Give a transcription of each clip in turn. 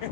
I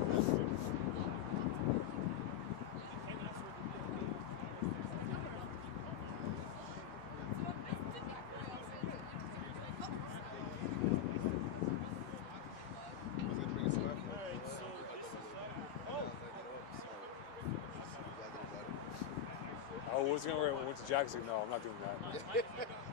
was going to wear winter jackets. No, I'm not doing that.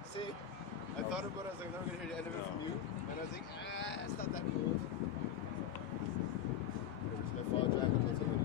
See, I thought about it. I was like, I'm never going to hear the end of it from you. And I was like, it's not that cool. It's my fall jacket. That's what it is.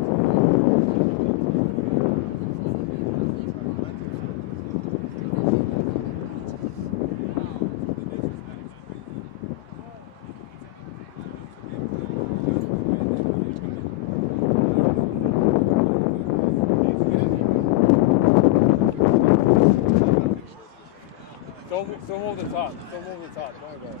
Don't move the top. Don't move the top. Don't worry about it.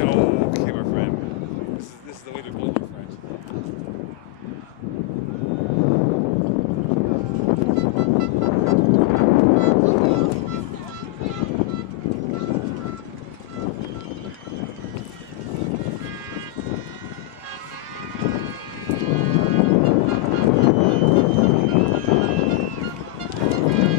Yo, okay, my friend. This is the way to go, my friend.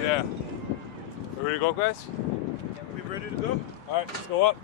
Yeah. We ready to go, guys? We ready to go? All right, let's go up.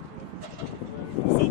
So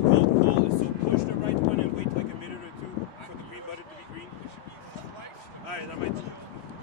push the right one and wait like a minute or two for the green button to be green. All right, that might.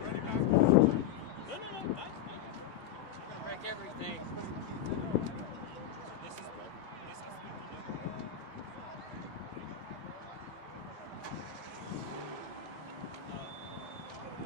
Ready back? No. Break everything. This is.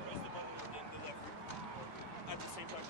Press the button and then the left at the same time.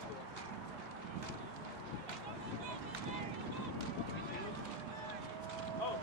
Oh.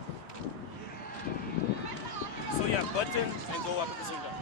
So yeah, button and go up at the same time.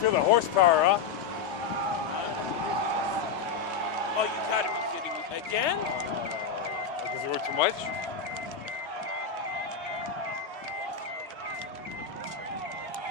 Feel the horsepower, huh? Oh, you gotta be kidding me. Again? Because you work too much?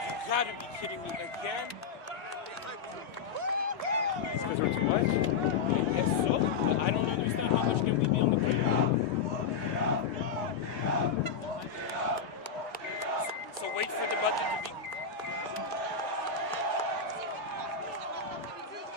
You gotta be kidding me. Again? It's because you work too much? I guess so. I don't understand how much can we be on the playground. So wait for the button to be.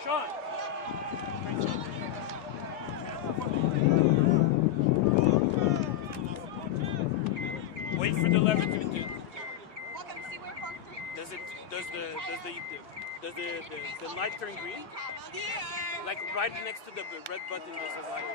Sean. Wait for the lever to do. Does the light turn green? Like right next to the red button there's a light.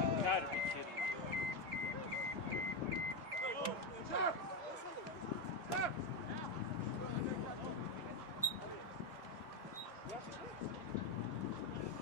You gotta be kidding me.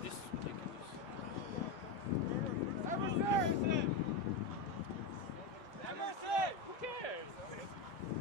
This is ridiculous. Who cares?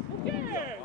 Who cares?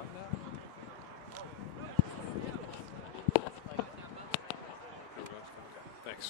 Thanks.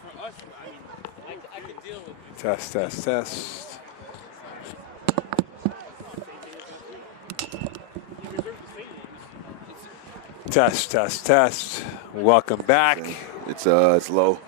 For us, I mean, I can deal with it. Test. Test. Welcome back. It's low.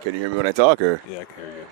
Can you hear me when I talk, or Yeah, I can hear you.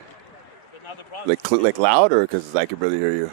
like loud, or because I can barely hear you?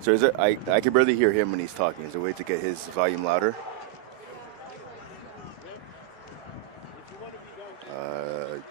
So is there? I can barely hear him when he's talking. Is there a way to get his volume louder?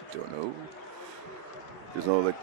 Don't know. There's no like.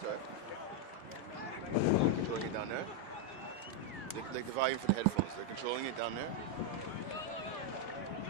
Sorry. Controlling it down there. Like the volume for the headphones. They're controlling it down there.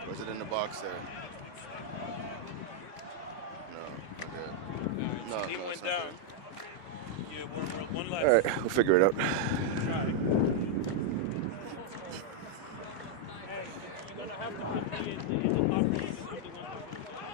Or is it in the box there? No. He went down. Yeah, one left. All right, we'll figure it out. Try. Hey, you're gonna have to put me in the conference. What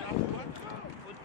else in the conference?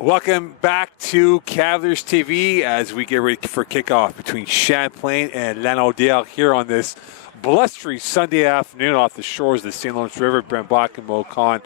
Welcome back to Cavaliers TV as we get ready for kickoff between Champlain and Lanaudière here on this blustery Sunday afternoon off the shores of the St-Lambert River. Brent Bach and Mo Khan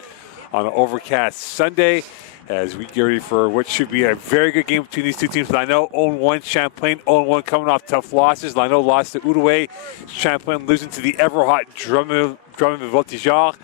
on an overcast Sunday as we get ready for what should be a very good game between these two teams. Lanau 0-1, Champlain 0-1, coming off tough losses. Lanau lost to Outaouais, Champlain losing to the ever-hot Drummond Voltigeur.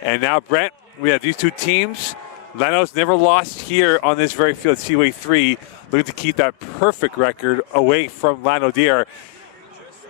And now, Brent, we have these two teams. Lanau's never lost here on this very field, Seaway 3, looking to keep that perfect record away from Lanaudière.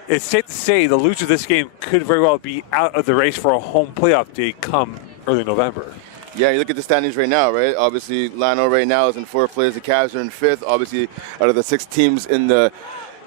It's safe to say the loser of this game could very well be out of the race for a home playoff day come early November. Yeah, you look at the standings right now, right? Obviously, Lanau right now is in 4th place. The Cavs are in 5th. Obviously, out of the 6 teams in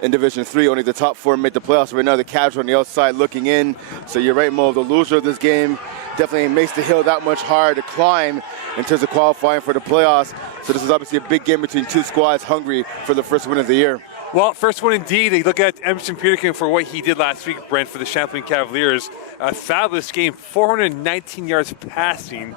Division 3, only the top 4 make the playoffs. Right now, the Cavs are on the outside looking in. So you're right, Mo. The loser of this game definitely makes the hill that much harder to climb in terms of qualifying for the playoffs. So this is obviously a big game between two squads hungry for the first win of the year. Well, first one indeed. You look at Emerson Peterkin for what he did last week, Brent, for the Champlain Cavaliers. A fabulous game, 419 yards passing,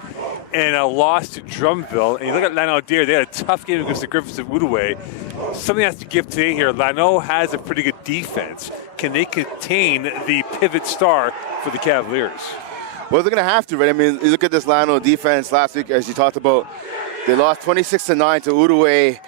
and a loss to Drummondville. And you look at Lanaudière, they had a tough game against the Griffins of Outaouais. Something has to give today here. Lanau has a pretty good defense. Can they contain the pivot star for the Cavaliers? Well, they're going to have to, right? I mean, you look at this Lanau defense last week, as you talked about. They lost 26-9 to Outaouais.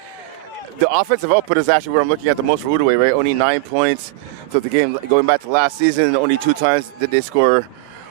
The offensive output is actually where I'm looking at the most for Outaouais, right? Only 9 points. So the game, going back to last season, only 2 times did they score,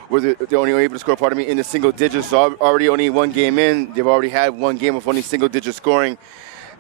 were they only able to score, in the single digits. So already only 1 game in. They've already had 1 game of only single digit scoring.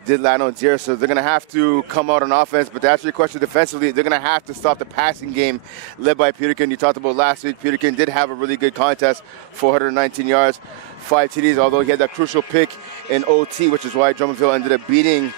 Did Lanaudière, so they're going to have to come out on offense. But to answer your question defensively, they're going to have to stop the passing game led by Peterkin. You talked about last week. Peterkin did have a really good contest, 419 yards, 5 TDs, although he had that crucial pick in OT, which is why Drummondville ended up beating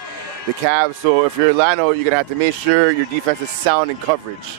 the Cavs. So if you're Lanau, you're going to have to make sure your defense is sound in coverage.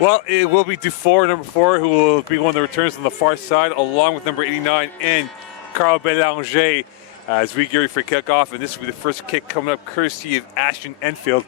Well, it will be Dufour, number 4, who will be one of the returns on the far side, along with number 89 and Carl Bélanger, as we get ready for kickoff. And this will be the first kick coming up courtesy of Ashton Enfield,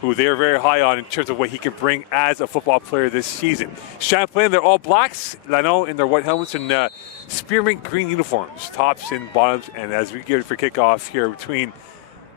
who they are very high on in terms of what he can bring as a football player this season. Champlain, they're all blacks. Lanau in their white helmets and spearmint green uniforms, tops and bottoms. And as we get ready for kickoff here between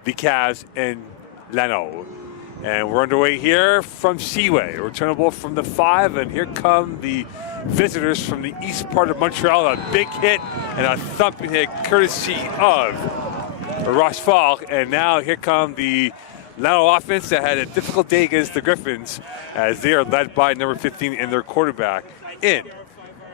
the Cavs and Lanau. And we're underway here from Seaway. Returnable from the 5, and here come the visitors from the east part of Montreal. A big hit and a thumping hit courtesy of Rochefort. And now here come the Lanau offense that had a difficult day against the Griffins, as they are led by number 15 and their quarterback in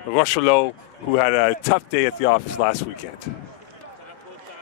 Rochelot, who had a tough day at the office last weekend.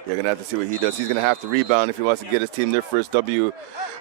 You're going to have to see what he does. He's going to have to rebound if he wants to get his team their first W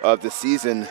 of the season.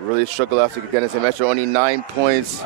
Really struggled last week against him. Metro only 9 points.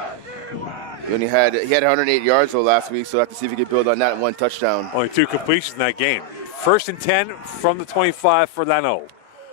He had 108 yards though last week, so we'll have to see if he can build on that and 1 touchdown. Only 2 completions in that game. 1st and 10 from the 25 for Lanau.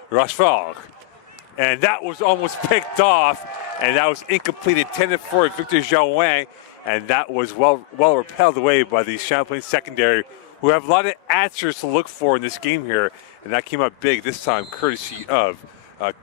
Rochefort. And that was almost picked off, and that was incomplete, intended for Victor Jauin, and that was well repelled away by the Champlain secondary, who have a lot of answers to look for in this game here, and that came up big this time, courtesy of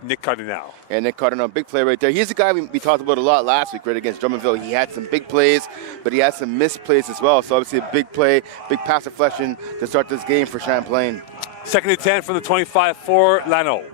Nick Cardinal. And Nick Cardinal, big play right there. He's the guy we talked about a lot last week, right, against Drummondville. He had some big plays, but he had some missed plays as well. So obviously a big play, big pass deflection to start this game for Champlain. 2nd and 10 from the 25 for Lanau.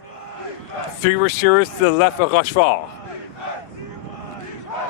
3 receivers to the left of Rochefort.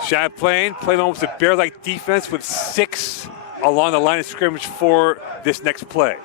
Champlain playing almost a bear-like defense with 6 along the line of scrimmage for this next play.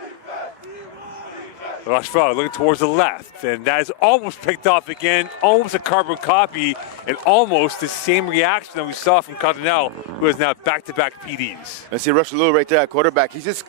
Rochefort looking towards the left, and that is almost picked off again, almost a carbon copy, and almost the same reaction that we saw from Cardinal, who has now back-to-back PDs. I see Rochelot right there at quarterback. He's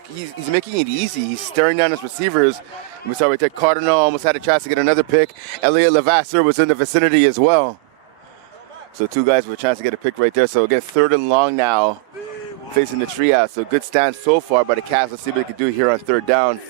making it easy. He's staring down his receivers. And we saw right there, Cardinal almost had a chance to get another pick. Elliot Levasseur was in the vicinity as well. So 2 guys with a chance to get a pick right there. So again, 3rd and long now, facing the triage. So good stand so far by the Cavs. Let's see what they can do here on 3rd down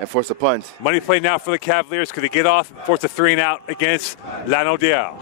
and force a punt. Money play now for the Cavaliers. Could they get off and force a 3 and out against Lanaudière?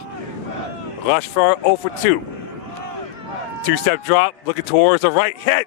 Rochefort 0 for 2. Two-step drop, looking towards the right, hit.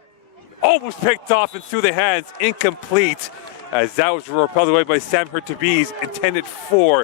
Almost picked off and through the hands, incomplete. As that was repelled away by Sam Hurtubise, intended for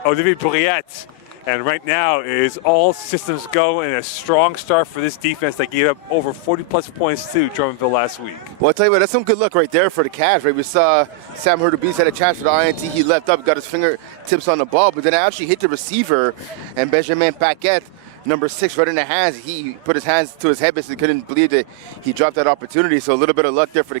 Olivier Briette. And right now is all systems go and a strong start for this defense that gave up over 40-plus points to Drummondville last week. Well, I'll tell you what, that's some good luck right there for the Cavs, right? We saw Sam Hurtubise had a chance for the INT. He left up, got his fingertips on the ball, but then actually hit the receiver, and Benjamin Paquette, number 6, right in the hands. He put his hands to his head, basically couldn't believe that he dropped that opportunity. So a little bit of luck there for the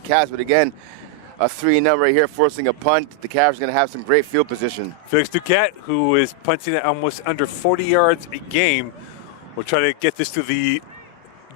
Cavs, but again, a 3-0 right here, forcing a punt. The Cavs are going to have some great field position. Felix Duquette, who is punting at almost under 40 yards a game, will try to get this to the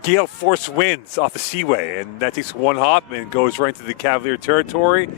gale force winds off the Seaway. And that takes one hop and goes right into the Cavalier territory.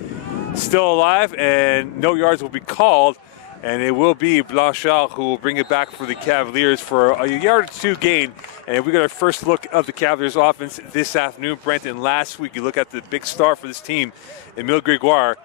Still alive, and no yards will be called. And it will be Blanchard who will bring it back for the Cavaliers for a yard or two gain. And we got our first look of the Cavaliers offense this afternoon, Brent. And last week, you look at the big star for this team, Emile Gregoire.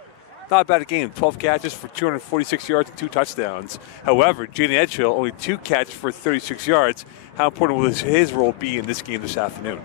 Not a bad game, 12 catches for 246 yards and 2 touchdowns. However, Jaden Edgehill, only 2 catches for 36 yards. How important will his role be in this game this afternoon?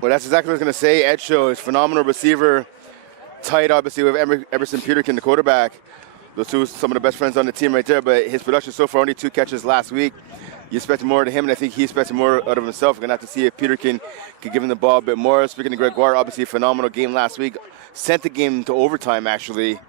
Well, that's exactly what I was going to say. Edgehill is a phenomenal receiver. Tight, obviously, with Emerson Peterkin, the quarterback. Those two are some of the best friends on the team right there, but his production so far, only 2 catches last week. You expect more out of him, and I think he expects more out of himself. We're going to have to see if Peterkin can give him the ball a bit more. Speaking of Gregoire, obviously a phenomenal game last week. Sent the game to overtime, actually,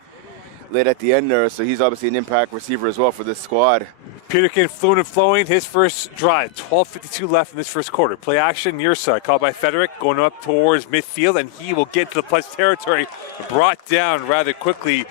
late at the end there, so he's obviously an impact receiver as well for this squad. Peterkin fluent and flowing, his first drive, 12:52 left in this first quarter. Play action near side, called by Frederick, going up towards midfield, and he will get to the plus territory, brought down rather quickly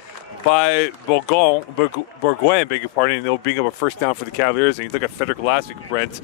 by Bourgoin, beg your pardon, and they'll bring up a first down for the Cavaliers. And you look at Frederick last week, Brent,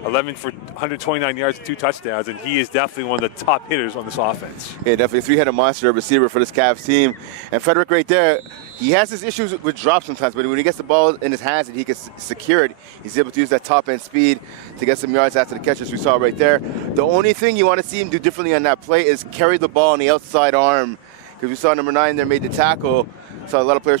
11 for 129 yards and 2 touchdowns, and he is definitely one of the top hitters on this offense. Yeah, definitely a 3-headed monster receiver for this Cavs team. And Frederick right there, he has his issues with drops sometimes, but when he gets the ball in his hands and he can secure it, he's able to use that top-end speed to get some yards after the catches we saw right there. The only thing you want to see him do differently on that play is carry the ball on the outside arm, because we saw number 9 there made the tackle. So a lot of players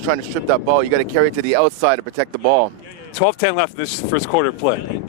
trying to strip that ball. You got to carry it to the outside to protect the ball. 12:10 left in this first quarter play.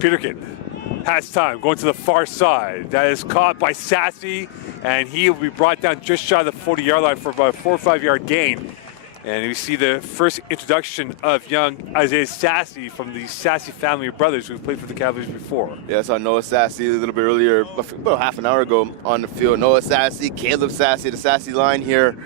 Peterkin has time, going to the far side. That is caught by Sassy, and he will be brought down just shy of the 40-yard line for about a 4 or 5-yard gain. And we see the first introduction of young Isaiah Sassy from the Sassy family of brothers who played for the Cavaliers before. Yeah, I saw Noah Sassy a little bit earlier, about half an hour ago on the field. Noah Sassy, Caleb Sassy, the Sassy line here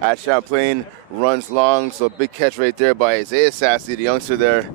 at Champlain runs long. So big catch right there by Isaiah Sassy, the youngster there,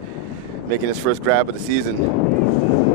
making his first grab of the season.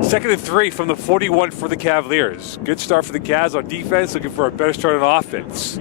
2nd and 3 from the 41 for the Cavaliers. Good start for the Cavs on defense, looking for a better start on offense.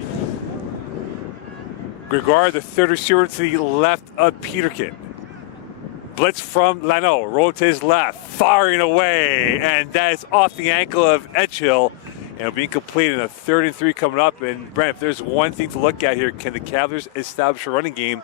Gregoire, the third receiver to the left of Peterkin. Blitz from Lano, roll to his left, firing away, and that is off the ankle of Edgehill. And it'll be incomplete in a 3rd and 3 coming up. And Brent, if there's one thing to look at here, can the Cavaliers establish a running game,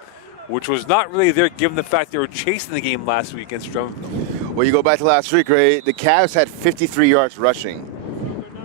which was not really there given the fact they were chasing the game last week against Drummondville? Well, you go back to last week, right? The Cavs had 53 yards rushing.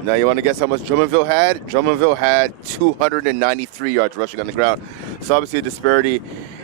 Now, you want to guess how much Drummondville had? Drummondville had 293 yards rushing on the ground. So, obviously, a disparity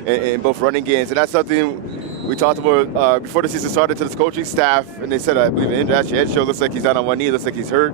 in both running games. And that's something we talked about before the season started to this coaching staff. And they said, I believe, actually, Edgehill looks like he's down on one knee. Looks like he's hurt.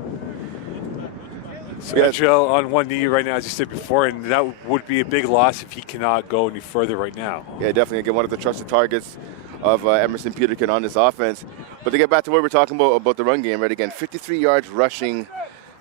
So Edgehill on one knee right now, as you said before, and that would be a big loss if he cannot go any further right now. Yeah, definitely. Again, one of the trusted targets of Emerson Peterkin on this offense. But to get back to what we're talking about the run game, right? Again, 53 yards rushing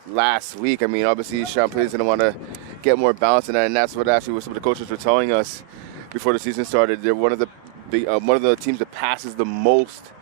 last week. I mean, obviously, Champlain's going to want to get more balance in that, and that's what actually some of the coaches were telling us before the season started. They're one of the teams that passes the most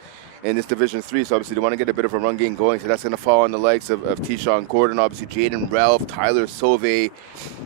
in this Division 3, so obviously they want to get a bit of a run game going, so that's going to fall on the legs of Tyshawn Gordon, obviously Jaden Ralph, Tyler Sauve,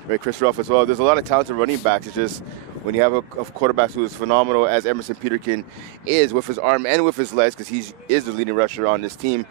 right, Chris Ralph as well. There's a lot of talented running backs. It's just when you have a quarterback who is phenomenal, as Emerson Peterkin is, with his arm and with his legs, because he is the leading rusher on this team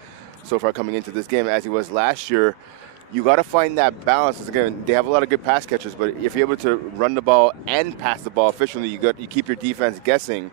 so far coming into this game, as he was last year, you got to find that balance. Again, they have a lot of good pass catchers, but if you're able to run the ball and pass the ball efficiently, you keep your defense guessing.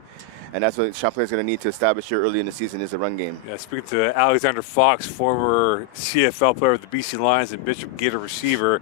And that's what Champlain's going to need to establish here early in the season is a run game. Yeah, speaking to Alexander Fox, former CFL player with the BC Lions and Bishop Gator receiver,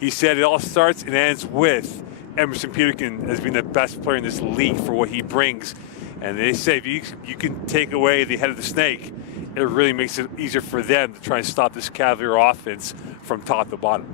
he said it all starts and ends with Emerson Peterkin as being the best player in this league for what he brings. And they say if you can take away the head of the snake, it really makes it easier for them to try and stop this Cavalier offense from top to bottom.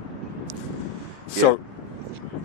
So,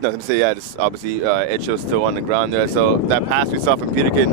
nothing to say. Yeah, just obviously Echo's still on the ground there. So that pass we saw from Peterkin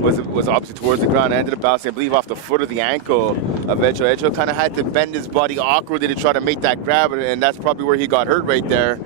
was obviously towards the ground. It ended up bouncing, I believe, off the foot of the ankle of Echo. Echo kind of had to bend his body awkwardly to try to make that grab, and that's probably where he got hurt right there.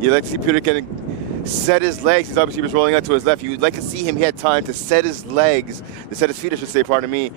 You like to see Peterkin set his legs. He obviously was rolling out to his left. You'd like to see him. He had time to set his legs, to set his feet, I should say, pardon me,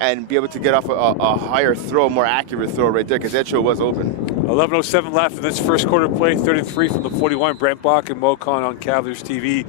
and be able to get off a higher throw, more accurate throw right there, because Echo was open. 11:07 left in this first quarter play. 33 from the 41. Brent Bach and Mo Khan on Cavaliers TV.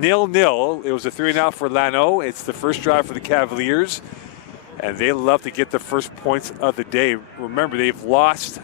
0-0. It was a 3-and-out for Lano. It's the first drive for the Cavaliers, and they love to get the first points of the day. Remember, they've lost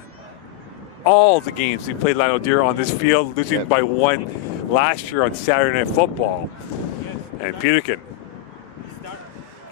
all the games they played Lanaudière on this field, losing by 1 last year on Saturday Night Football. And Peterkin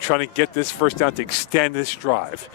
trying to get this first down to extend this drive.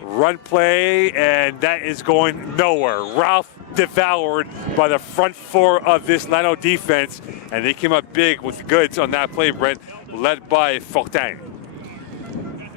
Run play, and that is going nowhere. Ralph devoured by the front four of this Lano defense, and they came up big with the goods on that play, Brent, led by Fortin.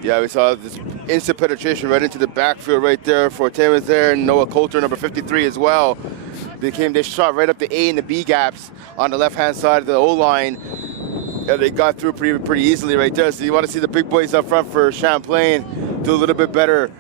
Yeah, we saw this instant penetration right into the backfield right there. Fortin was there, and Noah Coulter, number 53 as well. They shot right up the A and the B gaps on the left-hand side of the O-line. And they got through pretty easily right there. So you want to see the big boys up front for Champlain do a little bit better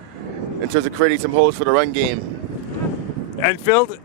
in terms of creating some holes for the run game. Enfield,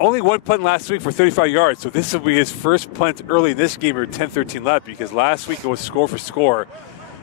only one punt last week for 35 yards. So this will be his first punt early in this game with 10-13 left, because last week it was score for score.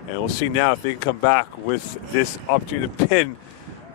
And we'll see now if they can come back with this opportunity to pin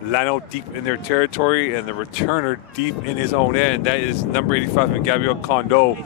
Lano deep in their territory and the returner deep in his own end. That is number 85, Gabriel Kondo.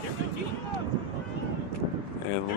And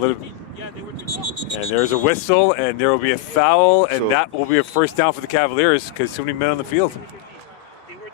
there's a whistle, and there will be a foul, and that will be a first down for the Cavaliers because so many men on the field.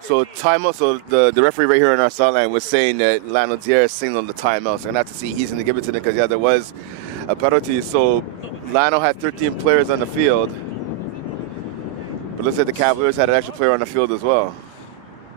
So timeout. So the referee right here on our sideline was saying that Lanaudière signaled the timeout. So I'm gonna have to see he's gonna give it to them, because there was a penalty. So Lano had 13 players on the field, but looks like the Cavaliers had an extra player on the field as well.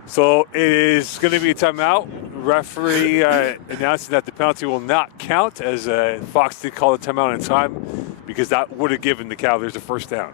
So it is going to be a timeout. Referee announcing that the penalty will not count, as Fox did call the timeout in time, because that would have given the Cavaliers a first down.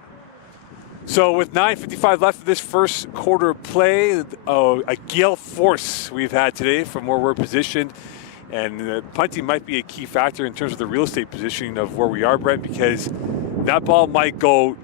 So with 9:55 left of this first quarter play, a gale force we've had today from where we're positioned. And punting might be a key factor in terms of the real estate positioning of where we are, Brent, because that ball might go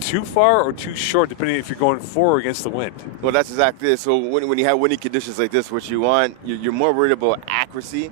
too far or too short, depending if you're going forward against the wind. Well, that's exactly it. So when you have windy conditions like this, what you want, you're more worried about accuracy,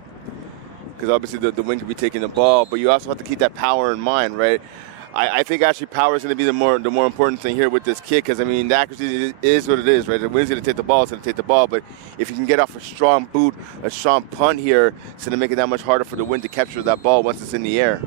because obviously the wind could be taking the ball, but you also have to keep that power in mind, right? I think actually power is going to be the more important thing here with this kick, because, I mean, the accuracy is what it is, right? The wind's going to take the ball, it's going to take the ball, but if you can get off a strong boot, a strong punt here, it's going to make it that much harder for the wind to capture that ball once it's in the air.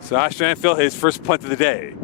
So Ashton Enfield, his first punt of the day.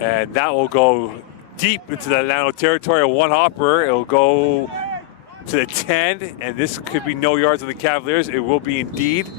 And that will go deep into the Lano territory. A one-hopper. It will go to the 10, and this could be no yards on the Cavaliers. It will be indeed.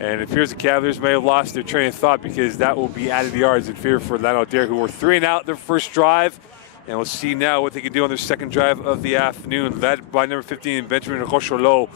And it appears the Cavaliers may have lost their train of thought, because that will be added yards in favor for Lanaudière, who were 3-and-out their first drive. And we'll see now what they can do on their second drive of the afternoon, led by number 15, Benjamin Rochelot,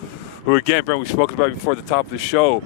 who, again, Brent, we spoke about before at the top of the show.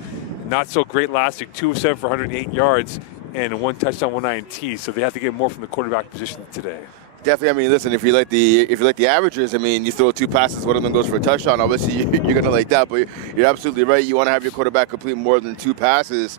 Not so great last week, 2 of 7 for 108 yards. And 1 touchdown, 1 INT, so they have to get more from the quarterback position today. Definitely. I mean, listen, if you like the averages, I mean, you throw 2 passes, one of them goes for a touchdown. Obviously, you're gonna like that, but you're absolutely right. You want to have your quarterback complete more than 2 passes.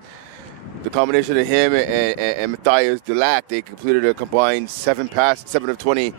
The combination of him and Matthias Dulac, they completed a combined 7 of 20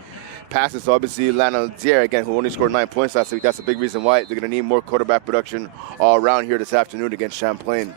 passes. So obviously, Lanaudière, again, who only scored 9 points last week, that's a big reason why they're gonna need more quarterback production all around here this afternoon against Champlain.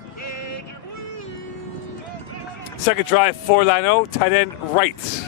Second drive for Lano, tight end right.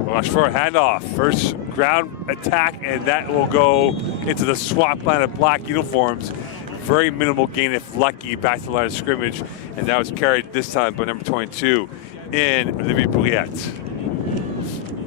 Watch for a handoff. First ground attack, and that will go into the swap line of black uniforms. Very minimal gain, if lucky, back to the line of scrimmage, and that was carried this time by number 22 in Olivier Bouriette.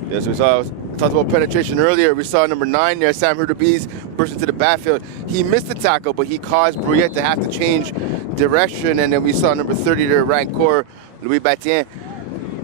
Yes, we talked about penetration earlier. We saw number 9 there, Sam Hurtubise, burst into the backfield. He missed the tackle, but he caused Bouriette to have to change direction. And then we saw number 30 there, Rancourt, Louis Batien.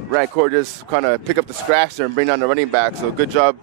Rancourt just kind of pick up the scratch there and bring down the running back. So good job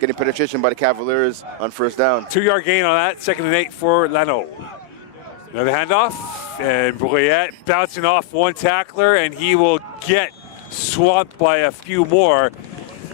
getting penetration by the Cavaliers on first down. 2-yard gain on that, 2nd and 8 for Lano. Another handoff, and Brouillette bouncing off one tackler, and he will get swamped by a few more.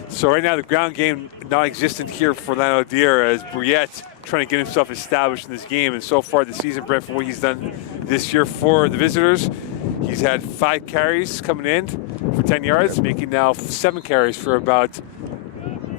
So right now the ground game non-existent here for Lanaudière as Brouillette trying to get himself established in this game. And so far this season, Brent, for what he's done this year for the visitors, he's had 5 carries coming in for 10 yards, making now 7 carries for about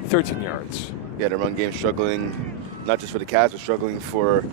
13 yards. Yeah, the run game struggling, not just for the Cavs, but struggling for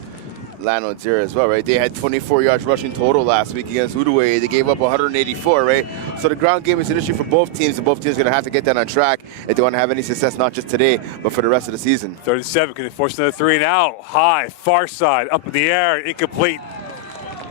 Lanaudière as well, right? They had 24 yards rushing total last week against Outaouais. They gave up 184, right? So the ground game is an issue for both teams, and both teams are going to have to get that on track if they want to have any success, not just today, but for the rest of the season. 3rd and 7, can they force another 3 and out? High, far side, up in the air, incomplete.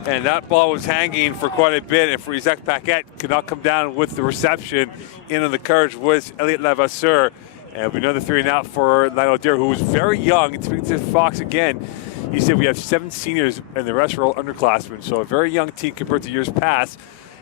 And that ball was hanging for quite a bit, and for Isaac Paquette could not come down with the reception. In on the courage was Elliot Lavasseur. And another 3 and out for Lanaudière, who was very young. And speaking to Fox again, he said we have 7 seniors and the rest are all underclassmen. So a very young team compared to years past.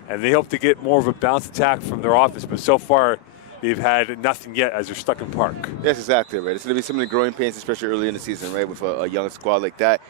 And they hope to get more of a balanced attack from their offense. But so far, they've had nothing yet as they're stuck in park. Yes, exactly, right. It's going to be some of the growing pains, especially early in the season, right, with a young squad like that.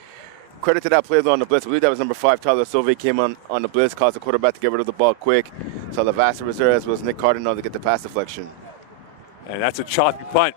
Credit to that player, though, on the blitz. I believe that was number 5, Tyler Sauvé, came on the blitz, caused the quarterback to get rid of the ball quick. So Lavasseur was there, as well as Nick Cardinal to get the pass deflection. And that's a choppy punt.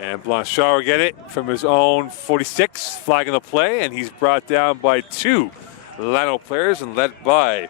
And Blanchard will get it from his own 46, flagging the play, and he's brought down by 2 Lano players and led by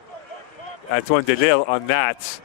Antoine Delille on that.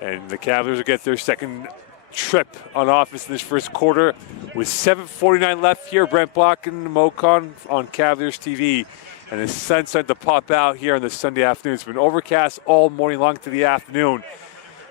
And the Cavaliers will get their second trip on offense in this first quarter with 7:49 left here. Brent Block and Mocon on Cavaliers TV. And the sun's starting to pop out here on this Sunday afternoon. It's been overcast all morning long to the afternoon.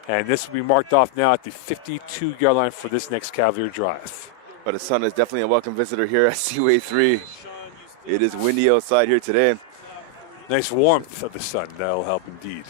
And this will be marked off now at the 52-yard line for this next Cavalier drive. But the sun is definitely a welcome visitor here at Seaway 3. It is windy outside here today. Nice warmth of the sun. That'll help indeed.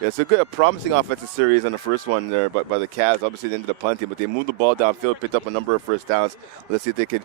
Yeah, it's a promising offensive series on the first one there by the Cavs. Obviously, they ended up punting, but they moved the ball downfield, picked up a number of first downs. Let's see if they could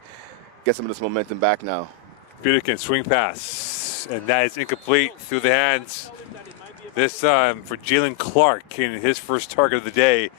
get some of this momentum back now. Peterkin, swing pass. And that is incomplete through the hands. This time for Jalen Clark in his first target of the day.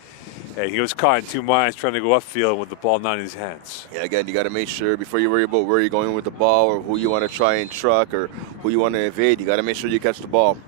And he was caught in 2 minds trying to go upfield with the ball not in his hands. Yeah, again, you got to make sure before you worry about where you're going with the ball or who you want to try and truck or who you want to evade, you got to make sure you catch the ball.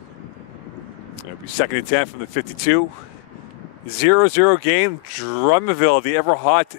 It'll be 2nd and 10 from the 52. 0-0 game. Drummondville, the ever-hot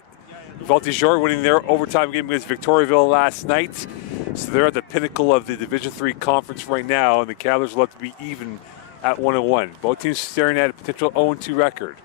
Voltigeur winning their overtime game against Victoriaville last night. So they're at the pinnacle of the Division III conference right now, and the Cavaliers will have to be even at 1-1. Both teams staring at a potential 0-2 record.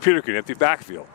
Peterkin, empty backfield.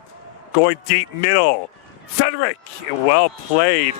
Going deep middle. Frederick, well played.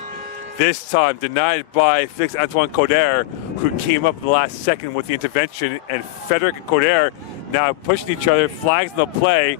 This time denied by Felix Antoine Coder, who came up in the last second with the intervention. And Frederick and Coder now pushing each other, flags in the play.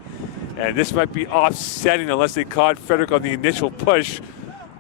And this might be offsetting unless they caught Frederick on the initial push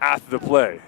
after the play.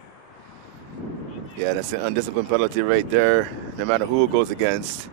Yeah, that's an undisciplined penalty right there, no matter who it goes against.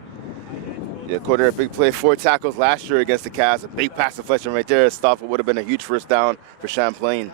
Yeah, Coder, a big play, 4 tackles last year against the Cavs. A big pass deflection right there. Stop. It would have been a huge first down for Champlain.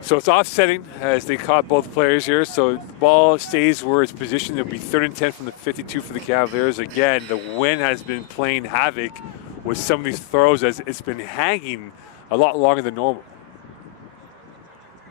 So it's offsetting as they caught both players here. So the ball stays where it's positioned. It'll be 3rd and 10 from the 52 for the Cavaliers. Again, the wind has been playing havoc with some of these throws as it's been hanging a lot longer than normal.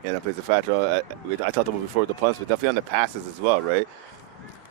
Yeah, that plays a factor. I talked about before the punts, but definitely on the passes as well, right?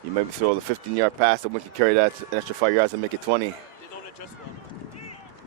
You might throw the 15-yard pass, and we can carry that an extra 5 yards and make it 20.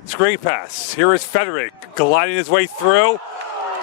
Screen pass. Here is Frederick gliding his way through.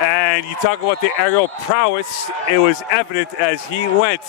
And you talk about the aerial prowess. It was evident as he went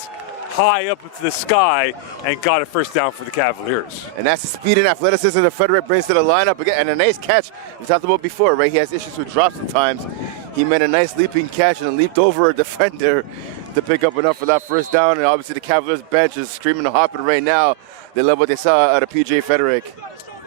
high up into the sky and got a first down for the Cavaliers. And that's the speed and athleticism that Frederick brings to the lineup. Again, and a nice catch. We talked about before, right? He has issues with drops sometimes. He made a nice leaping catch and leaped over a defender to pick up enough for that first down. And obviously the Cavaliers bench is screaming and hopping right now. They love what they saw out of PJ Frederick.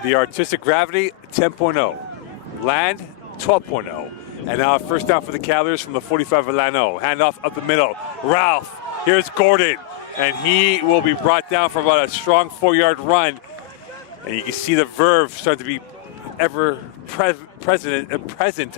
The artistic gravity, 10.0. Land, 12.0. And now first down for the Cavaliers from the 45 of Lano. Handoff up the middle. Ralph, here's Gordon. And he will be brought down for about a strong 4-yard run. And you can see the verve starting to be present,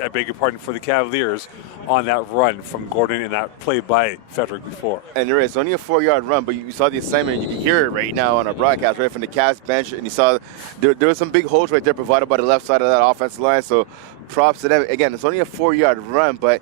I beg your pardon, for the Cavaliers on that run from Gordon and that play by Frederick before. And you're right, it's only a 4-yard run, but you saw the assignment, and you can hear it right now on our broadcast, right from the Cavs bench, and you saw there were some big holes right there provided by the left side of that offensive line, so props to them. Again, it's only a 4-yard run, but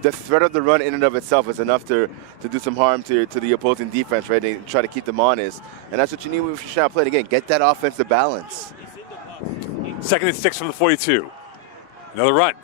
the threat of the run in and of itself is enough to do some harm to the opposing defense, right? They try to keep them honest. And that's what you need with Champlain. Again, get that offensive balance. 2nd and 6 from the 42. Another run.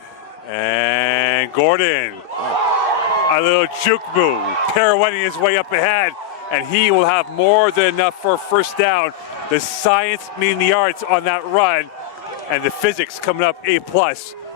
And Gordon, a little juke move, pirouetting his way up ahead, and he will have more than enough for a first down. The science meeting the arts on that run, and the physics coming up A+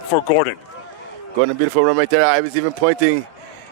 for Gordon. Gordon, beautiful run right there. I was even pointing,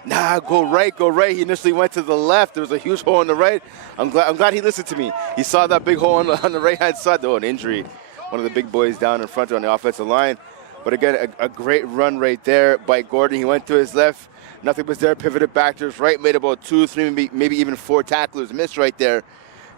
nah, go right, go right. He initially went to the left. There was a huge hole on the right. I'm glad he listened to me. He saw that big hole on the right-hand side. Oh, an injury. One of the big boys down in front on the offensive line. But again, a great run right there by Gordon. He went to his left. Nothing was there. Pivoted back to his right. Made about 2, 3, maybe even 4 tacklers. Missed right there.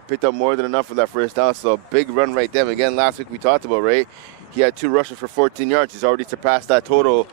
Picked up more than enough for that first down. So a big run right there. Again, last week we talked about, right? He had 2 rushes for 14 yards. He's already surpassed that total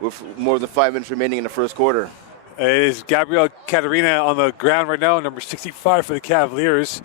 with more than 5 minutes remaining in the first quarter. It is Gabriel Catarina on the ground right now, number 65 for the Cavaliers.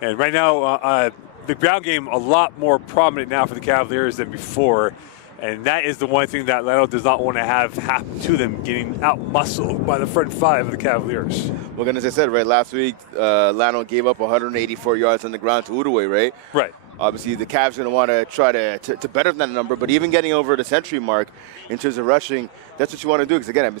And right now, the ground game a lot more prominent now for the Cavaliers than before. And that is the one thing that Lano does not want to have happen to them, getting out-muscled by the front 5 of the Cavaliers. Well, again, as I said, right, last week, Lano gave up 184 yards on the ground to Outaouais, right? Right. Obviously, the Cavs are going to want to try to better that number, but even getting over the century mark in terms of rushing, that's what you want to do. Because, again, I've been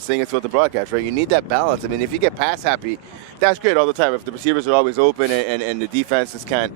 saying it throughout the broadcast, right? You need that balance. I mean, if you get pass happy, that's great all the time. If the receivers are always open and the defenses can't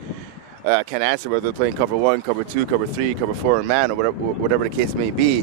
answer, whether they're playing cover 1, cover 2, cover 3, cover 4, and man, or whatever the case may be.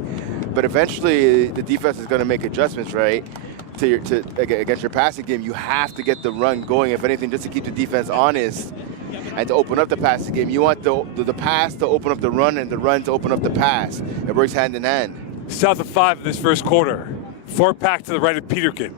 But eventually, the defense is going to make adjustments, right, against your passing game. You have to get the run going, if anything, just to keep the defense honest and to open up the passing game. You want the pass to open up the run and the run to open up the pass. It works hand in hand. South of 5 in this first quarter. 4-pack to the right of Peterkin.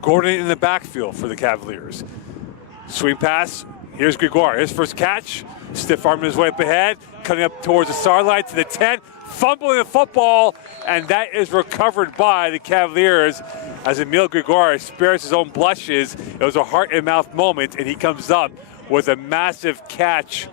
Gordon in the backfield for the Cavaliers. Swing pass. Here's Gregoire. His first catch. Stiff arming his way up ahead. Cutting up towards the sideline to the 10. Fumbling the football. And that is recovered by the Cavaliers as Emile Gregoire spares his own blushes. It was a heart and mouth moment, and he comes up with a massive catch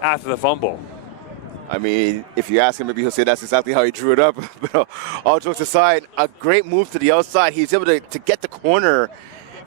after the fumble. I mean, if you ask him, maybe he'll say that's exactly how he drew it up. But all jokes aside, a great move to the outside. He's able to get the corner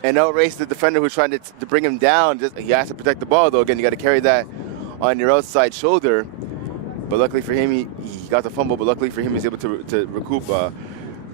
and outrace the defender who's trying to bring him down. He has to protect the ball, though. Again, you got to carry that on your outside shoulder. But luckily for him, he got the fumble. But luckily for him, he's able to recoup,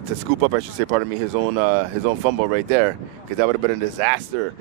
to scoop up, I should say, pardon me, his own fumble right there, because that would have been a disaster.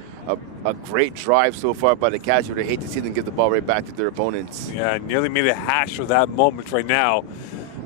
A great drive so far by the Cavs. You would hate to see them give the ball right back to their opponents. Yeah, nearly made a hash of that moment right now.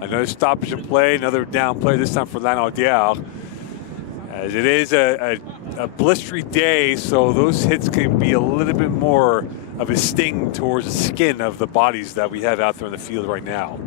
Another stoppage in play, another down play, this time for Lanaudière. As it is a blistery day, so those hits can be a little bit more of a sting towards the skin of the bodies that we have out there in the field right now.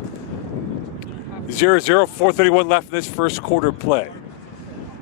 0-0, 4:31 left in this first quarter play.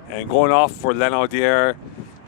And going off for Lanaudière,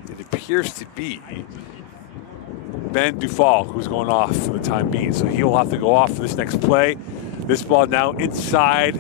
it appears to be Ben Dufal who's going off for the time being. So he'll have to go off for this next play. This ball now inside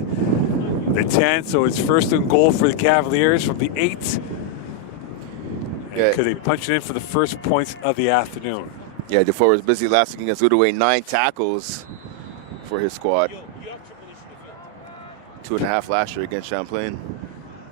the 10, so it's 1st and goal for the Cavaliers from the 8. Yeah. Could they punch it in for the first points of the afternoon? Yeah, Dufal was busy last week against Outaouais, 9 tackles for his squad. 2.5 last year against Champlain.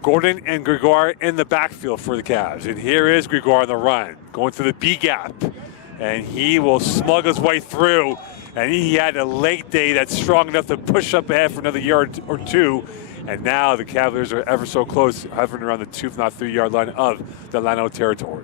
Gordon and Gregoire in the backfield for the Cavs. And here is Gregoire on the run, going through the B gap. And he will slug his way through. And he had a late day that's strong enough to push up ahead for another yard or 2. And now the Cavaliers are ever so close, hovering around the 2, if not 3-yard line of the Lano territory.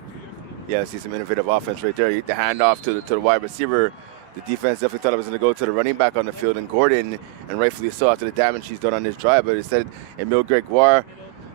Yeah, I see some innovative offense right there. The handoff to the wide receiver. The defense definitely thought it was going to go to the running back on the field, and Gordon, and rightfully so after the damage he's done on his drive, but instead, Emile Gregoire,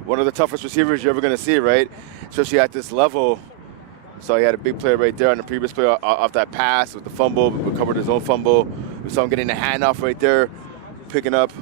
one of the toughest receivers you're ever going to see, right? Especially at this level. So he had a big play right there on the previous play off that pass with the fumble, recovered his own fumble. We saw him getting the handoff right there, picking up,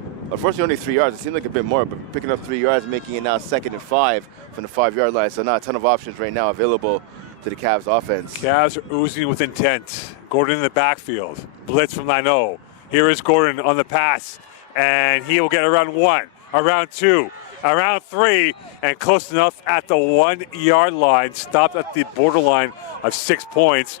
unfortunately only 3 yards. It seemed like a bit more, but picking up 3 yards, making it now 2nd and 5 from the 5-yard line. So now a ton of options right now available to the Cavs offense. Cavs are oozing with intent. Gordon in the backfield. Blitz from Lano. Here is Gordon on the pass, and he will get around 1, around 2, around 3, and close enough at the 1 yard line. Stopped at the borderline of 6 points.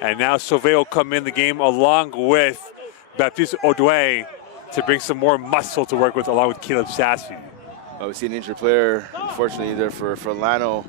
And now Sauvé will come in the game along with Baptiste Audouin to bring some more muscle to work with, along with Caleb Sassy. We see an injured player, unfortunately, there for Lano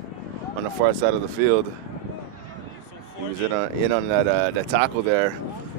on the far side of the field. He was in on that tackle there.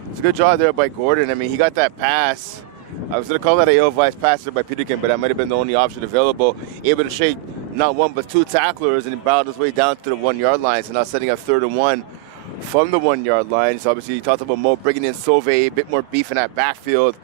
It's a good job there by Gordon. I mean, he got that pass. I was going to call that a ill-advised pass there by Peterkin, but that might have been the only option available. Able to shake not one but 2 tacklers, and he barreled his way down to the 1 yard line. So now setting up 3rd and 1 from the 1 yard line. So obviously you talked about Mo bringing in Sauvé, a bit more beef in that backfield.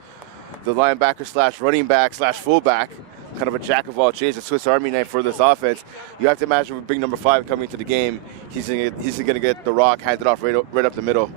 The linebacker slash running back slash fullback, kind of a jack of all trades, a Swiss Army knife for this offense. You have to imagine with big number 5 coming to the game, he's going to get the rock handed off right up the middle.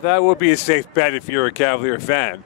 That would be a safe bet if you're a Cavalier fan.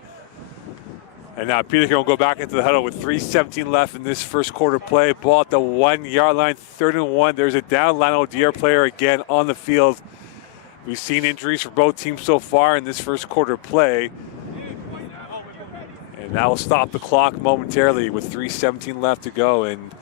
And now Peterkin will go back into the huddle with 3:17 left in this first quarter play. Ball at the 1 yard line, 3rd and 1. There's a down Lanaudière player again on the field. We've seen injuries for both teams so far in this first quarter play. And that will stop the clock momentarily with 3:17 left to go. And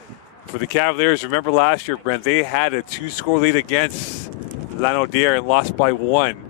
for the Cavaliers, remember last year, Brent, they had a 2-score lead against Lanaudière and lost by 1.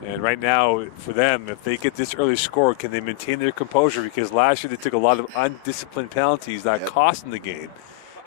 And right now, for them, if they get this early score, can they maintain their composure? Because last year they took a lot of undisciplined penalties that cost them the game.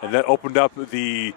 And that opened up the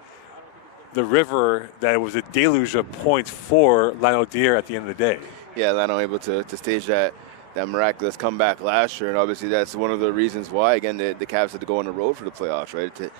river that was a deluge of points for Lanaudière at the end of the day. Yeah, Lano able to stage that miraculous comeback last year. And obviously that's one of the reasons why, again, the Cavs had to go on the road for the playoffs, right?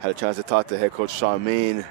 Had a chance to talk to head coach Champlain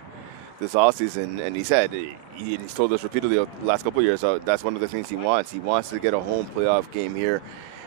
this offseason, and he said, he's told us repeatedly the last couple of years, that's one of the things he wants. He wants to get a home playoff game here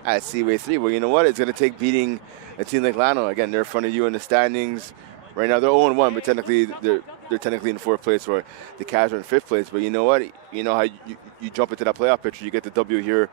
at Seaway 3. Well, you know what? It's going to take beating a team like Lano. Again, they're in front of you in the standings. Right now they're 0-1, but technically they're technically in 4th place, or the Cavs are in 5th place. But you know what? You know how you jump into that playoff picture. You get the W here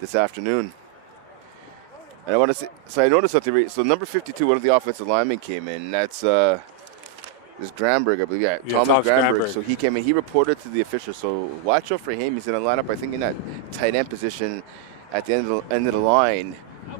this afternoon. And I want to see, so I noticed something. So number 52, one of the offensive linemen came in. That's this Gramberg, I believe. Yeah, Thomas Gramberg. So he came in. He reported to the officials. So watch out for him. He's in a lineup, I think, in that tight end position at the end of the line.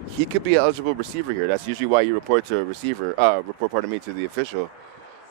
He could be an eligible receiver here. That's usually why you report to a receiver. To the official.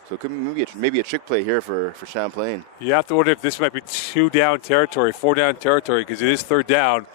So it could be maybe a trick play here for Champlain. You have to wonder if this might be 2-down territory, 4-down territory, because it is 3rd down,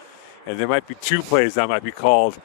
and there might be 2 plays that might be called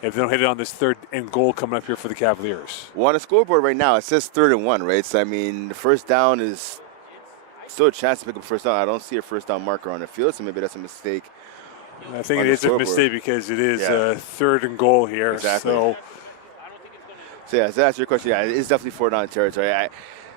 if they don't hit it on this 3rd and goal coming up here for the Cavaliers. Well, on the scoreboard right now, it says 3rd and 1, right? So, I mean, the first down is still a chance to pick up first down. I don't see a first down marker on the field, so maybe that's a mistake. I think it is a mistake because it is 3rd and goal here. Exactly. So yeah, to answer your question, yeah, it is definitely 4-down territory.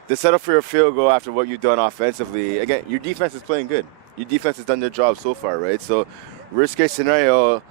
The setup for a field goal after what you've done offensively, again, your defense is playing good. Your defense has done their job so far, right? So, worst case scenario,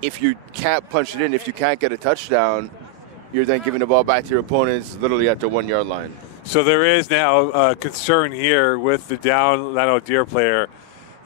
if you can't punch it in, if you can't get a touchdown, you're then giving the ball back to your opponents literally at the 1 yard line. So there is now a concern here with the down Lanaudière player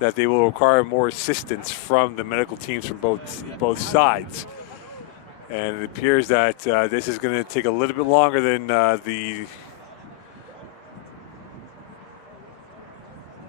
that they will require more assistance from the medical teams from both sides. And it appears that this is going to take a little bit longer than the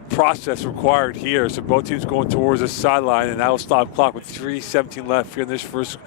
process required here. So both teams going towards the sideline, and that will stop clock with 3:17 left here in this first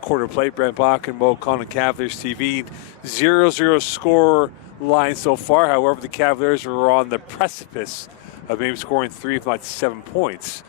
quarter play. Brent Bach and Mo Conn, Cavaliers TV. 0-0 score line so far. However, the Cavaliers are on the precipice of maybe scoring 3, if not 7 points.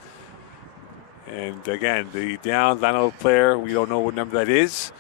And again, the down Lano player, we don't know what number that is.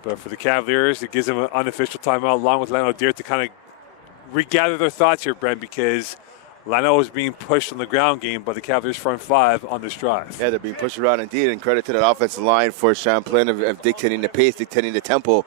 But for the Cavaliers, it gives them an unofficial timeout along with Lanaudière to kind of regather their thoughts here, Brent, because Lano is being pushed on the ground game by the Cavaliers front 5 on this drive. Yeah, they're being pushed around indeed, and credit to that offensive line for Champlain of dictating the pace, dictating the tempo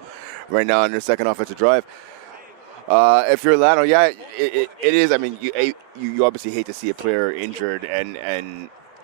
right now on their second offensive drive. If you're Lano, yeah, it is. I mean, you obviously hate to see a player injured, and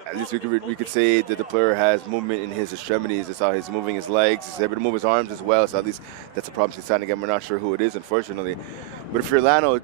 at least we could say that the player has movement in his extremities. That's how he's moving his legs. He's able to move his arms as well. So at least that's a promising sign. Again, we're not sure who it is, unfortunately. But if you're Lano,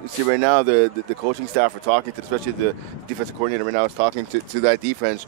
you see right now the coaching staff are talking to, especially the defensive coordinator right now is talking to that defense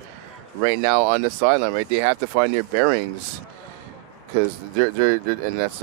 right now on the sideline. Right, they have to find their bearings because they're and that's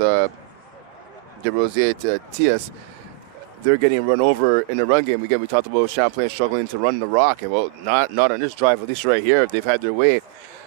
DeRosier to Tias. they're getting run over in the run game. Again, we talked about Champlain struggling to run the rock, and well, not on this drive, at least right here, they've had their way.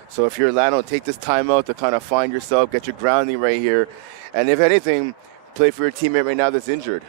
So if you're Lano, take this timeout to kind of find yourself, get your grounding right here, and if anything, play for your teammate right now that's injured.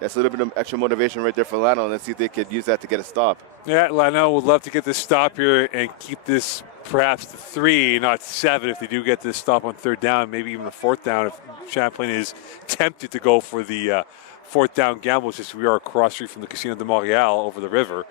That's a little bit of extra motivation right there for Lano, and let's see if they could use that to get a stop. Yeah, Lano would love to get this stop here and keep this perhaps to 3, not 7, if they do get this stop on 3rd down, maybe even a 4th down if Champlain is tempted to go for the 4th down gamble, since we are across street from the Casino de Montréal over the river.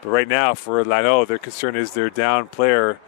But right now for Lano, their concern is their down player,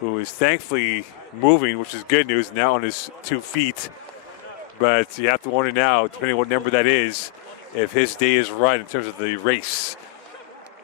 who is thankfully moving, which is good news, now on his 2 feet. But you have to wonder now, depending on what number that is, if his day is run in terms of the race.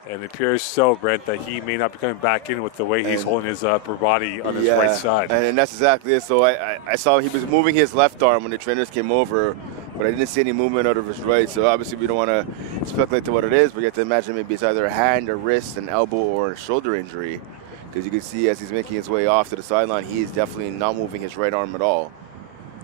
And it appears so, Brent, that he may not be coming back in with the way he's holding his upper body on his right side. And that's exactly it. So I saw he was moving his left arm when the trainers came over, but I didn't see any movement out of his right. So obviously we don't want to speculate to what it is, but you have to imagine maybe it's either a hand, a wrist, an elbow, or a shoulder injury. Because you can see as he's making his way off to the sideline, he is definitely not moving his right arm at all.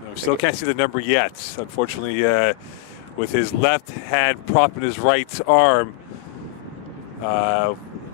No, still can't see the number yet. Unfortunately, with his left hand propping his right arm,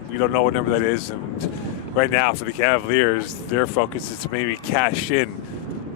we don't know what number that is. And right now for the Cavaliers, their focus is to maybe cash in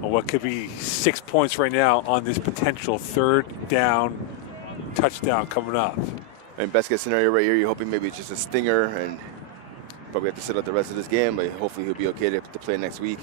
on what could be 6 points right now on this potential 3rd down touchdown coming up. And best case scenario right here, you're hoping maybe it's just a stinger and probably have to sit out the rest of this game, but hopefully he'll be okay to play next week.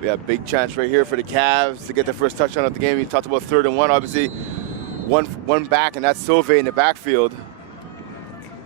We have a big chance right here for the Cavs to get their first touchdown of the game. We talked about 3rd and 1, obviously. One back, and that's Sauvé in the backfield.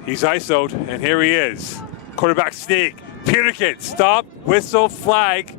He's ISO'd, and here he is. Quarterback sneak. Peterkin, stop, whistle, flag.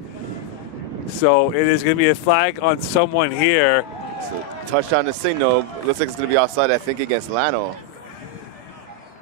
So it is going to be a flag on someone here. So touchdown to signal. Looks like it's going to be outside, I think, against Lano.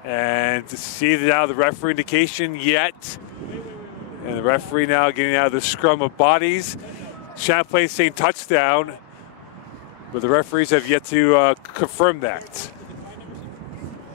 And to see now the referee indication yet. And the referee now getting out of the scrum of bodies. Champlain saying touchdown. But the referees have yet to confirm that.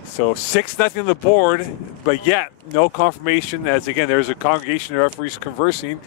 So 6-0 on the board, but yet no confirmation, as again, there's a congregation of referees conversing,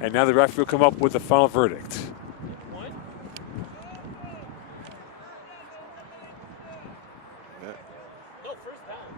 and now the referee will come up with the final verdict.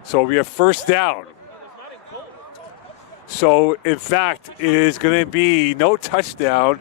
So we have 1st down. So in fact, it is going to be no touchdown,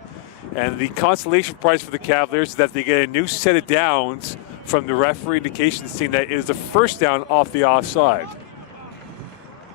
and the consolation prize for the Cavaliers is that they get a new set of downs from the referee indication saying that it is the 1st down off the offside.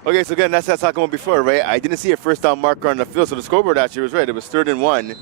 Okay, so again, that's what I was talking about before, right? I didn't see a 1st down marker on the field, so the scoreboard actually was right. It was 3rd and 1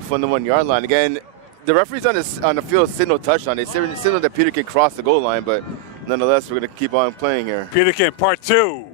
from the 1 yard line. Again, the referees on the field signal touchdown. They signal that Peter can cross the goal line, but nonetheless, we're going to keep on playing here. Peterkin, part 2.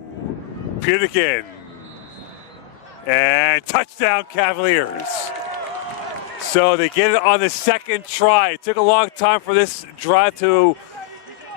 Peterkin. And touchdown, Cavaliers. So they get it on the 2nd try. It took a long time for this drive to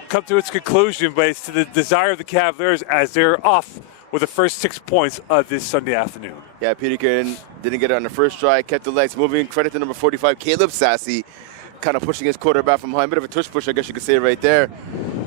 come to its conclusion, but it's to the desire of the Cavaliers as they're off with the first 6 points of this Sunday afternoon. Yeah, Peterkin didn't get it on the first try, kept the legs moving. Credit to number 45, Caleb Sassy, kind of pushing his quarterback from behind. Bit of a tush push, I guess you could say right there.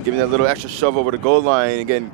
Giving that little extra shove over the goal line. Again,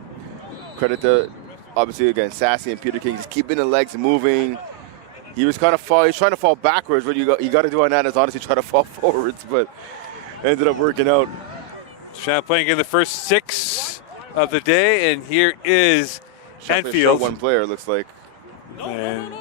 credit to, obviously, again, Sassy and Peterkin just keeping the legs moving. He was kind of he's trying to fall backwards. What you got to do on that is honestly try to fall forwards, but ended up working out. Champlain getting the first 6 of the day, and here is Enfield. One player, looks like. And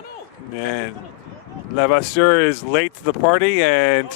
Lavasseur is late to the party, and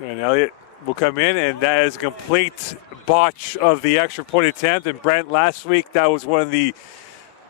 Elliott will come in, and that is a complete botch of the extra point attempt. And Brent, last week, that was one of the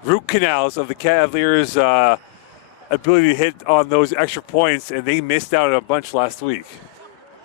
root canals of the Cavaliers' ability to hit on those extra points, and they missed out on a bunch last week.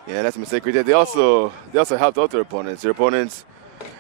Yeah, that's a mistake we did. They also helped out their opponents. Their opponents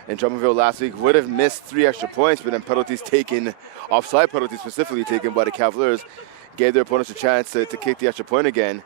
in Drummondville last week would have missed 3 extra points, but then penalties taken, offside penalties specifically taken by the Cavaliers, gave their opponents a chance to kick the extra point again.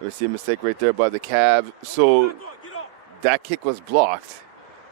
We see a mistake right there by the Cavs. So that kick was blocked.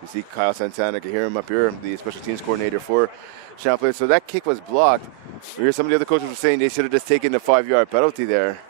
You see Kyle Santana, I can hear him up here, the special teams coordinator for Champlain. So that kick was blocked. We hear some of the other coaches were saying they should have just taken the 5-yard penalty there.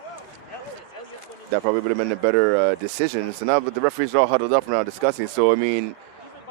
That probably would have been a better decision. So now, but the referees are all huddled up around discussing. So, I mean,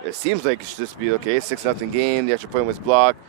it seems like it should just be, okay, 6-0 game. The extra point was blocked.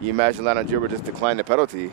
You imagine Lanaudère would just decline the penalty.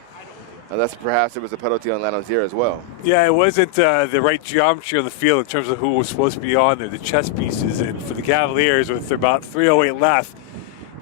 Unless perhaps there was a penalty on Lanaudière as well. Yeah, it wasn't the right geometry on the field in terms of who was supposed to be on there, the chess pieces. And for the Cavaliers, with about 3:08 left,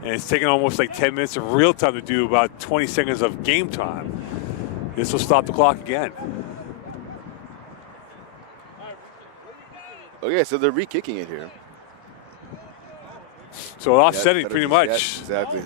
and it's taken almost like 10 minutes of real time to do about 20 seconds of game time, this will stop the clock again. Okay, so they're re-kicking it here. So offsetting pretty much. Yes, exactly.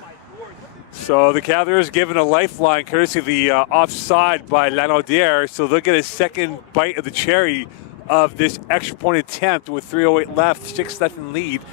So the Cavaliers given a lifeline courtesy of the offside by Lanaudière, so they'll get a second bite of the cherry of this extra point attempt with 3:08 left, 6-0 lead.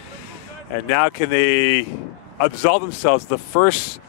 And now can they absolve themselves of the first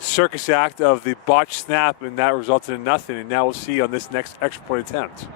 circus act of the botched snap, and that resulted in nothing. And now we'll see on this next extra point attempt.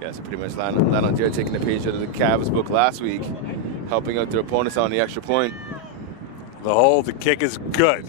Yeah, so pretty much Lanaudière taking a page out of the Cavs book last week, helping out their opponents on the extra point. The hold, the kick is good.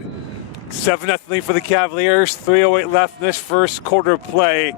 7-0 lead for the Cavaliers, 3:08 left in this first quarter of play.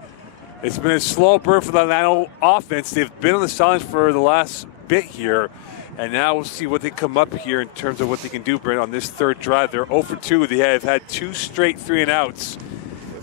It's been a slow burn for the Lano offense. They've been on the sidelines for the last bit here, and now we'll see what they come up here in terms of what they can do, Brent, on this third drive. They're 0 for 2. They have had 2 straight 3-and-outs.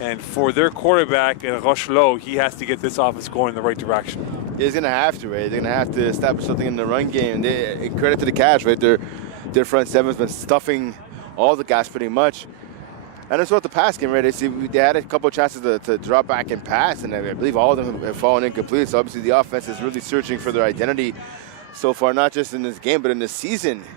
And for their quarterback, Rochelot, he has to get this offense going in the right direction. He's going to have to, right? They're going to have to establish something in the run game. Credit to the Cavs, right? Their front seven's been stuffing all the guys pretty much. And it's about the pass game, right? They had a couple of chances to drop back and pass, and I believe all of them have fallen incomplete. So obviously the offense is really searching for their identity so far, not just in this game, but in this season.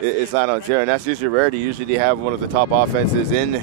It's Lanaudière, and that's usually rarity. Usually they have one of the top offenses in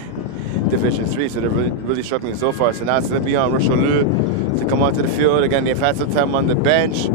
Division 3, so they're really struggling so far. So now it's going to be on Rochelot to come onto the field. Again, they've had some time on the bench.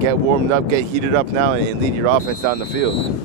Get warmed up, get heated up now, and lead your offense down the field.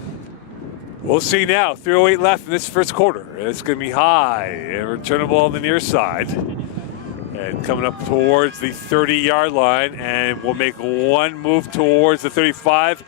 We'll see now. 3:08 left in this first quarter. It's going to be high and returnable on the near side. And coming up towards the 30-yard line, and will make one move towards the 35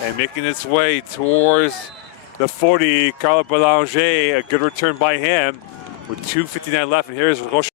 and making its way towards the 40. Carlo Belanger, a good return by him with 2:59 left. And here's Roche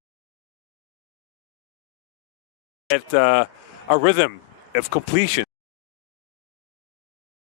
at a rhythm of completion.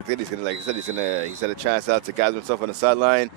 He's gonna, like I said, he's had a chance out to gather himself on the sideline.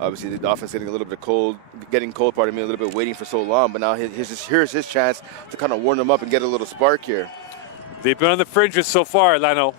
Obviously, the offense getting a little bit cold, a little bit waiting for so long. But now here's his chance to kind of warm them up and get a little spark here. They've been on the fringes so far, Lano,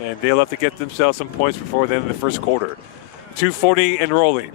and they'll have to get themselves some points before the end of the first quarter. 2:40 and rolling.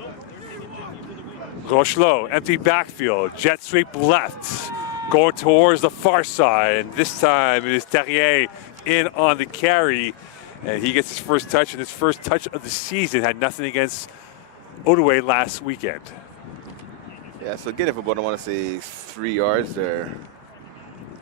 Rochelot, empty backfield, jet sweep left, going towards the far side, and this time it is Terrier in on the carry. And he gets his first touch, and his first touch of the season. Had nothing against Outaouais last weekend. Yeah, so getting up about, I want to say, 3 yards there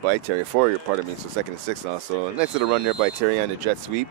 by Terry. 4, pardon me, so 2nd and 6 now. So nice little run there by Terry on the jet sweep.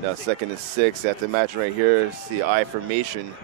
Now 2nd and 6. At the match right here, see I formation.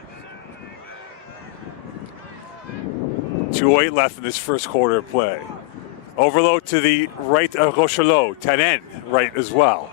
2:08 left in this first quarter of play. Overload to the right of Rochelot. Tannen right as well.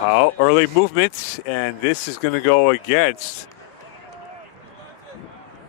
Early movements, and this is going to go against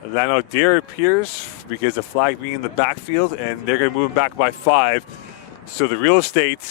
Lanaudière, it appears, because the flag being in the backfield, and they're going to move him back by 5. So the real estate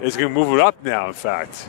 is going to move it up now, in fact.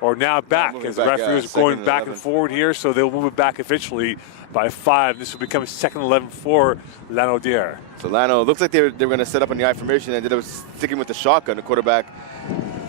Or now back, as the referee is going back and forward here, so they'll move it back eventually by 5. This will become a 2nd and 11 for Lanaudière. So Lano, looks like they were going to set up on the I formation, and ended up sticking with the shotgun. The quarterback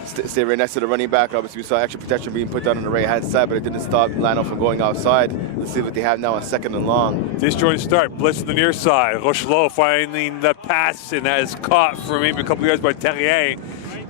stayed right next to the running back. Obviously, we saw extra protection being put down on the right-hand side, but it didn't stop Lano from going outside. Let's see what they have now on 2nd and long. Disjoint start, blitz to the near side. Rochelot finding the pass, and that is caught for maybe a couple yards by Terrier.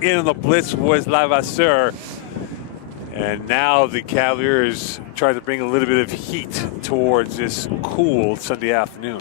In on the blitz was Lavasseur. And now the Cavaliers try to bring a little bit of heat towards this cool Sunday afternoon.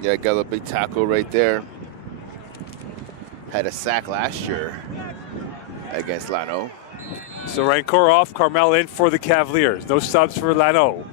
Yeah, got a big tackle right there. Had a sack last year against Lano. So Rancourt off, Carmel in for the Cavaliers. No subs for Lano.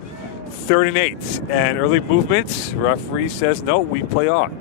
3rd and 8. And early movements, referee says no, we play on.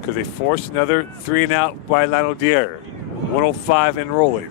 Because they forced another 3-and-out by Lanaudière. 105 and rolling.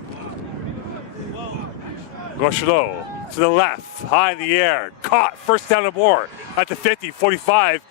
Rochelot to the left, high in the air, caught, first down and more at the 50, 45,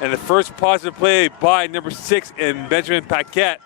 and the first positive play by number 6 in Benjamin Paquette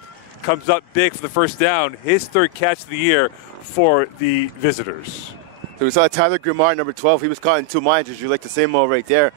comes up big for the first down. His third catch of the year for the visitors. So we saw Tyler Grimard, number 12. He was caught in two minds, as you like to say, Mo, right there.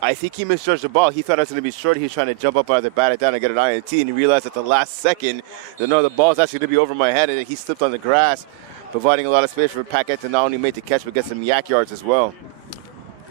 I think he misjudged the ball. He thought it was going to be short. He was trying to jump up out of the bat it down and get an INT, and he realized at the last second that no, the ball's actually going to be over my head, and he slipped on the grass, providing a lot of space for Paquette to not only make the catch but get some yak yards as well.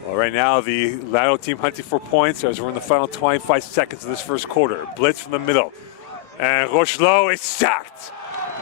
Well, right now the Lano team hunting for points as we're in the final 25 seconds of this first quarter. Blitz from the middle, and Rochelot is sacked.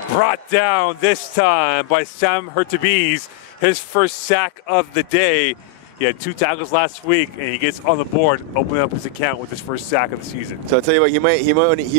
Brought down this time by Sam Hurtubise, his first sack of the day. He had 2 tackles last week, and he gets on the board, opening up his account with his first sack of the season. So I'll tell you what, he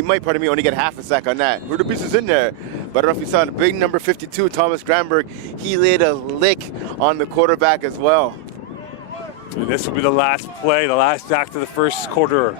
might, pardon me, only get half a sack on that. Hurtubise is in there, but I don't know if you saw the big number 52, Thomas Granberg. He laid a lick on the quarterback as well. And this will be the last play, the last act of the first quarter.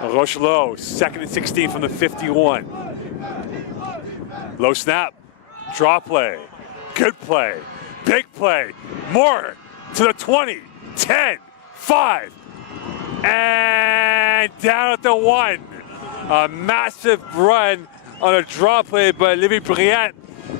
Rochelot, 2nd and 16 from the 51. Low snap, draw play, good play, big play, more to the 20, 10, 5, and down at the 1. A massive run on a draw play by Olivier Briand.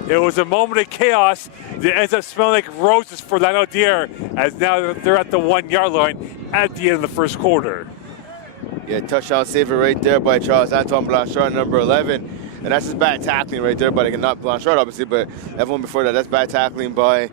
It was a moment of chaos that ends up smelling like roses for Lanaudière, as now they're at the 1 yard line at the end of the first quarter. Yeah, touchdown saver right there by Charles-Antoine Blanchard, number 11. And that's just bad tackling right there, but not Blanchard, obviously, but everyone before that, that's bad tackling by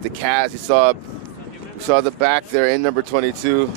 the Cavs. You saw the back there in number 22,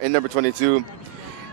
in number 22.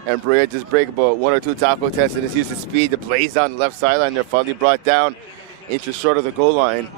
And Brea just break about 1 or 2 tackle attempts and just use the speed to blaze down the left sideline. They're finally brought down inches short of the goal line.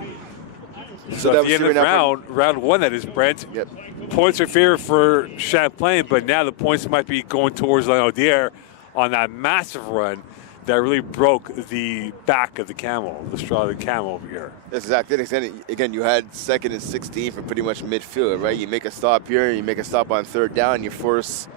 So at the end of round 1, that is, Brent. Yep. Points are favored for Champlain, but now the points might be going towards Lanaudière on that massive run that really broke the back of the camel, the straw of the camel over here. That's exactly it. Again, you had 2nd and 16 from pretty much midfield, right? You make a stop here, you make a stop on 3rd down, you force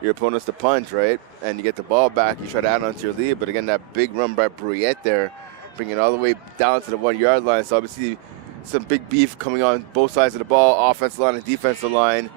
your opponents to punch, right? And you get the ball back, you try to add on to your lead, but again, that big run by Briette there, bringing it all the way down to the 1 yard line. So obviously some big beef coming on both sides of the ball, offensive line and defensive line.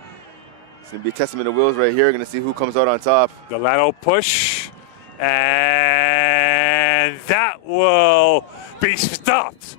It's going to be a testament of wills right here. Going to see who comes out on top. The Lano push, and that will be stopped.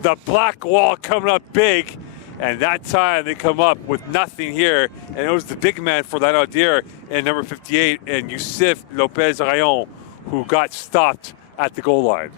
The black wall coming up big, and that time they come up with nothing here, and it was the big man for Lanaudière and number 58, and Yusuf Lopez-Rayon, who got stopped at the goal line.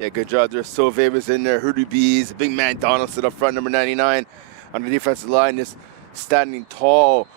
Yeah, good job there. Sauvé was in there. Hurtubise, big man Donaldson up front, number 99 on the defensive line, just standing tall,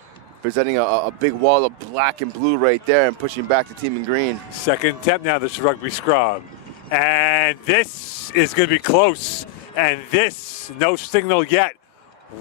presenting a big wall of black and blue right there and pushing back the team in green. Second attempt now, this rugby scrum. And this is going to be close. And this, no signal yet,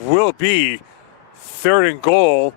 will be 3rd and goal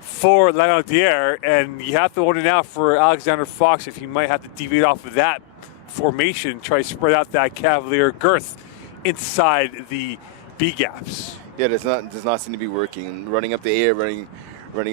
for Lanaudière. And you have to wonder now for Alexander Fox if he might have to deviate off of that formation, try to spread out that Cavalier girth inside the B gaps. Yeah, does not seem to be working. Running up the A, running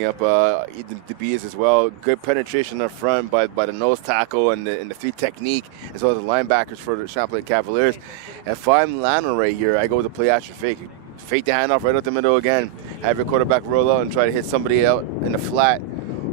up the B's as well. Good penetration up front by the nose tackle and the 3 technique, as well as the linebackers for the Champlain Cavaliers. If I'm Lano right here, I go with the play action fake. Fake the handoff right out the middle again. Have your quarterback roll out and try to hit somebody out in the flat,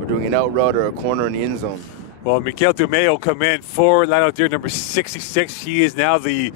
or doing an out route or a corner in the end zone. Well, Mikel Dumais will come in for Lanaudière, number 66. He is now the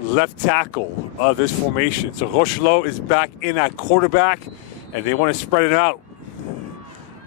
left tackle of this formation. So Rochelot is back in at quarterback, and they want to spread it out.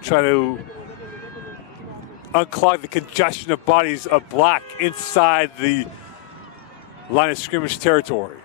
Try to unclog the congestion of bodies of black inside the line of scrimmage territory.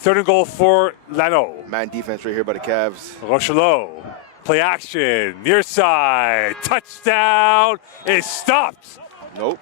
3rd and goal for Lano. Man defense right here by the Cavs. Rochelot. Play action, near side, touchdown, is stopped. Nope.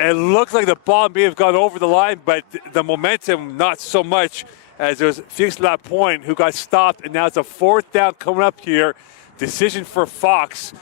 It looked like the ball may have gone over the line, but the momentum not so much, as there was Felix Lapointe who got stopped, and now it's a 4th down coming up here. Decision for Fox,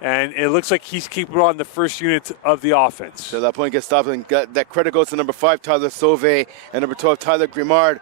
and it looks like he's keeping on the first unit of the offense. So Lapointe gets stopped, and that credit goes to number 5, Tyler Sauvé, and number 12, Tyler Grimard.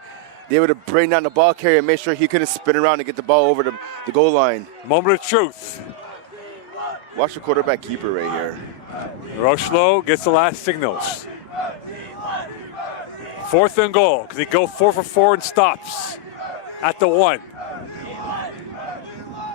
They able to bring down the ball carrier and make sure he couldn't spin around and get the ball over the goal line. Moment of truth. Watch the quarterback keeper right here. Rochelot gets the last signals. 4th and goal, because they go 4 for 4 and stops at the 1.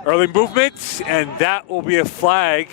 Early movement, and that will be a flag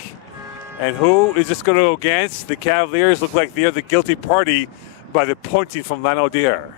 And who is this going to go against? The Cavaliers look like they're the guilty party by the punting from Lanaudière.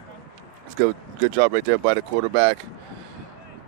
Let's go. Good job right there by the quarterback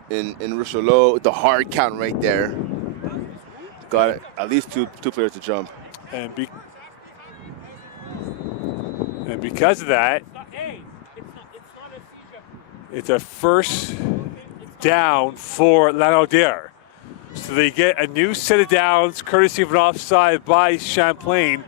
in Richelieu. The hard count right there. Got at least two players to jump. And because of that, it's a first down for Lanaudière. So they get a new set of downs, courtesy of an offside by Champlain.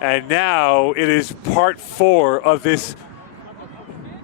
And now it is part 4 of this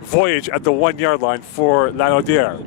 voyage at the 1 yard line for Lanaudière.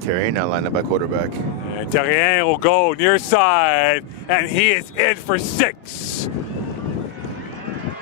Terrien now lined up by quarterback. And Terrien will go near side, and he is in for 6.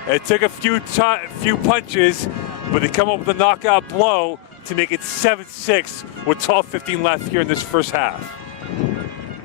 It took a few punches, but they come up with a knockout blow to make it 7-6 with 12:15 left here in this first half.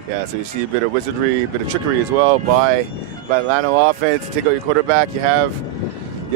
Yeah, so you see a bit of wizardry, a bit of trickery as well by Lano offense. Take out your quarterback, you have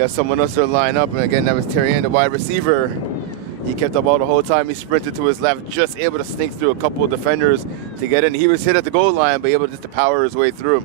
someone else to line up, and again, that was Terrien, the wide receiver. He kept the ball the whole time. He sprinted to his left, just able to sneak through a couple of defenders to get in. He was hit at the goal line, but able just to power his way through.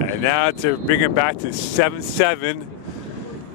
And now to bring it back to 7-7.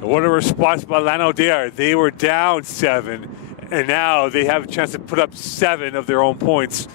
What a response by Lanaudière. They were down 7, and now they have a chance to put up 7 of their own points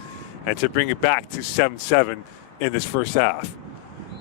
and to bring it back to 7-7 in this first half.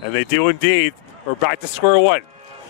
And they do indeed. We're back to square one.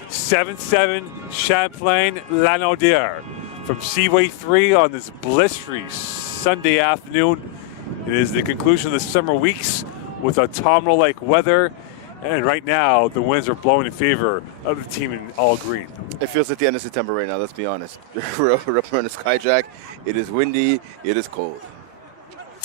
7-7 Champlain Lanaudière. From Seaway 3 on this blistery Sunday afternoon. It is the conclusion of the summer weeks with autumnal-like weather. And right now, the winds are blowing in favor of the team in all green. It feels like the end of September right now, let's be honest. We're up on the Skyjack. It is windy. It is cold.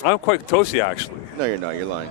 I'm quite toasty, actually. No, you're not. You're lying.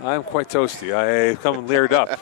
I'm quite toasty. I come layered up.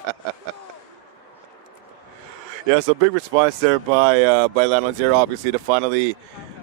Yeah, so big response there by Lanaudière, obviously, to finally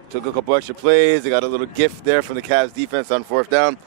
took a couple extra plays. They got a little gift there from the Cavs defense on 4th down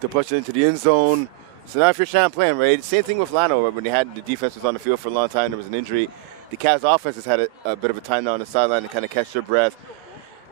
to push it into the end zone. So now if you're Champlain, right, same thing with Lano. When they had the defense was on the field for a long time, there was an injury. The Cavs offense has had a bit of a time now on the sideline to kind of catch their breath.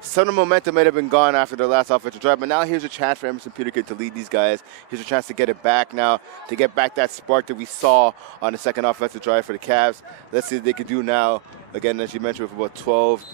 Some of the momentum might have been gone after their last offensive drive, but now here's a chance for Emerson Peterkin to lead these guys. Here's a chance to get it back now, to get back that spark that we saw on the second offensive drive for the Cavs. Let's see what they can do now. Again, as you mentioned, with about 12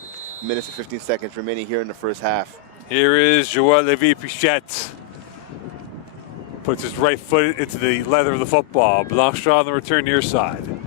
minutes and 15 seconds remaining here in the first half. Here is Joël Lévy-Pichette. Puts his right foot into the leather of the football. Blanchard on the return near side.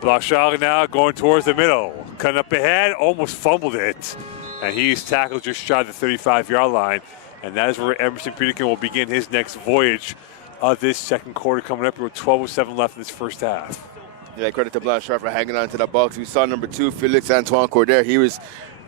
Blanchard now going towards the middle. Cutting up ahead, almost fumbled it. And he's tackled just shy of the 35-yard line. And that is where Emerson Peterkin will begin his next voyage of this second quarter coming up here with 12:07 left in this first half. Yeah, credit to Blanchard for hanging on to that ball. We saw number 2, Felix Antoine Cordaire. He was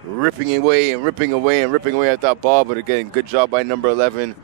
ripping away and ripping away and ripping away at that ball. But again, good job by number 11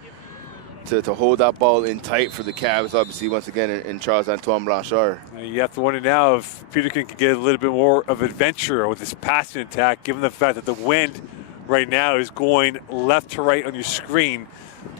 to hold that ball in tight for the Cavs, obviously, once again, in Charles-Antoine Blanchard. You have to wonder now if Peterkin can get a little bit more of adventure with this passing attack, given the fact that the wind right now is going left to right on your screen.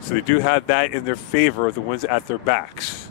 So they do have that in their favor, the wind's at their backs.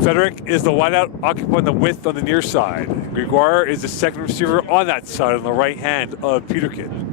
Frederick is the wideout, occupying the width on the near side. Gregoire is the second receiver on that side, on the right hand of Peterkin.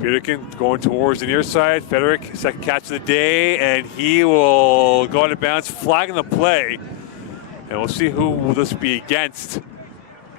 Peterkin going towards the near side. Frederick, second catch of the day, and he will go out of bounds, flagging the play. And we'll see who will this be against.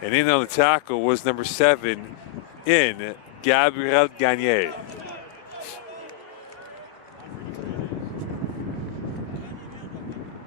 And in on the tackle was number 7 in Gabriel Gagné.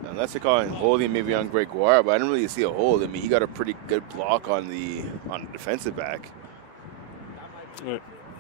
Unless they call him holding maybe on Gregoire, but I didn't really see a hold. I mean, he got a pretty good block on the defensive back.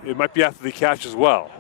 It might be after the catch as well.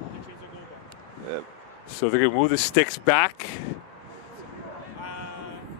Yep. So they're going to move the sticks back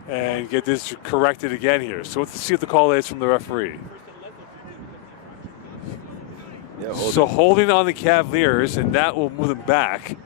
and get this corrected again here. So let's see what the call is from the referee. Yeah, holding on the Cavaliers, and that will move them back.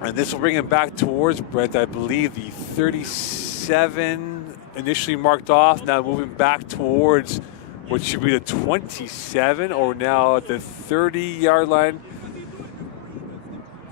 And this will bring him back towards Brent, I believe, the 37 initially marked off, now moving back towards what should be the 27, or now at the 30-yard line,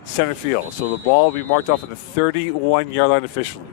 center field. So the ball will be marked off at the 31-yard line officially.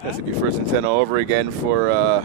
Has to be 1st and 10 all over again for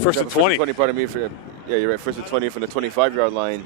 First and 20. Pardon me, for Yeah, you're right. First and 20 from the 25-yard line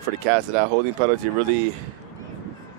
for the Cats. That holding penalty really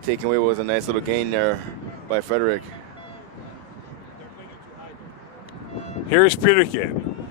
taking away what was a nice little gain there by Frederick. Here's Peterkin.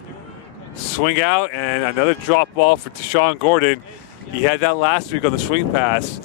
Swing out and another drop ball for Deshaun Gordon. He had that last week on the swing pass.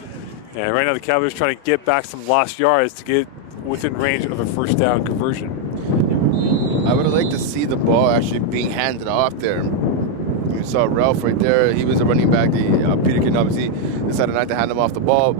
And right now the Cavaliers trying to get back some lost yards to get within range of a first down conversion. I would have liked to see the ball actually being handed off there. You saw Ralph right there. He was a running back. Peterkin obviously decided not to hand him off the ball.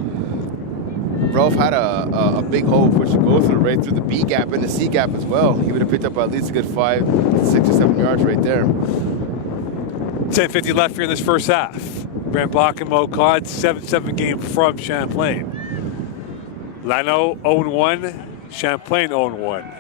Ralph had a big hole which to go through right through the B gap and the C gap as well. He would have picked up at least a good 5, 6 or 7 yards right there. 10:50 left here in this first half. Brent Bach and Mo Khan, 7-7 game from Champlain. Lano 0-1, Champlain 0-1.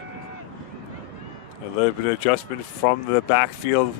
A little bit of adjustment from the backfield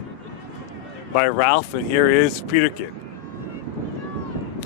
by Ralph, and here is Peterkin.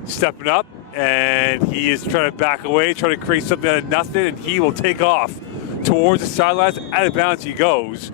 Stepping up, and he is trying to back away, trying to create something out of nothing, and he will take off towards the sidelines. Out of bounds he goes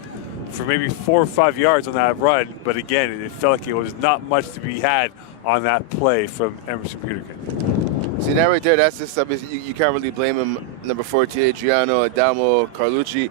for maybe 4 or 5 yards on that run, but again, it felt like it was not much to be had on that play from Emerson Peterkin. See, that right there, that's just, I mean, you can't really blame him. Number 14, Adriano Adamo Carlucci,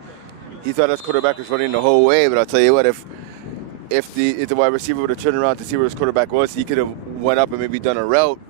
he thought his quarterback was running the whole way, but I'll tell you what, if the wide receiver would have turned around to see where his quarterback was, he could have went up and maybe done a route,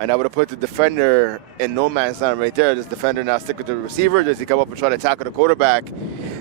and I would have put the defender in no man's land right there. Does the defender now stick with the receiver? Does he come up and try to tackle the quarterback?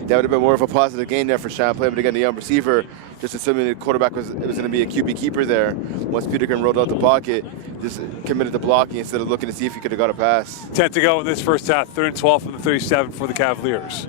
That would have been more of a positive gain there for Champlain, but again, the young receiver, just assuming the quarterback was going to be a QB keeper there. Once Peterkin rolled out the pocket, just committed to blocking instead of looking to see if he could have got a pass. 10 to go in this first half, 3rd and 12 from the 37 for the Cavaliers.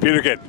Peterkin,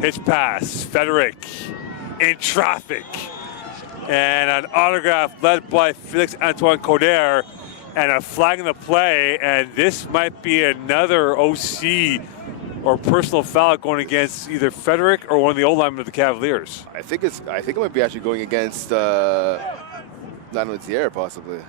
hitch pass, Frederick in traffic, and an autograph led by Felix Antoine Coder, and a flag in the play, and this might be another OC or personal foul going against either Frederick or one of the old linemen of the Cavaliers. I think it might be actually going against Lanaudière possibly.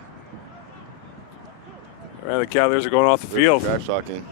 Right, the Cavaliers are going off the field. Trash talking.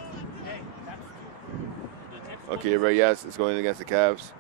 Okay, you're right. Yes, it's going against the Cavs.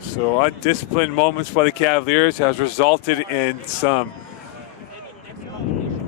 So undisciplined moments by the Cavaliers has resulted in some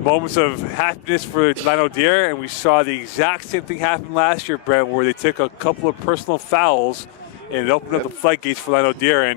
moments of happiness for Lanaudière, and we saw the exact same thing happen last year, Brent, where they took a couple of personal fouls and it opened up the floodgates for Lanaudière,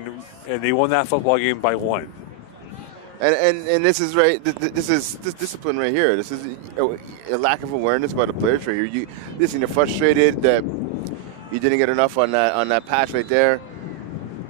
and they won that football game by 1. And this is right. This discipline right here. This is a lack of awareness by the players right here. You're frustrated that you didn't get enough on that pass right there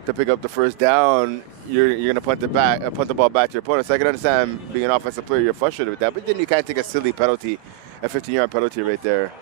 to pick up the first down. You're gonna punt the ball back to your opponent. So I can understand being an offensive player, you're frustrated with that, but then you can't take a silly penalty, a 15-yard penalty right there.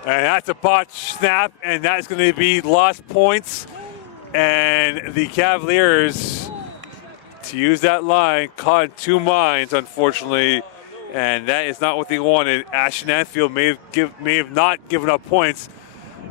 And that's a botch snap, and that's going to be lost points. And the Cavaliers, to use that line, caught in 2 minds, unfortunately, and that is not what they wanted. Ashton Anfield may have not given up points,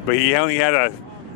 but he only had a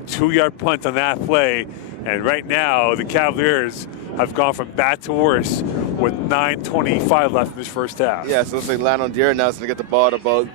2-yard punt on that play. And right now, the Cavaliers have gone from bad to worse with 9:25 left in this first half. Yeah, so it looks like Lanaudière now is going to get the ball at about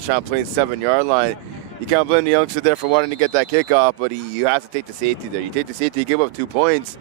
Champlain's 7-yard line. You can't blame the youngster there for wanting to get that kickoff, but you have to take the safety there. You take the safety, you give up 2 points,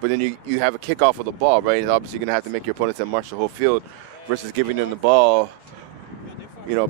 but then you have a kickoff with the ball, right? And obviously you're going to have to make your opponents and march the whole field versus giving them the ball,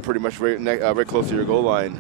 pretty much right close to your goal line.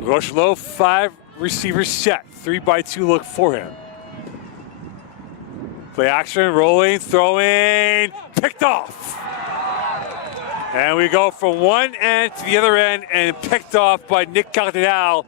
Rochelot, 5 receivers set. 3-by-2 look for him. Play action, rolling, throwing, picked off. And we go from one end to the other end and picked off by Nick Cardinal.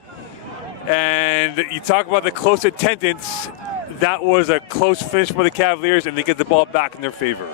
And you talk about the close attendance. That was a close finish for the Cavaliers, and they get the ball back in their favor.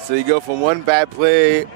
So you go from one bad play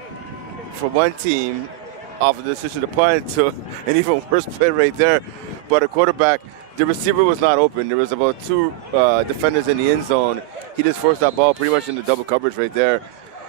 for one team off of the decision to punt to an even worse play right there. But a quarterback, the receiver was not open. There was about 2 defenders in the end zone. He just forced that ball pretty much into double coverage right there.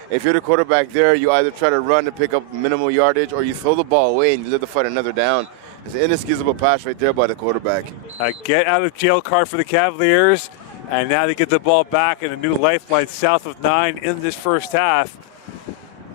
If you're the quarterback there, you either try to run to pick up minimal yardage or you throw the ball away and you live to fight another down. It's an inexcusable pass right there by the quarterback. A get out of jail card for the Cavaliers. And now they get the ball back in a new lifeline south of 9 in this first half.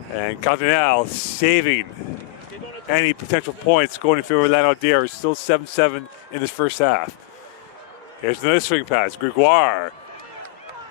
And Cardinal saving any potential points going in favor of Lanaudière. It's still 7-7 in this first half. Here's another swing pass. Gregoire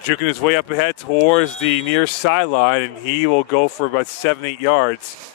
juking his way up ahead towards the near sideline, and he will go for about 7-8 yards.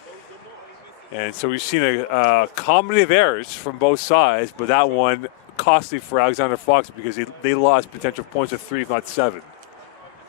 And so we've seen a comedy of errors from both sides, but that one costly for Alexander Fox because they lost potential points of 3, if not 7.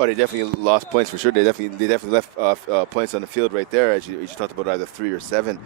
Oh, they definitely lost points for sure. They definitely left points on the field right there, as you talked about, either 3 or 7.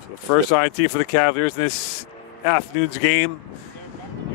So the first INT for the Cavaliers in this afternoon's game.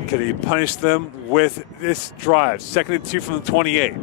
Can he punish them with this drive? 2nd and 2 from the 28.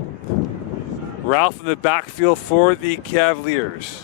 Ralph in the backfield for the Cavaliers.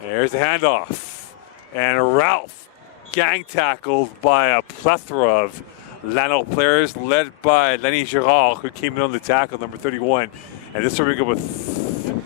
There's the handoff. And Ralph gang tackled by a plethora of Lano players, led by Lenny Girard, who came in on the tackle, number 31. And this will be good with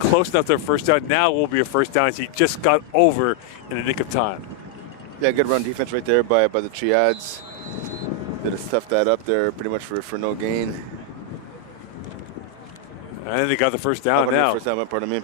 close enough to a first down. Now will be a first down as he just got over in the nick of time. Yeah, good run defense right there by the triads. They just stuffed that up there pretty much for no gain. And they got the first down now. First down, pardon me.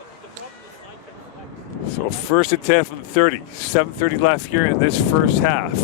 So 1st and 10 from the 30. 7:30 left here in this first half.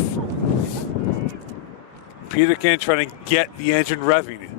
Peterkin trying to get the engine revving.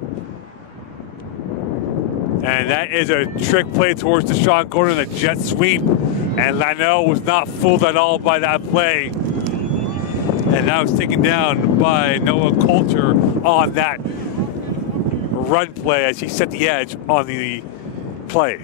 And that is a trick play towards Deshaun Gordon, a jet sweep. And Lano was not fooled at all by that play. And now it's taken down by Noah Coulter on that run play as he set the edge on the play.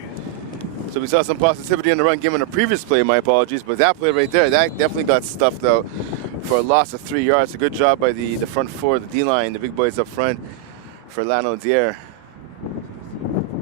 So we saw some positivity in the run game in the previous play, my apologies, but that play right there, that definitely got stuffed out for a loss of 3 yards. A good job by the front four, the D-line, the big boys up front for Lanaudière.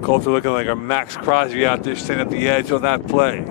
Coulter looking like a Max Crosby out there standing at the edge on that play.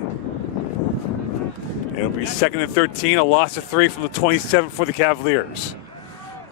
It'll be 2nd and 13, a loss of 3 from the 27 for the Cavaliers.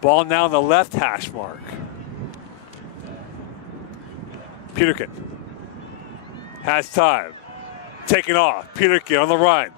Ball now on the left hash mark. Peterkin has time. Taking off. Peterkin on the run.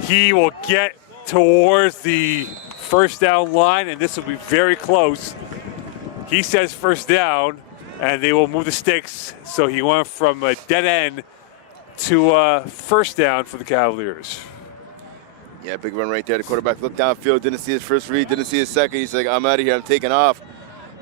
He will get towards the first down line, and this will be very close. He says first down, and they will move the sticks. So he went from a dead end to first down for the Cavaliers. Yeah, big run right there. The quarterback looked downfield, didn't see his first read, didn't see his second. He's like, I'm out of here, I'm taking off.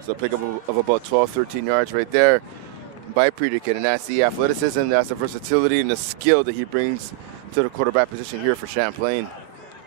So pick up of about 12, 13 yards right there by Peterkin. And that's the athleticism, that's the versatility and the skill that he brings to the quarterback position here for Champlain.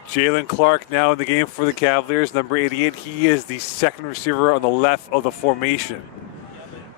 Jalen Clark now in the game for the Cavaliers, number 88. He is the second receiver on the left of the formation.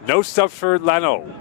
No subs for Lano.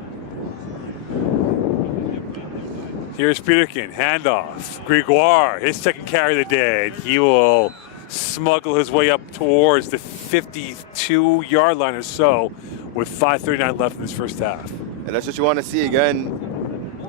Here's Peterkin, handoff. Gregoire, his second carry of the day. He will smuggle his way up towards the 52-yard line or so with 5:39 left in this first half. And that's what you want to see again.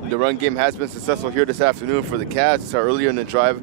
The run game has been successful here this afternoon for the Cavs. So earlier in the drive,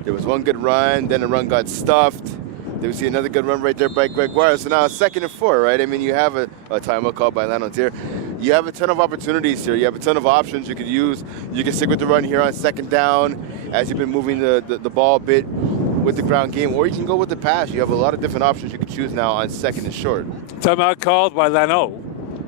there was one good run, then the run got stuffed. Then we see another good run right there by Gregoire. So now it's 2nd and 4, right? I mean, you have a timeout called by Lanaudière. You have a ton of opportunities here. You have a ton of options you could use. You can stick with the run here on 2nd down as you've been moving the ball a bit with the ground game, or you can go with the pass. You have a lot of different options you can choose now on 2nd and short. Timeout called by Lano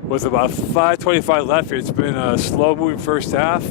with about 5:25 left here. It's been a slow-moving first half.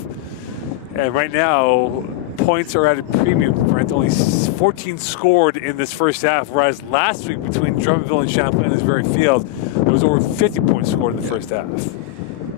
And right now, points are at a premium. Brent, only 14 scored in this first half, whereas last week between Drummondville and Champlain in this very field, there was over 50 points scored in the first half.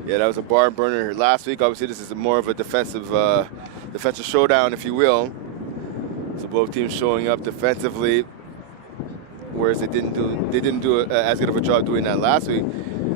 Yeah, that was a barn burner last week. Obviously, this is more of a defensive showdown, if you will. So both teams showing up defensively, whereas they didn't do as good of a job doing that last week.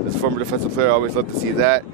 As a former defensive player, I always love to see that.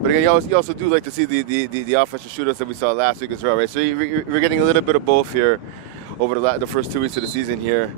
But again, you also do like to see the offensive shootouts that we saw last week as well, right? So we're getting a little bit of both here over the first 2 weeks of the season here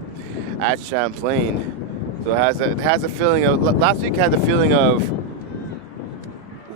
at Champlain. So it has a feeling of, last week had the feeling of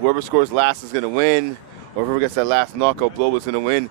whoever scores last is going to win, or whoever gets that last knockout blow is going to win.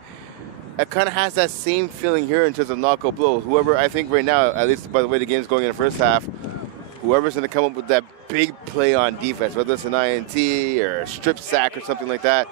It kind of has that same feeling here in terms of knockout blow. Whoever, I think right now, at least by the way the game's going in the first half, whoever's going to come up with that big play on defense, whether it's an INT or a strip sack or something like that,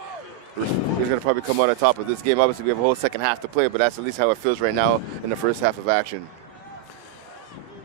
is going to probably come out on top of this game. Obviously, we have a whole second half to play, but that's at least how it feels right now in the first half of action.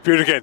Peterkin,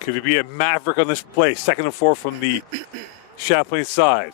could it be a maverick on this play? 2nd and 4 from the Champlain side.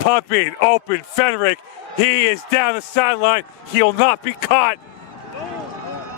pumping, open, Frederick. He is down the sideline. He'll not be caught.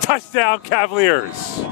Touchdown, Cavaliers.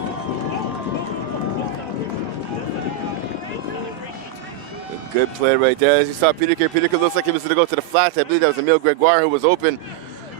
Good play right there. As you saw Peter looks like he was going to go to the flats. I believe that was Emile Gregoire who was open.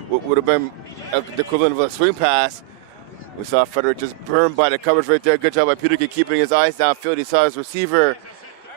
Would have been the equivalent of a swing pass. We saw Frederick just burned by the coverage right there. Good job by Peter keeping his eyes downfield. He saw his receiver,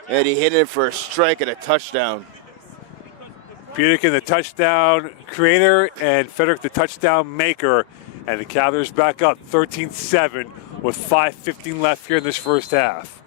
and he hit it for a strike and a touchdown. Peterkin, the touchdown creator, and Frederick, the touchdown maker. And the Cavaliers back up 13-7 with 5:15 left here in this first half.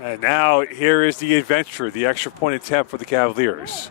And now here is the adventure, the extra point attempt for the Cavaliers.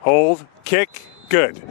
Hold, kick, good.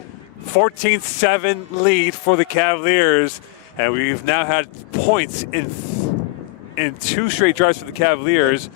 14-7 lead for the Cavaliers, and we've now had points in 2 straight drives for the Cavaliers.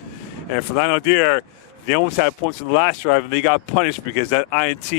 And for Lanaudière, they almost had points in the last drive, and they got punished because that INT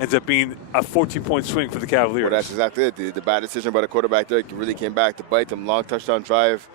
ends up being a 14-point swing for the Cavaliers. Well, that's exactly it. The bad decision by the quarterback there really came back to bite them. Long touchdown drive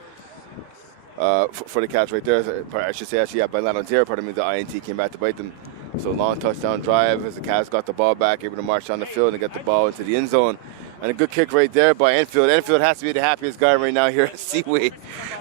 for the Cavs right there. I should say, actually, yeah, by Lanaudière, pardon me, the INT came back to bite them. So long touchdown drive as the Cavs got the ball back, able to march down the field and get the ball into the end zone. And a good kick right there by Enfield. Enfield has to be the happiest guy right now here at Seaway.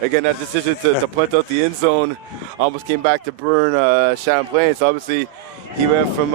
Again, that decision to punt out the end zone almost came back to burn Champlain. So obviously he went from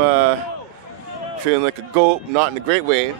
feeling like a goat, not in a great way,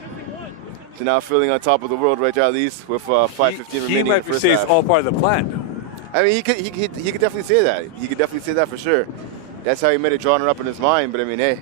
to now feeling on top of the world right there at least with 5:15 remaining in the first half. He might say it's all part of the plan. I mean, he could definitely say that. He could definitely say that for sure. That's how he made it drawn up in his mind. But I mean, hey,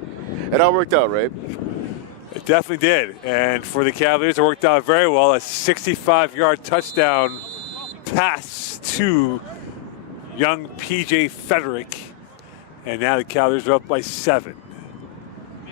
it all worked out, right? It definitely did. And for the Cavaliers, it worked out very well. A 65-yard touchdown pass to young P.J. Frederick. And now the Cavaliers are up by 7.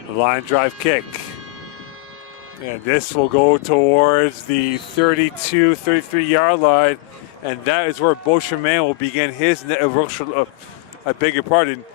The line drive kick. And this will go towards the 32, 33-yard line. And that is where Beauchemin will begin his, I beg your pardon,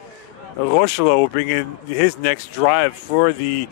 Rochela will bring in his next drive for the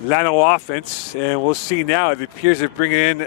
Lano offense, and we'll see now. It appears they're bringing in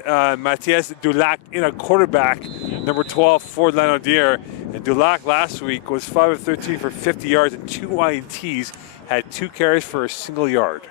Mathias Dulac in a quarterback, number 12 for Lanaudière. And Dulac last week was 5 of 13 for 50 yards and 2 INTs, had 2 carries for a single yard.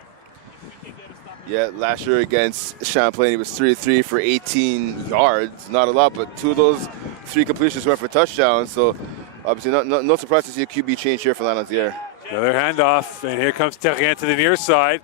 Yeah, last year against Champlain, he was 3-3 for 18 yards. Not a lot, but 2 of those 3 completions went for touchdowns. So obviously no surprise to see a QB change here for Lanaudière. Another handoff, and here comes Terrien to the near side.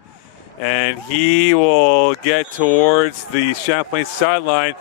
And he will get towards the Champlain sideline.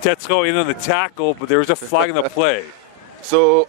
Tetro in on the tackle, but there was a flag in the play. So,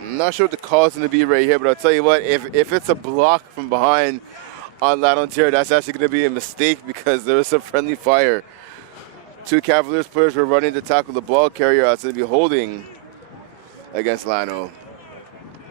I'm not sure what the call is going to be right here, but I'll tell you what, if it's a block from behind on Lanaudière, that's actually going to be a mistake because there was some friendly fire. 2 Cavaliers players were running to tackle the ball carrier. That's going to be holding against Lano.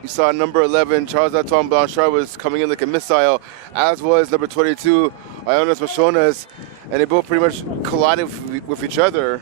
You saw number 11, Charles-Antoine Blanchard, was coming in like a missile, as was number 22, Ionas Machonas, and they both pretty much collided with each other.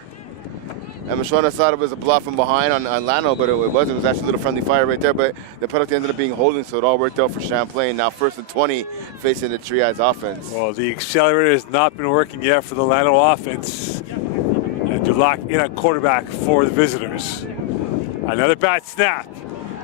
And Machonas thought it was a block from behind on Lano, but it wasn't. It was actually a little friendly fire right there, but the penalty ended up being holding, so it all worked out for Champlain. Now 1st and 20 facing the Triads offense. Well, the accelerator has not been working yet for the Lano offense. And Dulac in at quarterback for the visitors. Another bad snap.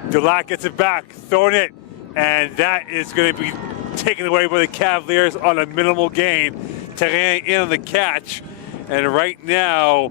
Dulac gets it back, throwing it, and that is going to be taken away by the Cavaliers on a minimal gain. Terrien in on the catch, and right now,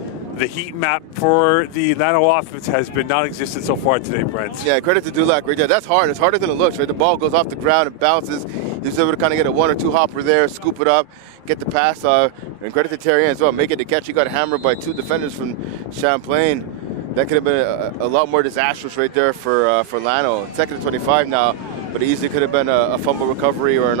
the heat map for the Lano offense has been non-existent so far today, Brent. Yeah, credit to Dulac right there. That's hard. It's harder than it looks, right? The ball goes off the ground and bounces. He's able to kind of get a 1 or 2 hopper there, scoop it up, get the pass off, and credit to Terrien as well. Making the catch. He got hammered by 2 defenders from Champlain. That could have been a lot more disastrous right there for Lano. 2nd and 25 now, but it easily could have been a fumble recovery or an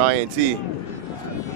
INT.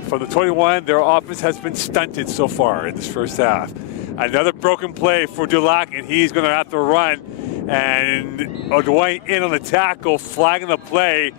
From the 21, their offense has been stunted so far in this first half. Another broken play for Dulac, and he's going to have to run. And O'Dwayne in on the tackle, flagging the play.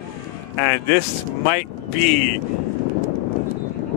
And this might be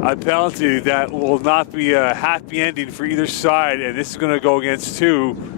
a penalty that will not be a happy ending for either side. And this is going to go against 2.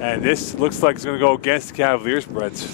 And this looks like it's going to go against the Cavaliers, Brent.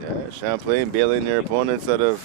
Yeah, Champlain bailing their opponents out of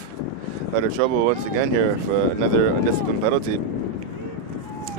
trouble once again here for another undisciplined penalty.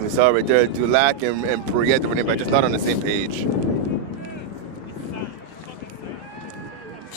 We saw right there Dulac and Poirier, the running back, just not on the same page.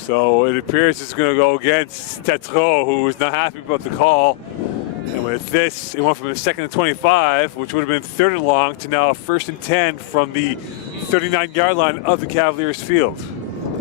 So it appears it's going to go against Tetreault, who was not happy about the call. And with this, it went from a 2nd and 25, which would have been 3rd and long, to now a 1st and 10 from the 39-yard line of the Cavaliers field.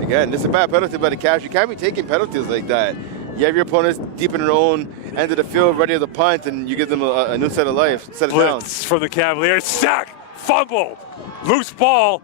Again, this is a bad penalty by the Cavs. You can't be taking penalties like that. You have your opponents deep in their own end of the field, ready to punt, and you give them a new set of life, set of downs. Blitz from the Cavaliers. Sack, fumble, loose ball,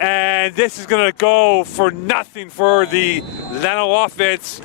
and this is going to go for nothing for the Lano offense,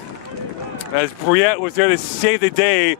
as Briette was there to save the day,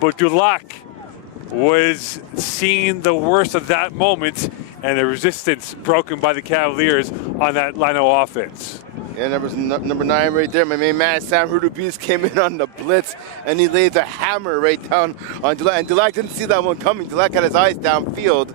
but Dulac was seeing the worst of that moment, and the resistance broken by the Cavaliers on that Lano offense. And number 9 right there, my main man, Sam Hurtubise, came in on the blitz, and he laid the hammer right down on Dulac. And Dulac didn't see that one coming. Dulac had his eyes downfield,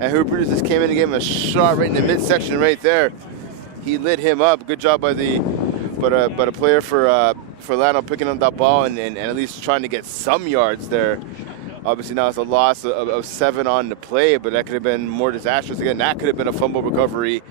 and Hurtubise just came in and gave him a shot right in the midsection right there. He lit him up. Good job by the player for Lano picking up that ball and at least trying to get some yards there. Obviously now it's a loss of 7 on the play, but that could have been more disastrous. Again, that could have been a fumble recovery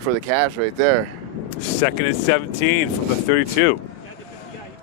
for the Cavs right there. 2nd and 17 from the 32.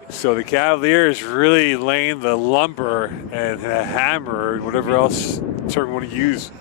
So the Cavaliers really laying the lumber and the hammer and whatever else term you want to use.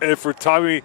And for Tommy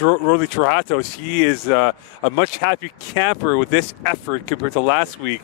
Rolly Trahatos, he is a much happier camper with this effort compared to last week,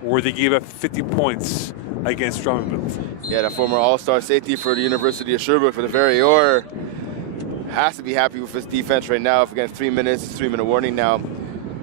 where they gave up 50 points against Drummondville. Yeah, the former all-star safety for the University of Sherbrooke for the Verrier has to be happy with his defense right now. If again, 3 minutes, 3-minute warning now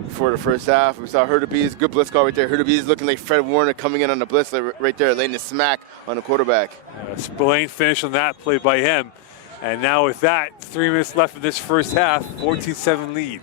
for the first half. We saw Hurtubise, good blitz call right there. Hurtubise looking like Fred Warner coming in on the blitz right there, laying the smack on the quarterback. Spillane finish on that play by him. And now with that, 3 minutes left in this first half, 14-7 lead.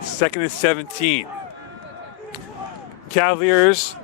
2nd and 17. Cavaliers,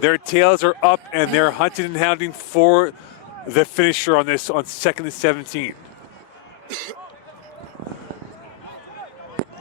their tails are up and they're hunting and hounding for the finisher on this on 2nd and 17.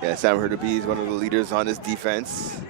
Yeah, Sam Hurtubise is one of the leaders on this defense.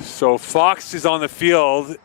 So Fox is on the field.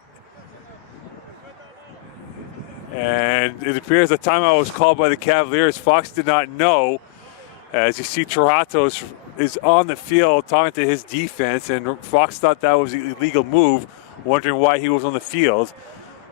And it appears the timeout was called by the Cavaliers. Fox did not know. As you see, Trahatos is on the field talking to his defense, and Fox thought that was an illegal move, wondering why he was on the field.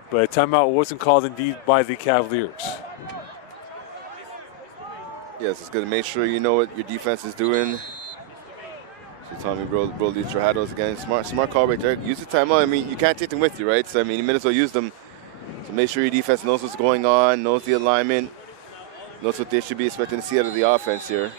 But a timeout wasn't called indeed by the Cavaliers. Yes, it's good to make sure you know what your defense is doing. So Tommy Brody Trahatos again, smart call right there. Use the timeout. I mean, you can't take them with you, right? So I mean, you might as well use them. So make sure your defense knows what's going on, knows the alignment, knows what they should be expecting to see out of the offense here.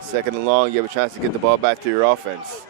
2nd and long, you have a chance to get the ball back to your offense.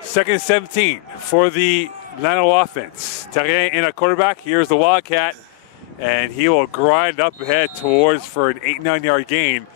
2nd and 17 for the Lano offense. Terrien in a quarterback. Here's the Wildcat, and he will grind up ahead towards for an 8-9-yard gain.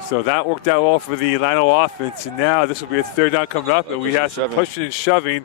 So that worked out well for the Lano offense, and now this will be a 3rd down coming up, and we have some pushing and shoving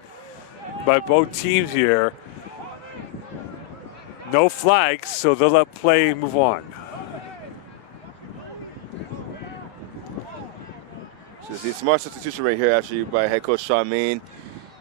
by both teams here. No flags, so they'll let play move on. So it's a smart substitution right here, actually, by head coach Sean Main.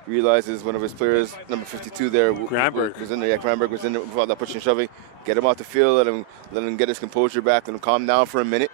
Realizes one of his players, number 52 there, Granberg was in there. Yeah, Granberg was in there with all that pushing and shoving. Get him off the field, let him get his composure back, let him calm down for a minute.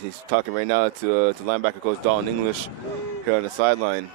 He's talking right now to linebacker coach Dalton English here on the sideline.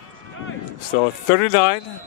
So 39.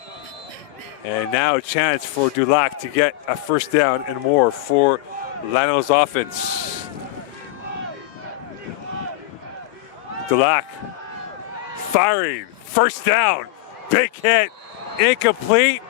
And now a chance for Dulac to get a 1st down and more for Lano's offense. Dulac firing, 1st down, big hit, incomplete.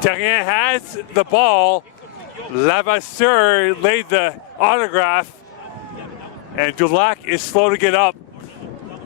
Terrien has the ball. Lavasseur laid the autograph, and Dulac is slow to get up.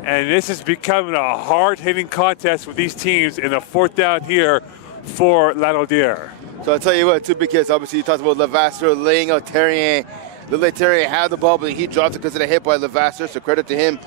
And this is becoming a hard-hitting contest with these teams in a 4th down here for Lanaudière. So I'll tell you what, too, because obviously you talked about Levasseur laying out Terrien. Terrien had the ball, but he dropped it because of the hit by Levasseur, so credit to him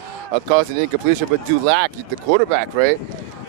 causing an incompletion. But Dulac, the quarterback, right,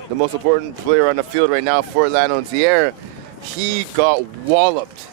the most important player on the field right now for Lanaudière, he got walloped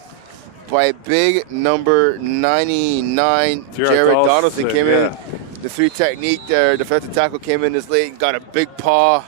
by big number 99, Jared Donaldson came in. The 3 technique there, defensive tackle came in this late, got a big paw,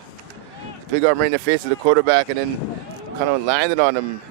big arm right in the face of the quarterback, and then kind of landed on him.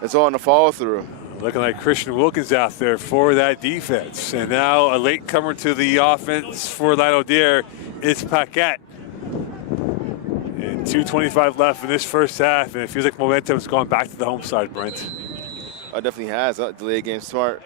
It's all on the follow through. Looking like Christian Wilkins out there for that defense. And now a late comer to the offense for Lanaudière is Paquette. And 2:25 left in this first half, and it feels like momentum's gone back to the home side, Brent. It definitely has. Delay game smart.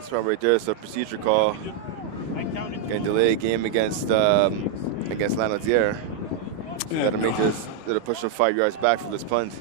Smart right there. So procedure call. Getting delay game against Lanaudière. So that'll push them 5 yards back from this punt.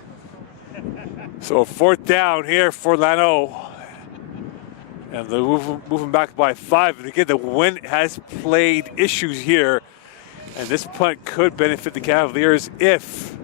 So 4th down here for Lano. And they're moving back by 5. And again, the wind has played issues here. And this punt could benefit the Cavaliers if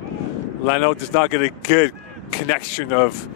Lano does not get a good connection of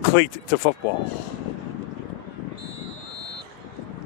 cleat to football.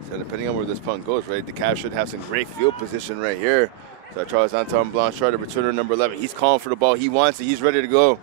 So depending on where this punt goes, right, the Cavs should have some great field position right here. So Charles Anton Blanchard, the returner number 11, he's calling for the ball. He wants it. He's ready to go.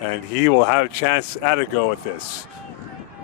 And he will have a chance at a go at this.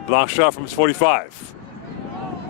Blanchard from his 45.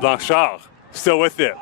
Blanchard still with it.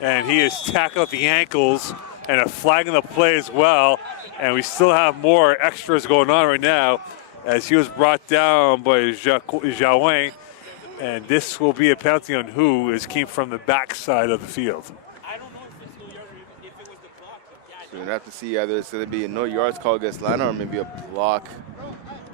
And he is tackled at the ankles and a flag on the play as well. And we still have more extras going on right now as he was brought down by Jaouin. And this will be a penalty on who is came from the backside of the field. I don't know if it's no yards or if it was the block. So we're going to have to see either it's going to be a no yards call against Lana or maybe a block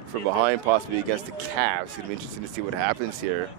from behind, possibly against the Cavs. It's going to be interesting to see what happens here.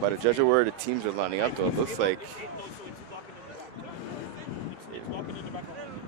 By the judge of where the teams are lining up, though, it looks like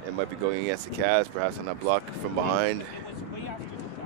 it might be going against the Cavs, perhaps on a block from behind.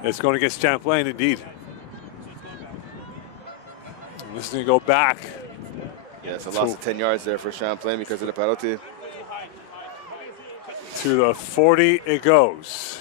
It's going against Champlain, indeed. This is going to go back. Yeah, it's a loss of 10 yards there for Champlain because of the penalty. To the 40 it goes.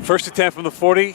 First attempt from the 40.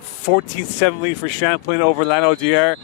14-7 lead for Champlain over Lanaudière.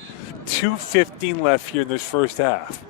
2:15 left here in this first half.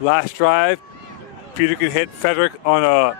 Last drive, Peterkin hit Frederick on a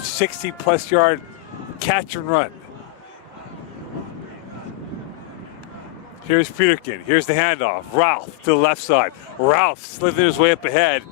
60-plus yard catch and run. Here's Peterkin. Here's the handoff. Ralph to the left side. Ralph slithers his way up ahead,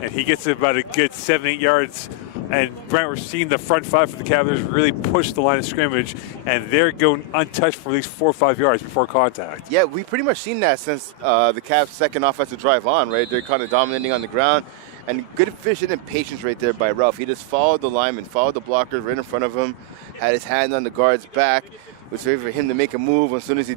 and he gets about a good 7-8 yards. And Brent, we're seeing the front 5 for the Cavaliers really push the line of scrimmage, and they're going untouched for at least 4 or 5 yards before contact. Yeah, we've pretty much seen that since the Cavs' second offensive drive on, right? They're kind of dominating on the ground. And good vision and patience right there by Ralph. He just followed the lineman, followed the blockers right in front of him, had his hand on the guard's back. It was ready for him to make a move. As soon as he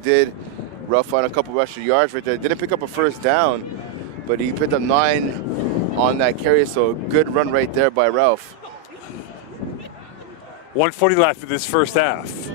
did, Ralph found a couple extra yards right there. Didn't pick up a first down, but he picked up 9 on that carry, so a good run right there by Ralph. 1:40 left in this first half.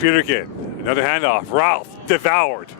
Peterkin, another handoff. Ralph devoured,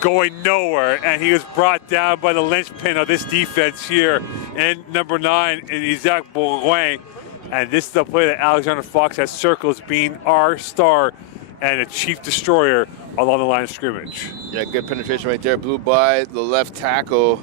going nowhere, and he was brought down by the linchpin of this defense here, and number 9, Isaac Bourgoin. And this is the play that Alexander Fox has circled as being our star and a chief destroyer along the line of scrimmage. Yeah, good penetration right there. Blew by the left tackle.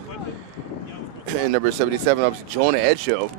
And number 77, obviously Jonah Edshow,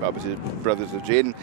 obviously brothers of Jaden.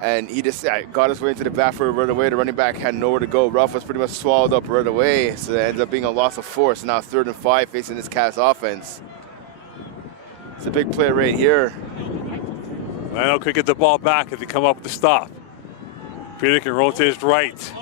And he just got his way into the backfield right away. The running back had nowhere to go. Ralph was pretty much swallowed up right away. So it ends up being a loss of 4. So now 3rd and 5 facing this Cavs offense. It's a big play right here. Lano could get the ball back if they come up with the stop. Peterkin rolls to his right,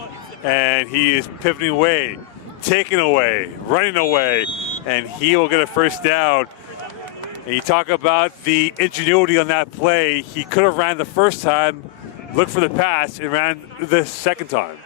and he is pivoting away, taking away, running away, and he will get a first down. And you talk about the ingenuity on that play. He could have ran the first time, looked for the pass, and ran the second time.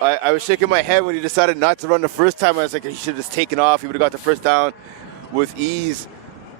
I was shaking my head when he decided not to run the first time. I was like, he should have just taken off. He would have got the first down with ease.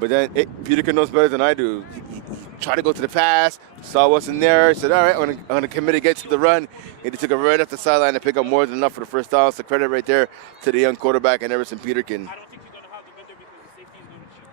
But then Peterkin knows better than I do. He tried to go to the pass, saw what's in there, said, all right, I'm going to commit to get to the run. And he took it right off the sideline to pick up more than enough for the first down. So credit right there to the young quarterback and Everson Peterkin.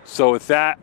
So with that,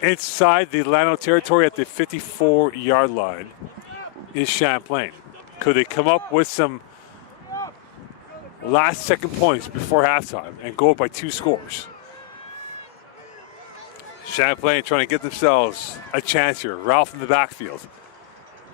inside the Lano territory at the 54-yard line is Champlain. Could they come up with some last-second points before halftime and go up by 2 scores? Champlain trying to get themselves a chance here. Ralph in the backfield.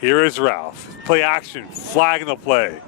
Here is Ralph. Play action, flag in the play.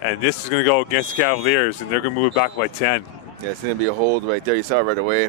And this is going to go against the Cavaliers, and they're going to move it back by 10. Yeah, it's going to be a hold right there. You saw it right away.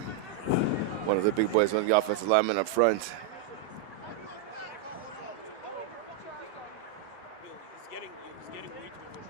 One of the big boys, one of the offensive linemen up front.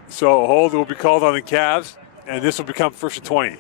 So a hold will be called on the Cavs, and this will become 1st and 20.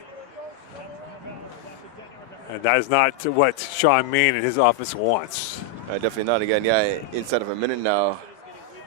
And that is not what Sean Main and his offense wants. Definitely not. Again, yeah, inside of a minute now,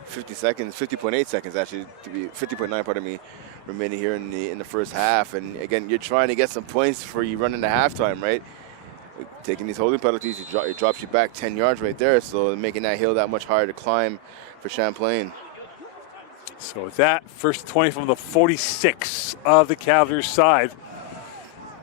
50 seconds, 50.8 seconds actually, to be 50.9, pardon me, remaining here in the first half. And again, you're trying to get some points before you run into halftime, right? Taking these holding penalties, it drops you back 10 yards right there, so making that hill that much higher to climb for Champlain. So with that, 1st and 20 from the 46 of the Cavaliers side.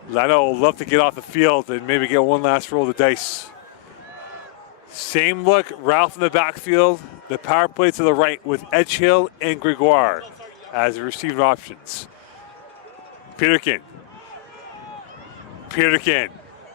Lano will love to get off the field and maybe get one last roll of the dice. Same look, Ralph in the backfield. The power play to the right with Edgehill and Gregoire as the receiving options. Peterkin.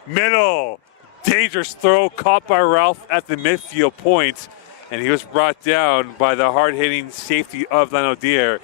Middle. Dangerous throw caught by Ralph at the midfield point. And he was brought down by the hard-hitting safety of Lanaudière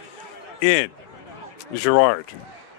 in Girard.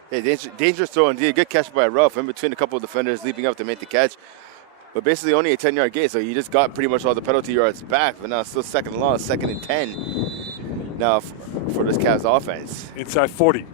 Yeah, dangerous throw indeed. Good catch by Ralph in between a couple of defenders leaping up to make the catch. But basically only a 10-yard gain, so you just got pretty much all the penalty yards back. But now still second and long, 2nd and 10 now for this Cavs offense. Inside 40.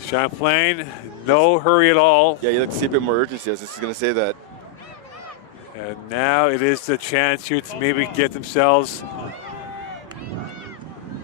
Champlain, no hurry at all. Yeah, you look to see a bit more urgency. I was just going to say that. And now it is the chance here to maybe get themselves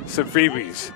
some freebies.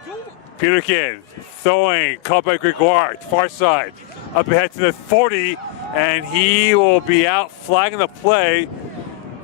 Peterkin throwing, caught by Gregoire, far side, up ahead to the 40, and he will be out flagging the play.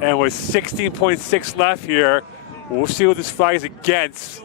And with 16.6 left here, we'll see what this flag is against.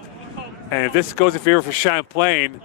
And if this goes in favor for Champlain,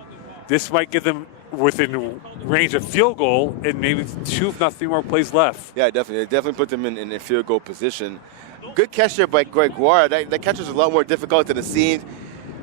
this might get them within range of field goal and maybe 2, if not 3 more plays left. Yeah, definitely. It definitely put them in a field goal position. Good catch there by Gregoire. That catch was a lot more difficult than it seemed.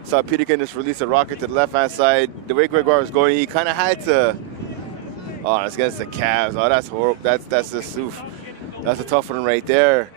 Saw Peterkin just release a rocket to the left-hand side. The way Gregoire was going, he kind of had to. Oh, it's against the Cavs. Oh, that's horrible. That's just oof. That's a tough one right there.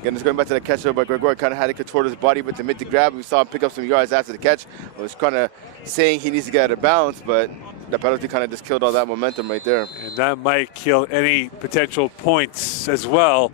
Again, just going back to the catch there by Gregoire, kind of had to contort his body, but to make the grab, we saw him pick up some yards after the catch. I was kind of saying he needs to get out of bounds, but the penalty kind of just killed all that momentum right there. And that might kill any potential points as well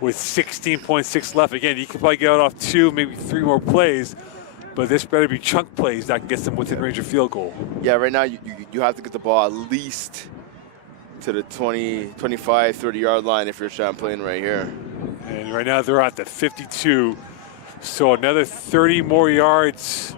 with 16.6 left. Again, you could probably get out off 2, maybe 3 more plays, but this better be chunk plays that can get them within range of field goal. Yeah, right now you have to get the ball at least to the 20, 25, 30-yard line if you're Champlain right here. And right now they're at the 52, so another 30 more yards,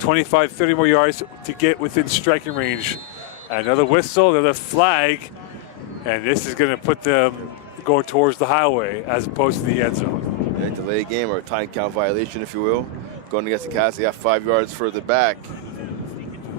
25, 30 more yards to get within striking range. Another whistle, another flag, and this is going to put them going towards the highway as opposed to the end zone. Yeah, delay game or time count violation, if you will. Going against the Cavs, they have 5 yards further back.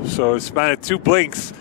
So it's span of 2 blinks.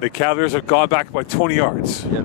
The Cavaliers have gone back by 20 yards. Yep.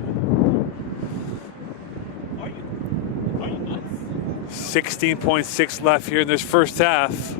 16.6 left here in this first half.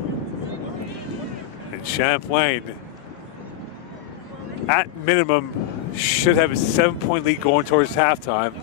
And Champlain, at minimum, should have a 7-point lead going towards halftime.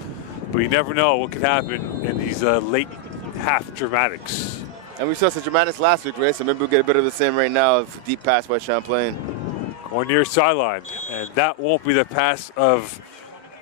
But you never know what could happen in these late half dramatics. And we saw some dramatics last week, right? So maybe we'll get a bit of the same right now. Deep pass by Champlain. Going near sideline. And that won't be the pass of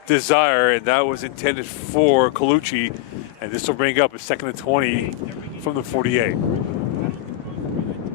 desire. And that was intended for Colucci. And this will bring up a 2nd and 20 from the 48.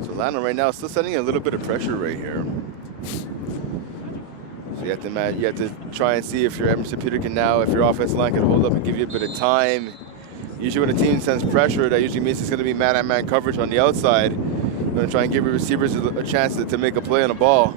So Lana right now is still setting a little bit of pressure right here. So you have to try and see if your Emerson Peterkin now, if your offensive line can hold up and give you a bit of time. Usually when a team sends pressure, that usually means it's going to be man-on-man coverage on the outside. You're going to try and give your receivers a chance to make a play on the ball.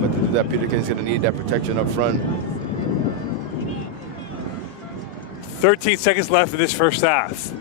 But to do that, Peterkin is going to need that protection up front. 13 seconds left in this first half.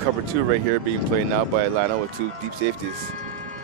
Cover 2 right here being played now by Atlanta with 2 deep safeties.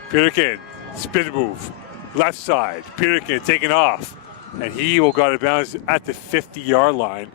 Peterkin, spin move, left side. Peterkin taking off, and he will go out of bounds at the 50-yard line.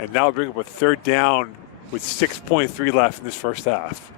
And now bring up a 3rd down with 6.3 left in this first half.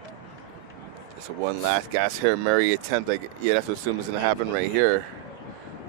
So one last gas Hail Mary attempt. You'd have to assume is going to happen right here.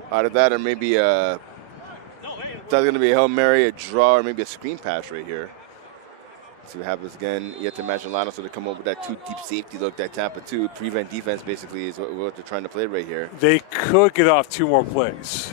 Out of that, or maybe that's going to be a Hail Mary, a draw, or maybe a screen pass right here. See what happens again. You have to imagine Lana sort of come up with that 2 deep safety look, that Tampa 2 prevent defense basically is what they're trying to play right here. They could get off 2 more plays.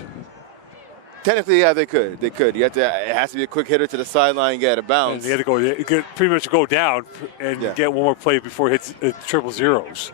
Technically, yeah, they could. They could. It has to be a quick hitter to the sideline and get out of bounds. And they had to pretty much go down and get one more play before it hits triple zeros.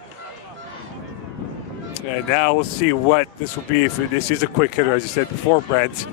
And now we'll see what this will be. If this is a quick hitter, as you said before, Brent.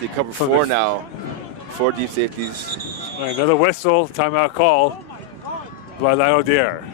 They cover 4 now. 4 deep safeties. Another whistle, timeout call by Lanaudière.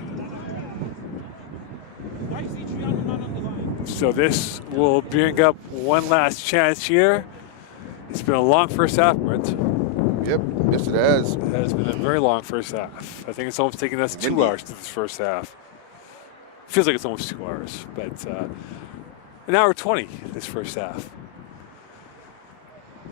So this will bring up one last chance here. It's been a long first half, Brent. Yep, yes it has. It has been a very long first half. I think it's almost taken us 2 hours to this first half. Feels like it's almost 2 hours, but an hour 20 this first half.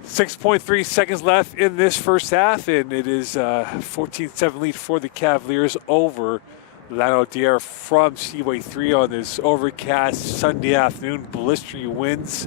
6.3 seconds left in this first half, and it is 14-7 lead for the Cavaliers over Lanaudière from Seaway 3 on this overcast Sunday afternoon. Blistering winds.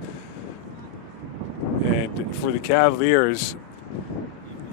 And for the Cavaliers,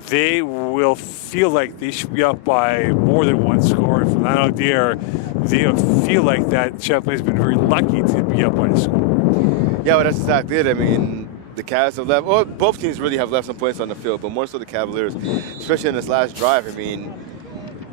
they will feel like they should be up by more than 1 score. And for Lanaudière, they feel like that Champlain has been very lucky to be up by a score. Yeah, well, that's exactly it. I mean, the Cavs have left, well, both teams really have left some points on the field, but more so the Cavaliers, especially in this last drive. I mean,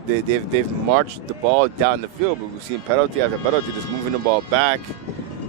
they've marched the ball down the field, but we've seen penalty after penalty, just moving the ball back.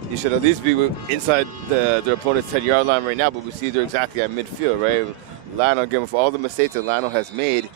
You should at least be inside their opponent's 10-yard line right now, but we see they're exactly at midfield, right? Lano, again, with all the mistakes that Lano has made,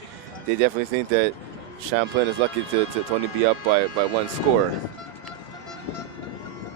they definitely think that Champlain is lucky to only be up by 1 score.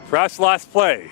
Perhaps last play.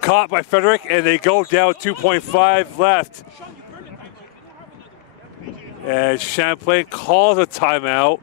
Caught by Frederick, and they go down 2.5 left. And Champlain calls a timeout.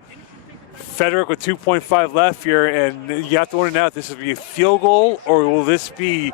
Frederick with 2.5 left here, and you have to wonder now if this will be a field goal or will this be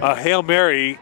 a Hail Mary?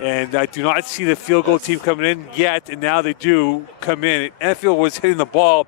And I do not see the field goal team coming in yet, and now they do come in. Enfield was hitting the ball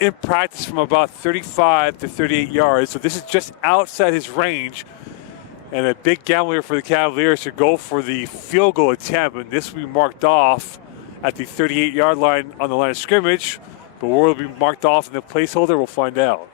in practice from about 35 to 38 yards, so this is just outside his range. And a big gamble here for the Cavaliers to go for the field goal attempt, and this will be marked off at the 38-yard line on the line of scrimmage. But where will be marked off in the placeholder, we'll find out.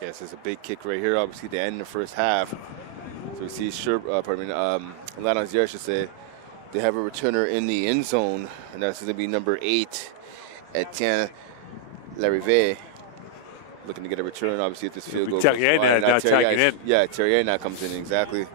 Yes, it's a big kick right here. Obviously, the end of the first half. So we see Lanaudière, I should say, they have a returner in the end zone, and that's going to be number 8, Etienne Larive. Looking to get a return, obviously, if this field goal. Now tagging in. Yeah, Terrier now comes in, exactly.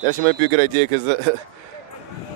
That actually might be a good idea because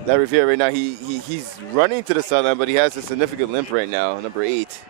Larive right now, he's running to the sideline, but he has a significant limp right now, number 8.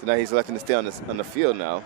So now he's electing to stay on the field now.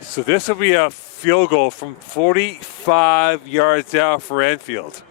So this will be a field goal from 45 yards out for Enfield.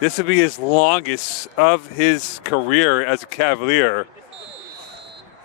This will be his longest of his career as a Cavalier.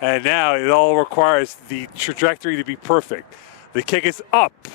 And now it all requires the trajectory to be perfect. The kick is up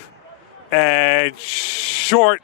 and short.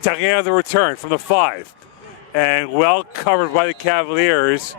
Taking on the return from the 5. And well covered by the Cavaliers.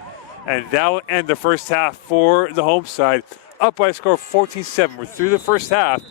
And that will end the first half for the home side. Up by a score of 14-7. We're through the first half.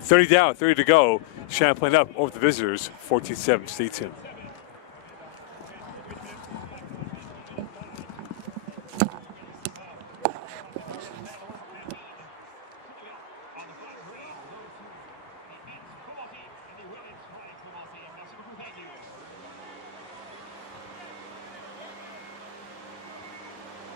30 down, 30 to go. Champlain up over the visitors, 14-7. Stay tuned.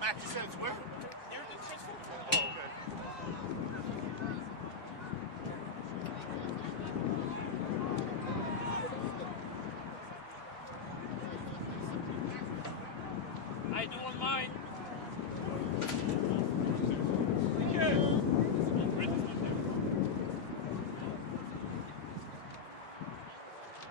Matt, you said it's where? Near the Tristan. Oh, okay. I do on mine.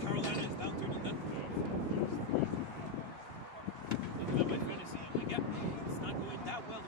Carolina is down 30 nothing. Looking at my fantasy, I'm like, yeah, it's not going that well.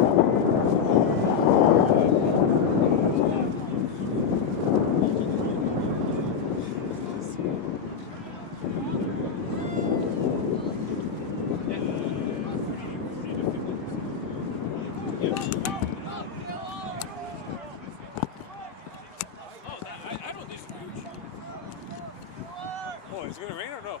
Is it going to rain or no?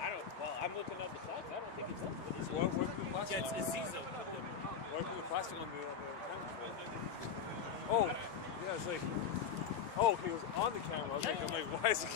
I don't. Well, I'm looking at the clock. I don't think it's up. But it's Why put the plastic yeah, it's season. Why put the plastic on the camera? Oh, yeah, it's like, oh, okay, it was on the camera. I was like, I'm like, why is it?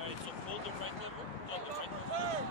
Alright, so fold the right lever. Hold the right lever.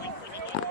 Wait for the left.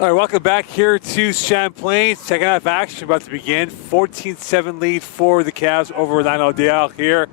All right, welcome back here to Champlain. Second half action about to begin. 14-7 lead for the Cavs over Lanaudière here.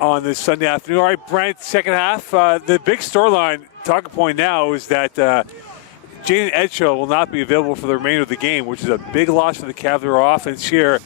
On this Sunday afternoon. All right, Brent, second half. The big storyline, talking point now, is that Jaden Edgehill will not be available for the remainder of the game, which is a big loss for the Cavs offense here.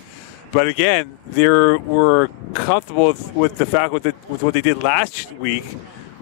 But again, they were comfortable with the fact with what they did last week,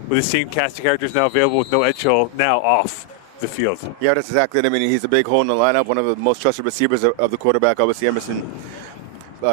with the same cast of characters now available with no Edgehill now off the field. Yeah, that's exactly it. I mean, he's a big hole in the lineup, one of the most trusted receivers of the quarterback, obviously Emerson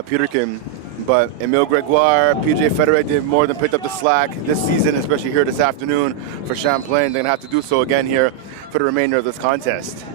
Peterkin. But Emile Gregoire, PJ Federic did more than picked up the slack this season, especially here this afternoon for Champlain. They're going to have to do so again here for the remainder of this contest.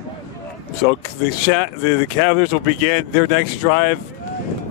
So the Cavaliers will begin their next drive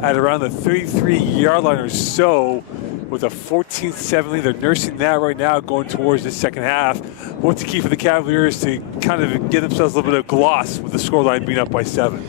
at around the 33-yard line or so with a 14-7 lead. They're nursing that right now going towards the second half. What's the key for the Cavaliers to kind of give themselves a little bit of gloss with the scoreline being up by 7?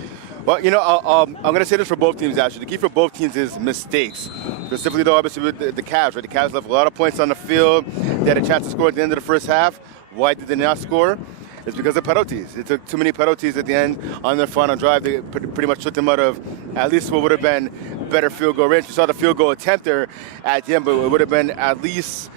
Well, you know, I'm going to say this for both teams, actually. The key for both teams is mistakes. Specifically, though, obviously, with the Cavs, right? The Cavs left a lot of points on the field. They had a chance to score at the end of the first half. Why did they not score? It's because of penalties. They took too many penalties at the end on their final drive. They pretty much took them out of at least what would have been better field goal range. We saw the field goal attempt there at the end, but it would have been at least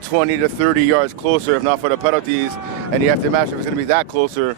20 to 30 yards closer if not for the penalties. And you have to imagine if it's going to be that closer,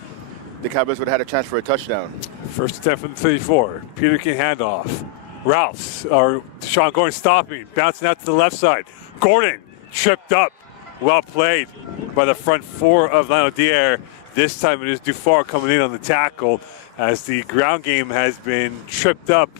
the Cowboys would have had a chance for a touchdown. First attempt from the 34. Peterkin handoff. Ralphs, or Sean Gordon stopping, bouncing out to the left side. Gordon tripped up. Well played by the front four of Lanaudière. This time it is Dufour coming in on the tackle as the ground game has been tripped up,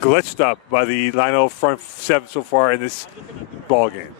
glitched up by the Lino front seven so far in this ball game.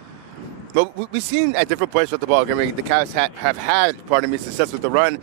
Well, we've seen at different points with the ball game, the Cavs have had, success with the run.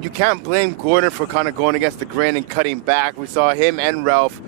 You can't blame Gordon for kind of going against the grain and cutting back. We saw him and Ralph,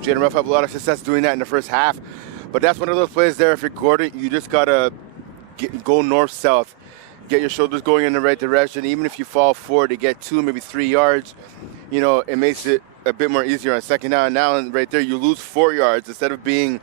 Jaden Ralph, have a lot of success doing that in the first half. But that's one of those plays there. If you're Gordon, you just got to go north-south, get your shoulders going in the right direction. Even if you fall forward to get 2, maybe 3 yards, you know, it makes it a bit more easier on second down. Now, right there, you lose 4 yards instead of being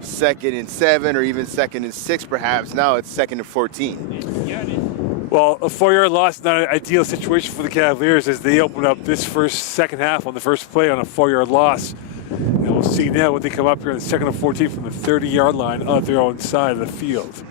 2nd and 7 or even 2nd and 6, perhaps. Now it's 2nd and 14. Well, a 4-yard loss is not an ideal situation for the Cavaliers as they open up this second half on the first play on a 4-yard loss. And we'll see now when they come up here on the 2nd and 14 from the 30-yard line on their own side of the field.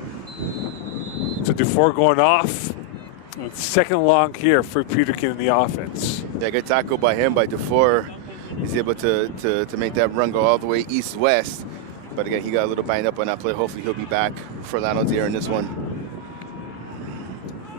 So Dufour going off. It's second and long here for Peterkin in the offense. Yeah, good tackle by him, by Dufour. He's able to make that run go all the way east-west. But again, he got a little banged up on that play. Hopefully he'll be back for Lanaudière in this one.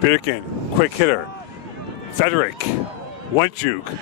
Peterkin, quick hitter. Frederick, one juke.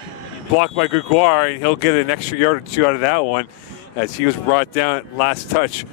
Blocked by Gregoire, and he'll get an extra yard or 2 out of that one as he was brought down last touch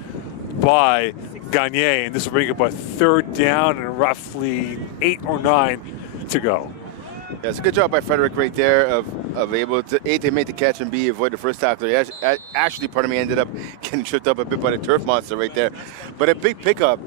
by Gagne. And this will bring up a 3rd down and roughly 8 or 9 to go. Yeah, it's a good job by Frederick right there of able to, A, to make the catch, and B, avoid the first tackle. He actually, ended up getting tripped up a bit by the turf monster right there. But a big pickup.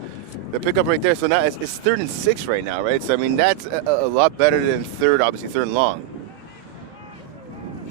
The pickup right there. So now it's 3rd and 6 right now, right? So, I mean, that's a lot better than 3rd and long.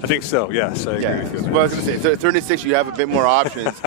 I think so, yes. I agree with you. Well, I was going to say, 3rd and 6, you have a bit more options.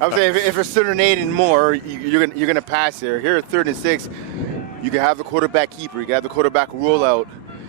I'm saying if it's 3rd and 8 and more, you're going to pass here. Here at 3rd and 6, you can have the quarterback keeper. You can have the quarterback rollout.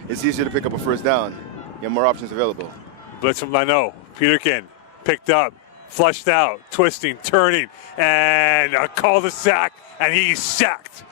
It's easier to pick up a first down. You have more options available. Blitz from Lano. Peterkin picked up, flushed out, twisting, turning, and a cul-de-sac, and he's sacked.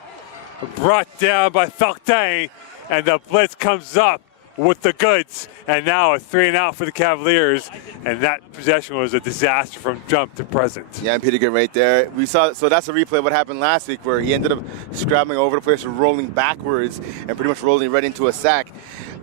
Brought down by Feltin, and the blitz comes up with the goods, and now a 3 and out for the Cavaliers, and that possession was a disaster from jump to present. Yeah, and Peterkin right there. We saw, so that's a replay of what happened last week where he ended up scrambling over the place and rolling backwards and pretty much rolling right into a sack.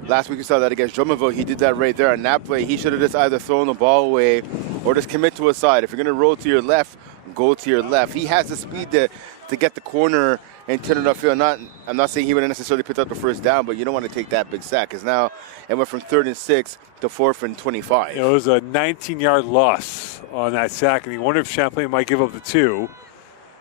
Last week we saw that against Drummondville. He did that right there on that play. He should have just either thrown the ball away or just commit to a side. If you're going to roll to your left, go to your left. He has the speed to get the corner and turn it upfield. I'm not saying he would have necessarily picked up the first down, but you don't want to take that big sack because now it went from 3rd and 6 to 4th and 25. It was a 19-yard loss on that sack, and you wonder if Champlain might give up the 2.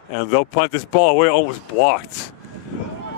And they'll punt this ball away, almost blocked.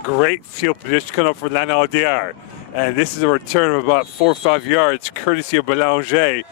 Great field position coming up for Lanaudière. And this is a return of about 4 or 5 yards, courtesy of Belanger.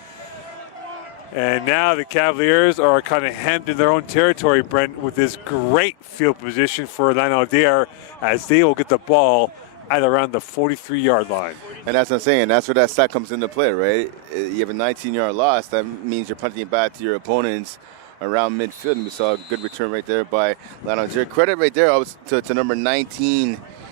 And now the Cavaliers are kind of hemmed in their own territory, Brent, with this great field position for Lanaudière as they will get the ball at around the 43-yard line. And that's what I'm saying. That's where that sack comes into play, right? You have a 19-yard loss. That means you're punting it back to your opponents around midfield. And we saw a good return right there by Lanaudière. Credit right there to number 19,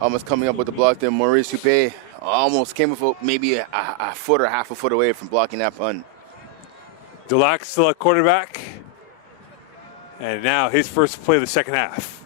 almost coming up with the block there. Maurice Huppé almost came with maybe a foot or half a foot away from blocking that punt. Dulac still at quarterback. And now his first play of the second half.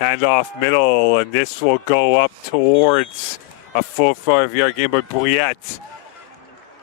Handoff middle, and this will go up towards a 4-5-yard gain by Brouillette.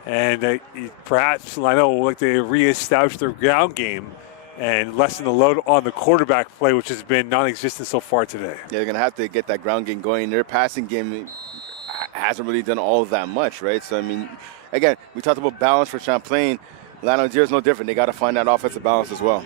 And perhaps Lino will like to reestablish their ground game and lessen the load on the quarterback play, which has been non-existent so far today. Yeah, they're going to have to get that ground game going. Their passing game hasn't really done all that much, right? So, I mean, again, we talked about balance for Champlain. Lanaudière is no different. They got to find that offensive balance as well.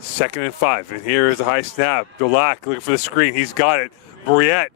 2nd and 5, and here is a high snap. Dulac looking for the screen. He's got it. Briette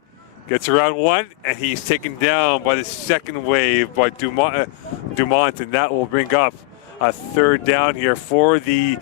gets around one, and he's taken down by the second wave by Dumont, and that will bring up a 3rd down here for the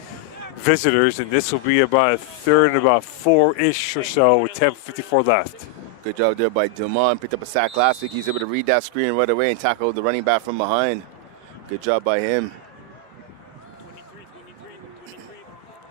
visitors, and this will be about a 3rd and about 4-ish or so with 10:54 left. Good job there by Dumont. Picked up a sack last week. He's able to read that screen right away and tackle the running back from behind. Good job by him.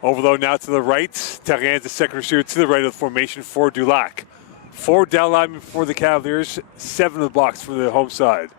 Overload now to the right. Terrien's the second receiver to the right of the formation for Dulac. 4 down linemen for the Cavaliers, 7 in the box for the home side.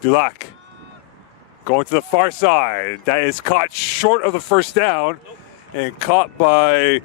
Dulac going to the far side. That is caught short of the 1st down and caught by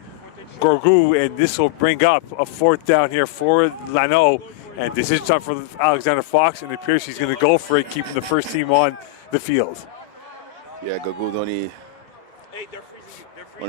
Gorgou, and this will bring up a 4th down here for Lano. And decision time for Alexander Fox, and it appears he's going to go for it, keeping the first team on the field. Yeah, Gorgou only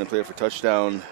player for touchdown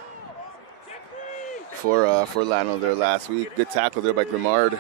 for Lano there last week. Good tackle there by Grimard.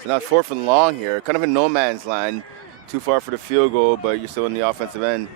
So now 4th and long here, kind of in no man's land. Too far for the field goal, but you're still in the offensive end.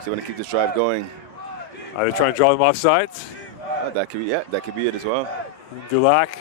So you want to keep this drive going. Are they trying to draw them off sides? That could be it as well. Dulac.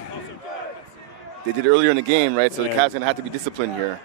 They did it earlier in the game, right? So the Cavs going to have to be disciplined here.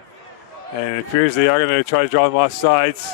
And it appears they are going to try to draw them off sides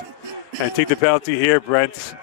and take the penalty here, Brent.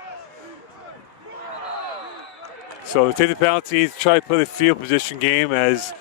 So they take the penalty to try to play the field position game, as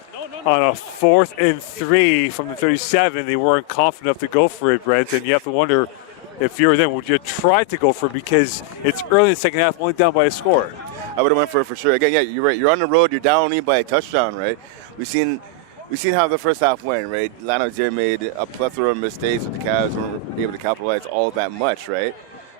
on a 4th and 3 from the 37, they weren't confident enough to go for it, Brent. And you have to wonder, if you were them, would you try to go for it, because it's early in the second half, only down by a score? I would have went for it for sure. Again, yeah, you're right. You're on the road. You're down only by a touchdown, right? We've seen how the first half went, right? Lanaudière made a plethora of mistakes, but the Cavs weren't able to capitalize all that much, right?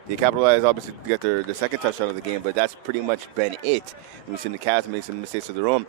They capitalized, obviously, to get their second touchdown of the game, but that's pretty much been it. We've seen the Cavs make some mistakes of their own.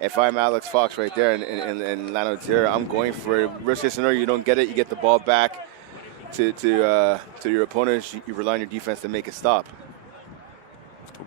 If I'm Alex Fox right there and Lanaudière, I'm going for it. Worst case scenario, you don't get it, you get the ball back to your opponents. You rely on your defense to make a stop.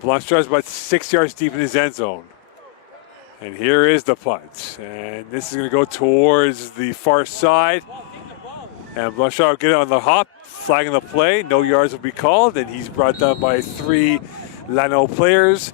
Blanchard's about 6 yards deep in his end zone. And here is the punt. And this is going to go towards the far side. And Blanchard will get it on the hop, flagging the play. No yards will be called, and he's brought down by 3 Lano players.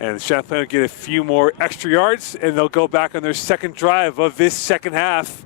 And Champlain will get a few more extra yards, and they'll go back on their second drive of this second half.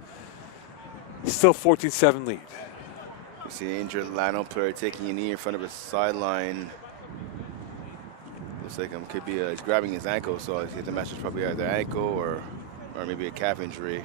Still 14-7 lead. You see an injured Lano player taking a knee in front of his sideline. Looks like could be he's grabbing his ankle, so the match is probably either ankle or maybe a calf injury.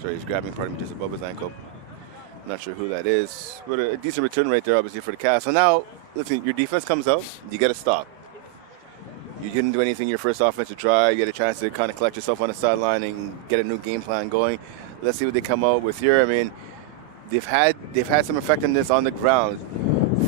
So he's grabbing part of him just above his ankle. I'm not sure who that is, but a decent return right there, obviously, for the Cavs. So now, listen, your defense comes out, you got to stop. You didn't do anything your first offensive drive. You get a chance to kind of collect yourself on the sideline and get a new game plan going. Let's see what they come out with here. I mean, they've had some effectiveness on the ground.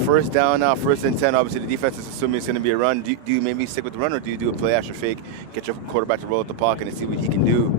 First down now, 1st and 10. Obviously, the defense is assuming it's going to be a run. Do you maybe stick with the run, or do you do a play action fake, get your quarterback to roll out the pocket and see what he can do,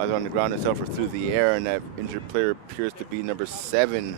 either on the ground itself or through the air? And that injured player appears to be number 7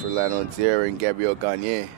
for Lanaudière, and Gabriel Gagne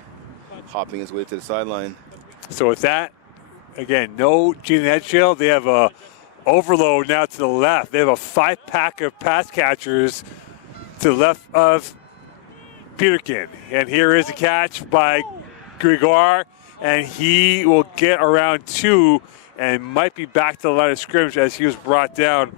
hopping his way to the sideline. So with that, again, no Gene Edgehill. They have a overload now to the left. They have a 5-pack of pass catchers to the left of Peterkin. And here is a catch by Gregoire, and he will get around 2 and might be back to the line of scrimmage, as he was brought down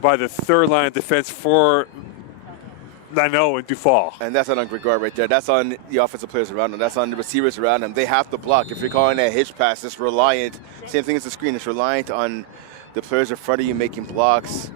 by the 3rd line of defense for Lano and Dufault. And that's not on Gregoire right there. That's on the offensive players around him. That's on the receivers around him. They have to block. If you're calling a hitch pass, it's reliant. Same thing as the screen. It's reliant on the players in front of you making blocks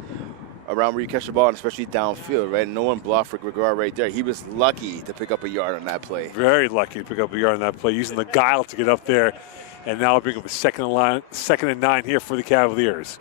around where you catch the ball, and especially downfield, right? No one blocked for Gregoire right there. He was lucky to pick up a yard on that play. Very lucky to pick up a yard on that play, using the guile to get up there. And now bring up a 2nd and 9 here for the Cavaliers.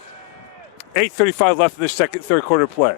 8:35 left in this third quarter play.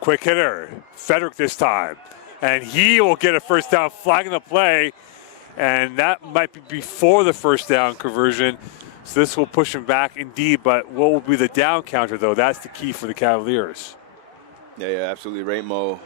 Quick hitter, Frederick this time. And he will get a first down, flagging the play. And that might be before the first down conversion. So this will push him back indeed. But what will be the down counter, though? That's the key for the Cavaliers. Yeah, absolutely right, Mo.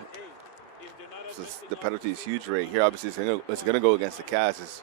So the penalty is huge right here. Obviously, it's gonna go against the Cavs. Is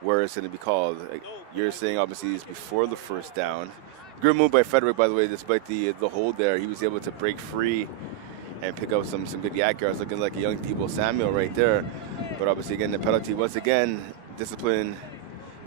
where it's gonna be called. Like you're saying, obviously, it's before the first down. Good move by Frederick, by the way. Despite the hold there, he was able to break free and pick up some good yak yards, looking like a young Debo Samuel right there. But obviously, again, the penalty once again, discipline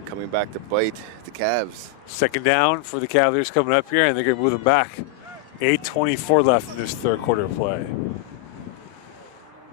coming back to bite the Cavs. Second down for the Cavaliers coming up here, and they're going to move them back. 8:24 left in this third quarter of play.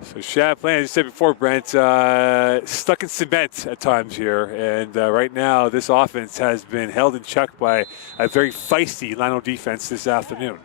So Champlain, as you said before, Brent, stuck in cement at times here. And right now, this offense has been held in check by a very feisty Lano defense this afternoon.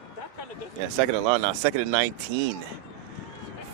Yeah, second and long now. Second and 19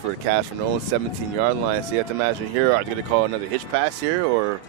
for the Cavs from their own 17-yard line. So you have to imagine here, are they going to call another hitch pass here, or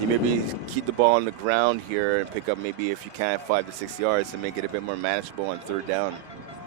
you maybe keep the ball on the ground here and pick up maybe, if you can, 5 to 6 yards to make it a bit more manageable on third down?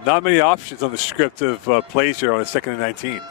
Not many options on the script of plays here on a second and 19.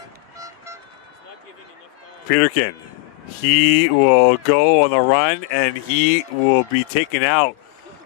Peterkin, he will go on the run, and he will be taken out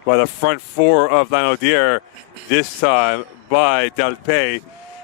by the front four of Lanaudière, this time by Dalpe.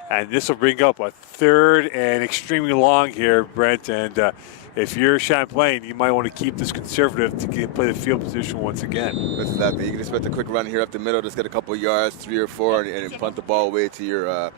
And this will bring up a third and extremely long here, Brent. And if you're Champlain, you might want to keep this conservative to play the field position once again. That's exactly. You can expect a quick run here up the middle, just get a couple of yards, 3 or 4, and punt the ball away to your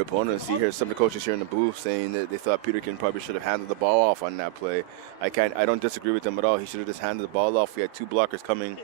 opponent. See here, some of the coaches here in the booth saying that they thought Peterkin probably should have handed the ball off on that play. I don't disagree with them at all. He should have just handed the ball off. We had 2 blockers coming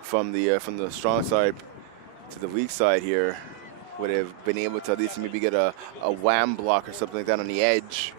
from the strong side to the weak side here. Would have been able to at least maybe get a wham block or something like that on the edge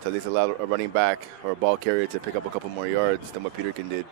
to at least allow a running back or a ball carrier to pick up a couple more yards than what Peterkin did.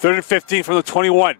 3rd and 15 from the 21.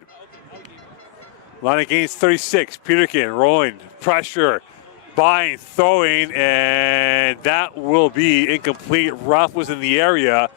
Lana gains 36. Peterkin rolling, pressure, buying, throwing, and that will be incomplete. Ruff was in the area,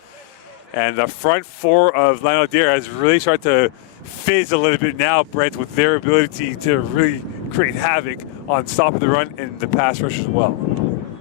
and the front four of Lanaudière has really started to fizz a little bit now, Brent, with their ability to really create havoc on stopping the run and the pass rush as well.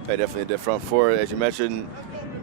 Yeah, definitely the front four, as you mentioned.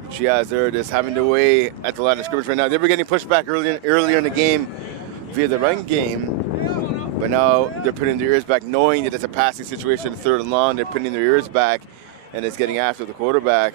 Chiaz there just having their way at the line of scrimmage right now. They were getting pushed back earlier in the game via the run game, but now they're putting their ears back, knowing that it's a passing situation, 3rd and long. They're putting their ears back, and it's getting after the quarterback.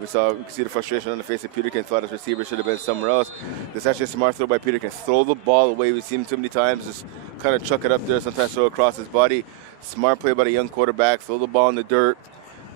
We can see the frustration on the face of Peterkin. Thought his receiver should have been somewhere else. This is actually a smart throw by Peterkin. Throw the ball away. We've seen him too many times. Just kind of chuck it up there. Sometimes throw across his body. Smart play by the young quarterback. Throw the ball in the dirt.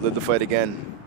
Live the fight again.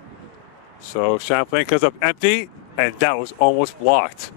So Champlain comes up empty, and that was almost blocked.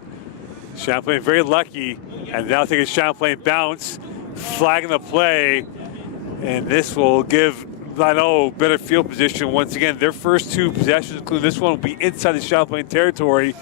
Champlain very lucky, and now taking Champlain bounce, flagging the play, and this will give Lano better field position once again. Their first 2 possessions, including this one, will be inside the Champlain territory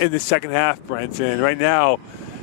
in the second half, Brent. And right now,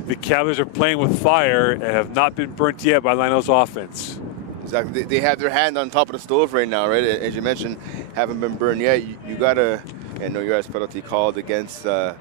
the Cavaliers are playing with fire and have not been burnt yet by Lano's offense. Exactly. They have their hand on top of the stove right now, right? As you mentioned, haven't been burned yet. You got to, no yards penalty called against the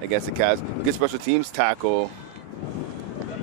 Cavs. We get special teams tackle.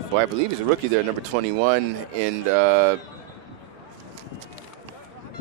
Well, I believe he's a rookie there, number 21 in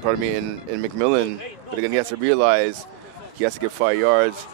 McMillan. But again, he has to realize he has to get 5 yards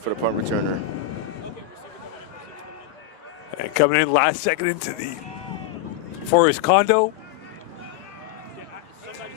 for the punt returner. And coming in last second into for his Kondo.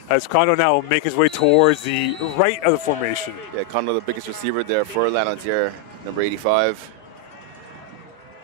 As Kondo now will make his way towards the right of the formation. Yeah, Kondo, the biggest receiver there for Lanaudière, number 85.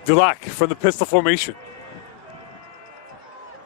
Dulac from the pistol formation.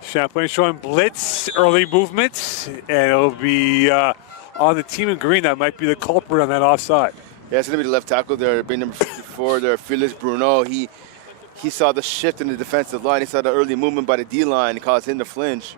Champlain showing blitz, early movement, and it'll be on the team in green. That might be the culprit on that offside. Yeah, it's going to be the left tackle there, being number 54 there, Felix Bruno. He saw the shift in the defensive line. He saw the early movement by the D-line. It caused him to flinch.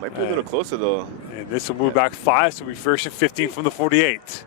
Might be a little closer, though. And this will move back 5, so we 1st and 15 from the 48.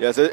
Yeah, so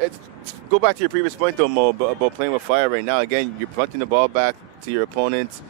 go back to your previous point, though, Mo, about playing with fire right now. Again, you're punting the ball back to your opponent.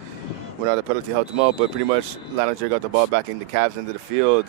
Without the penalty helped them out, but pretty much Lanaudière got the ball back in the Cavs into the field.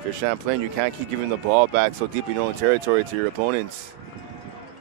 If you're Champlain, you can't keep giving the ball back so deep in your own territory to your opponents.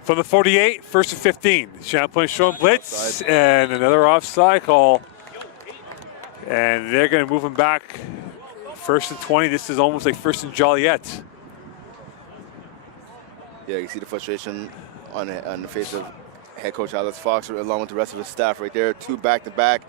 From the 48, 1st and 15. Champlain showing blitz, and another offside call. And they're going to move him back 1st and 20. This is almost like 1st and Joliet. Yeah, you see the frustration on the face of head coach Alex Fox, along with the rest of his staff right there. 2 back-to-back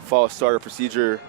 false starter procedure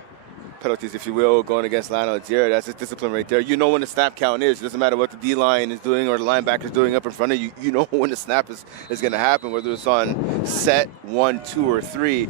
penalties, if you will, going against Lanaudière. That's his discipline right there. You know when the snap count is. It doesn't matter what the D-line is doing or the linebacker is doing up in front of you. You know when the snap is going to happen, whether it's on set 1, 2, or 3.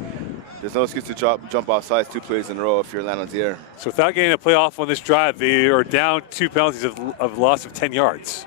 There's no excuse to jump off sides 2 plays in a row if you're Lanaudière. So without getting a playoff on this drive, they are down 2 penalties of loss of 10 yards.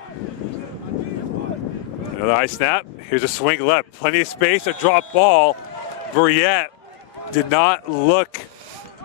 Another high snap. Here's a swing left. Plenty of space, a drop ball. Brouillette did not look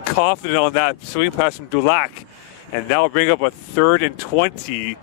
confident on that swing pass from Dulac. And that will bring up a 3rd and 20.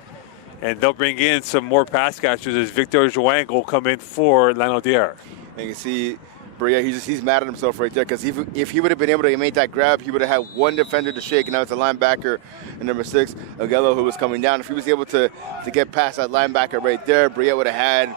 And they'll bring in some more pass catchers as Victor Joang will come in for Lanaudière. And you can see Brouillette, he's mad at himself right there, because if he would have been able to make that grab, he would have had one defender to shake, and now it's a linebacker in number 6, Aguelo, who was coming down. If he was able to get past that linebacker right there, Brouillette would have had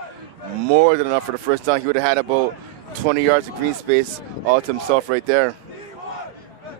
more than enough for the first down. He would have had about 20 yards of green space all to himself right there.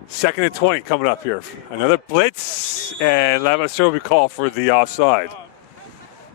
2nd and 20 coming up here. Another blitz, and Levasseur will be called for the offside.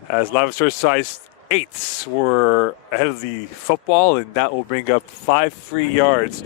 As Levasseur size 8s were ahead of the football, and that will bring up 5 free yards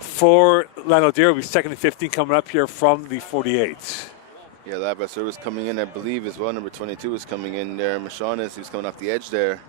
for Lanaudière. Will be 2nd and 15 coming up here from the 48. Yeah, Levasseur was coming in, I believe, as well. Number 22 was coming in there. Machonis, he was coming off the edge there.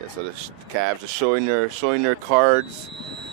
Yeah, so the Cavs are showing their cards.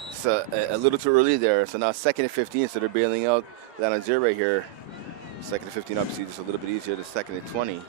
It's a little too early there. So now 2nd and 15, so they're bailing out Lanaudière right here. 2nd and 15, obviously, just a little bit easier than 2nd and 20.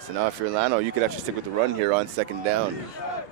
So now if you're Lano, you could actually stick with the run here on 2nd down.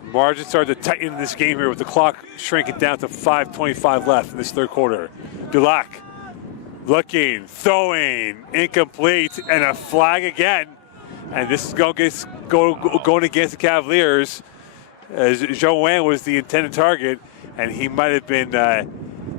Margins started to tighten in this game here with the clock shrinking down to 5:25 left in this 3rd quarter. Dulac looking, throwing, incomplete, and a flag again. And this is going against the Cavaliers, as Joanne was the intended target, and he might have been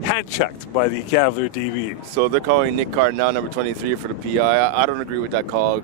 hand-checked by the Cavalier DB. So they're calling Nick Cardinal, number 23, for the PI. I don't agree with that call.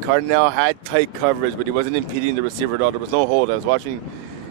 Cardinal had tight coverage, but he wasn't impeding the receiver at all. There was no hold. I was watching.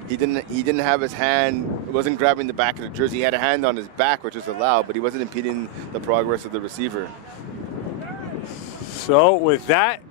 He didn't have his hand, wasn't grabbing the back of the jersey. He had a hand on his back, which was allowed, but he wasn't impeding the progress of the receiver. So with that,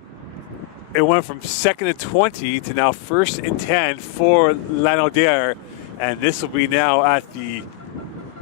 it went from 2nd and 20 to now 1st and 10 for Lanaudière, and this will be now at the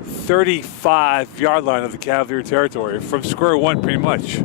35-yard line of the Cavalier territory, from square one pretty much.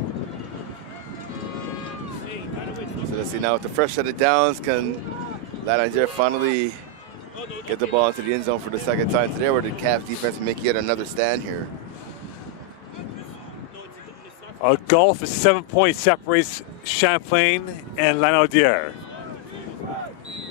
So let's see now with the fresh set of downs, can Lanaudière finally get the ball into the end zone for the 2nd time today, or did Cavs defense make yet another stand here? A gulf of 7 points separates Champlain and Lanaudière.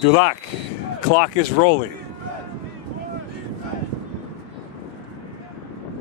Dulac, clock is rolling.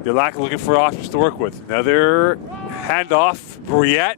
Dulac looking for options to work with. Another handoff, Brouillette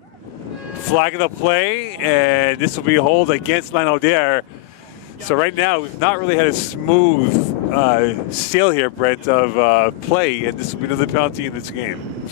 flagging the play, and this will be a hold against Lanaudière. So right now, we've not really had a smooth sail here, Brent, of play, and this will be another penalty in this game.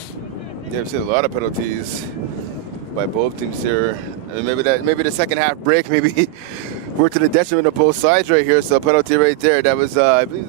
Yeah, we've seen a lot of penalties by both teams here. And maybe the 2nd half break, maybe we're to the detriment of both sides right here. So penalty right there. That was, I believe,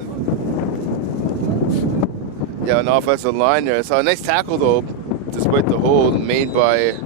yeah, an offensive line there. So a nice tackle though, despite the hold made by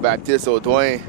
Baptiste Audouin,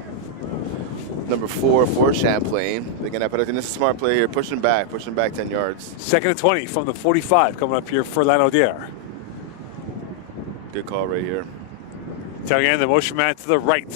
number 4 for Champlain. They're gonna put it in. This is a smart play here, pushing back 10 yards. 2nd and 20 from the 45 coming up here for Lanaudière. Good call right here. Telling in the motion man to the right.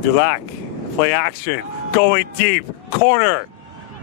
Dulac, play action, going deep, corner,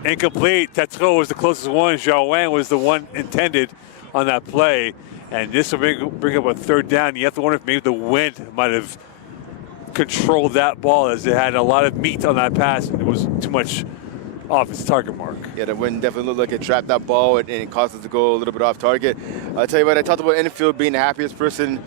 incomplete. Tetreault was the closest one. Joanne was the one intended on that play. And this will bring up a 3rd down. You have to wonder if maybe the wind might have controlled that ball, as it had a lot of meat on that pass and it was too much off its target mark. Yeah, the wind definitely looked like it trapped that ball and it caused it to go a little bit off target. I'll tell you what, I talked about infield being the happiest person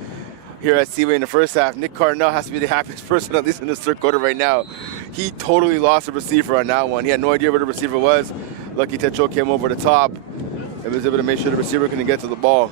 here at Seaway in the first half. Nick Cardinal has to be the happiest person, at least in this 3rd quarter right now. He totally lost the receiver on that one. He had no idea where the receiver was. Lucky Tetreault came over the top and was able to make sure the receiver couldn't get to the ball.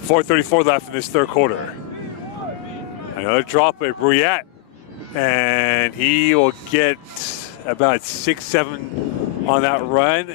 4:34 left in this 3rd quarter. Another drop by Brouillette, and he will get about 6-7 on that run.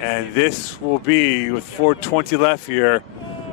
And this will be, with 4:20 left here,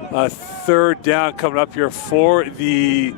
a 3rd down coming up here for the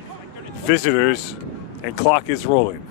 visitors, and clock is rolling.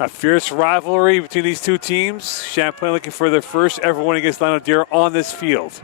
A fierce rivalry between these two teams. Champlain looking for their first ever win against Lanaudière on this field.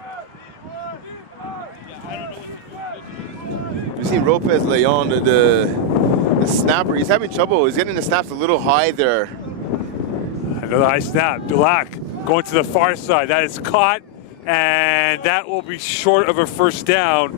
You see Lopez Leon, the snapper. He's having trouble. He's getting the snaps a little high there. Another high snap. Dulac going to the far side. That is caught, and that will be short of a first down.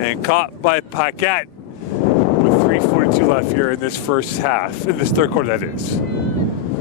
And caught by Paquette with 3:42 left here in this first half, in this third quarter, that is.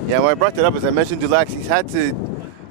Yeah, when I brought that up, as I mentioned, Dulac, he's had to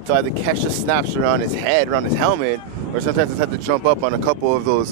either catch the snaps around his head, around his helmet, or sometimes he's had to jump up on a couple of those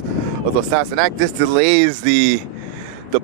snaps, and that just delays the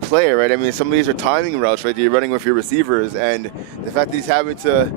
player, right? I mean, some of these are timing routes, right? You're running with your receivers, and the fact that he's having to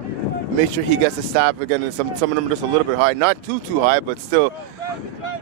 make sure he gets a snap again, and some of them are just a little bit high, not too high, but still,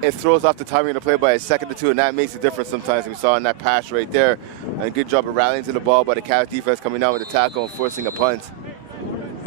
it throws off the timing of the play by a second or two, and that makes a difference sometimes. We saw in that pass right there, a good job of rallying to the ball by the Cavs defense, coming down with the tackle and forcing a punt.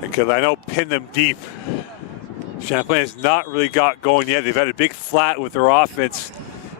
Because I know pinned them deep. Champlain has not really got going yet. They've had a big flat with their offense,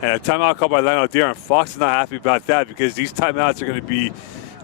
and a timeout called by Lanaudière, and Fox is not happy about that because these timeouts are going to be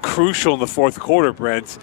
crucial in the fourth quarter, Brent,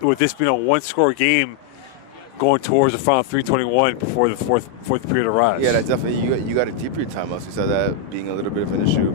with this being a one-score game going towards the final 3:21 before the fourth period arrives. Yeah, that's definitely, you got a deep period timeouts. We saw that being a little bit of an issue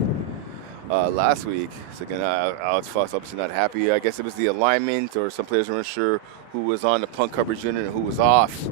last week. So again, Alex Fox obviously not happy. I guess it was the alignment, or some players weren't sure who was on the punt coverage unit and who was off.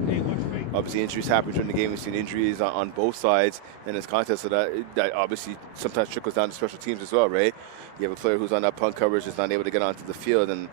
Obviously, injuries happen during the game. We've seen injuries on both sides in this contest, so that obviously sometimes trickles down to special teams as well, right? You have a player who's on that punt coverage is not able to get onto the field, and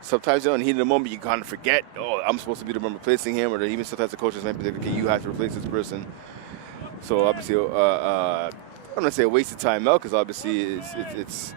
sometimes in the heat of the moment, you kind of forget, oh, I'm supposed to be the one replacing him, or even sometimes the coaches might be like, okay, you have to replace this person. So obviously, I'm not going to say a waste of time out, because obviously it's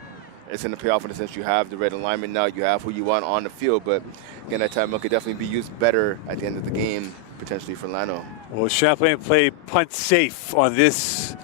going to pay off in the sense you have the red alignment now, you have who you want on the field, but again, that time out could definitely be used better at the end of the game, potentially for Lano. Well, Champlain played punt safe on this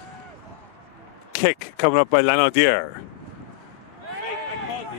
kick coming up by Lanaudière.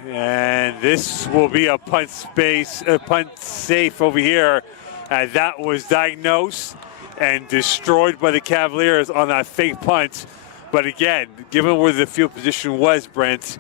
And this will be a punt safe over here. And that was diagnosed and destroyed by the Cavaliers on that fake punt. But again, given where the field position was, Brent,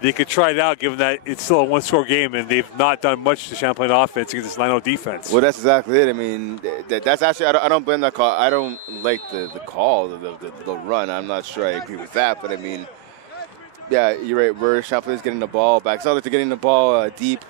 they could try it out, given that it's still a one-score game, and they've not done much to Champlain offense against this Lano defense. Well, that's exactly it. I mean, that's actually, I don't blame that call. I don't like the call, the run. I'm not sure I agree with that, but I mean, yeah, you're right. Where Champlain's getting the ball back. It's not like they're getting the ball deep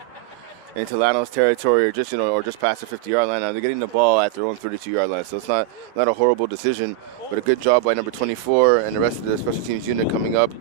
into Lano's territory, or just past the 50-yard line. Now they're getting the ball at their own 32-yard line, so it's not a horrible decision, but a good job by number 24 and the rest of the special teams unit coming up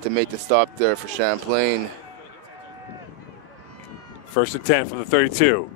to make the stop there for Champlain. 1st and 10 from the 32.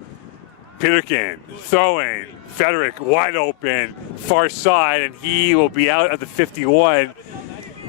Peterkin throwing. Frederick wide open, far side, and he will be out at the 51.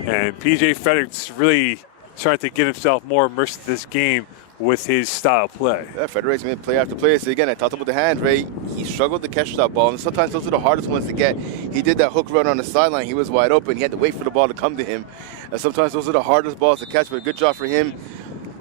And PJ Frederick's really trying to get himself more immersed in this game with his style of play. Yeah, Frederick's made play after play. So again, I talked about the hand, right? He struggled to catch that ball, and sometimes those are the hardest ones to get. He did that hook run on the sideline. He was wide open. He had to wait for the ball to come to him. And sometimes those are the hardest balls to catch, but a good job for him.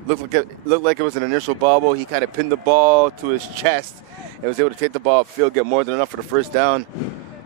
Looked like it was an initial bobble. He kind of pinned the ball to his chest and was able to take the ball upfield, get more than enough for the first down.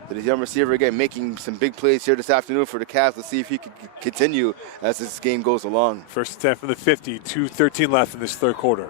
But his young receiver, again, making some big plays here this afternoon for the Cavs. Let's see if he can continue as this game goes along. 1st and 10 from the 50, 2:13 left in this third quarter.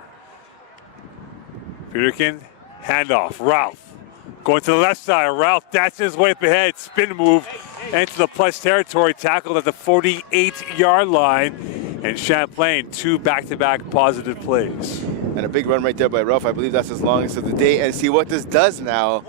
Peterkin, handoff, Ralph. Going to the left side, Ralph dashes his way up ahead, spin move into the plus territory, tackled at the 48-yard line, and Champlain, 2 back-to-back positive plays. And a big run right there by Ralph. I believe that's his longest of the day. And see what this does now.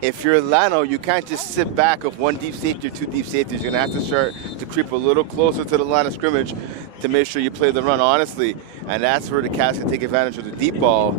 If you're Lano, you can't just sit back with one deep safety or two deep safeties. You're going to have to start to creep a little closer to the line of scrimmage to make sure you play the run honestly. And that's where the Cavs can take advantage of the deep ball.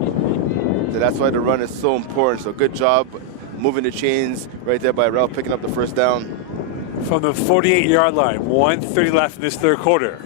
So that's why the run is so important. So good job moving the chains right there by Ralph, picking up the first down. From the 48-yard line, 1:30 left in this third quarter.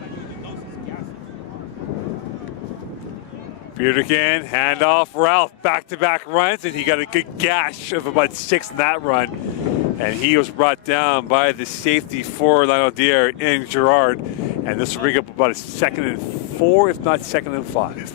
Peterkin, handoff, Ralph, back-to-back runs, and he got a good gash of about 6 in that run. And he was brought down by the safety for Lanaudière in Girard. And this will bring up about a 2nd and 4, if not 2nd and 5.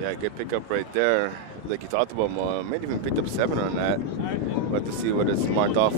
Yeah, good pickup right there. Like you talked about, maybe even picked up 7 on that. We'll have to see what is marked off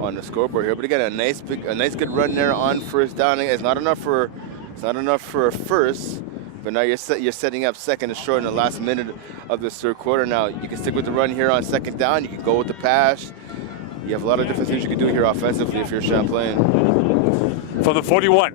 on the scoreboard here. But again, a nice good run there on first down. It's not enough for a first, But now you're setting up second and short in the last minute of this third quarter. Now you can stick with the run here on second down. You can go with the pass. You have a lot of different things you can do here offensively if you're Champlain. From the 41.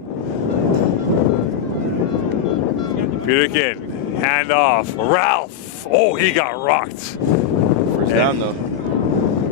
Peterkin, handoff. Ralph. Oh, he got rocked. First down, though.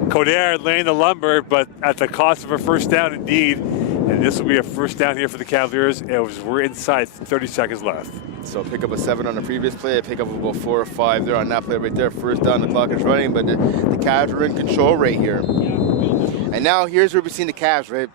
Coderre laying the lumber, but at the cost of a first down indeed. And this will be a first down here for the Cavaliers. We're inside 30 seconds left. So pick up a 7 on the previous play. Pick up about 4 or 5 there on that play right there. First down, the clock is running, but the Cavs are in control right here. And now here's where we've seen the Cavs, right?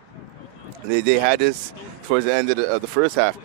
They had this towards the end of the first half.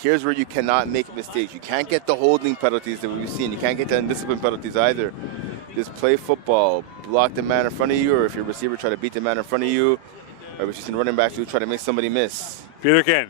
Here's where you cannot make mistakes. You can't get the holding penalties that we've seen. You can't get the undisciplined penalties either. Just play football. Block the man in front of you, or if your receiver try to beat the man in front of you, or if you've seen running backs who try to make somebody miss. Peterkin,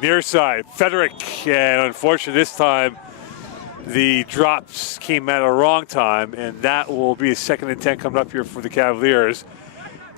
near side, Frederick, and unfortunately this time the drops came at a wrong time, and that will be a 2nd and 10 coming up here for the Cavaliers.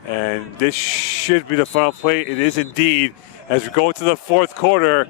And this should be the final play. It is indeed. As we go into the fourth quarter,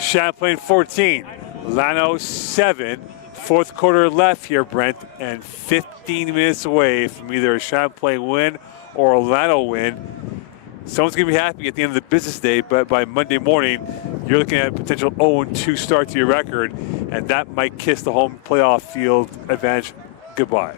Champlain 14, Lano 7. Fourth quarter left here, Brent, and 15 minutes away from either a Champlain win or a Lano win. Someone's going to be happy at the end of the business day, but by Monday morning, you're looking at a potential 0-2 start to your record, and that might kiss the home playoff field advantage goodbye.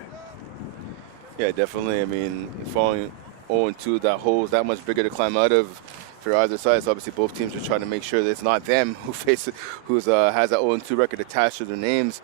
Yeah, definitely. I mean, falling 0-2, that hole is that much bigger to climb out of for either side. So obviously both teams are trying to make sure that it's not them who has that 0-2 record attached to their names.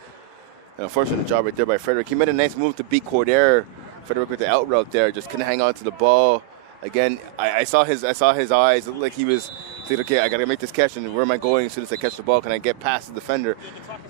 And unfortunate job right there by Frederick. He made a nice move to beat Coderre. Frederick with the out route there, just couldn't hang on to the ball. Again, I saw his eyes. It looked like he was thinking, okay, I got to make this catch, and where am I going as soon as I catch the ball? Can I get past the defender?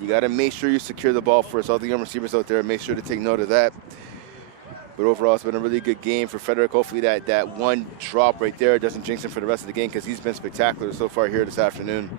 You got to make sure you secure the ball first. All the young receivers out there, make sure to take note of that. But overall, it's been a really good game for Frederick. Hopefully that one drop right there doesn't jinx him for the rest of the game, because he's been spectacular so far here this afternoon.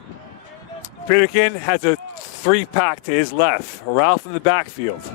Peterkin has a 3-pack to his left. Ralph in the backfield.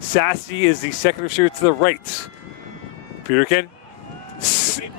Sassy is the second receiver to the right. Peterkin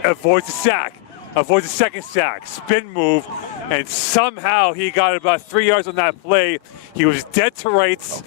avoids the sack, avoids the second sack, spin move, and somehow he got about 3 yards on that play. He was dead to rights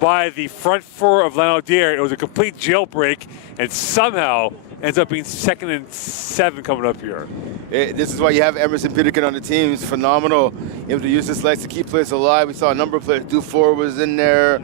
by the front four of Lanaudière. It was a complete jailbreak, and somehow ends up being 2nd and 7 coming up here. This is why you have Emerson Peterkin on the team. He's phenomenal, able to use his legs to keep players alive. We saw a number of players. Dufour was in there.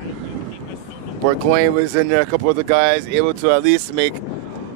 Bourgoin was in there. A couple other guys able to at least make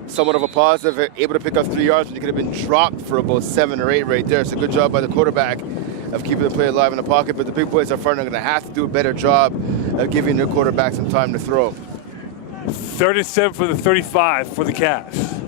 somewhat of a positive, able to pick up 3 yards when he could have been dropped for about 7 or 8 right there. So good job by the quarterback of keeping the play alive in the pocket. But the big boys up front are going to have to do a better job of giving their quarterback some time to throw. 3rd and 7 for the 35 for the Cavs.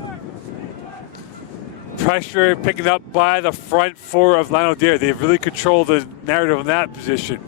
Pressure picking up by the front four of Lanaudière. They've really controlled the narrative in that position.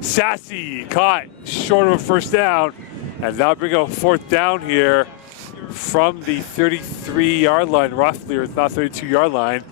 Sassy caught short of a first down, and that'll bring a 4th down here from the 33-yard line, roughly, or not 32-yard line.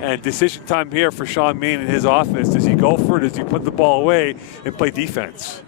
And decision time here for Sean Main and his offense. Does he go for it? Does he put the ball away and play defense?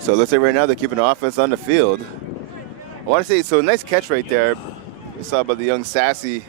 So let's say right now they're keeping the offense on the field. I want to say, so nice catch right there. We saw about the young Sassy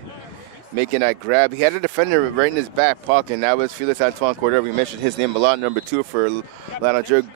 making that grab. He had a defender right in his back pocket, and that was Felix Antoine Coderre. We mentioned his name a lot, number 2 for Lanaudière.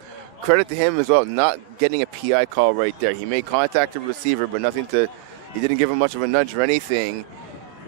Credit to him as well, not getting a PI call right there. He made contact with the receiver, but he didn't give him much of a nudge or anything.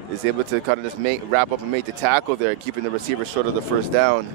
Is able to kind of just wrap up and make the tackle there, keeping the receiver short of the first down.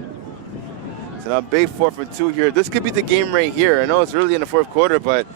So now big 4th and 2 here. This could be the game right here. I know it's early in the fourth quarter, but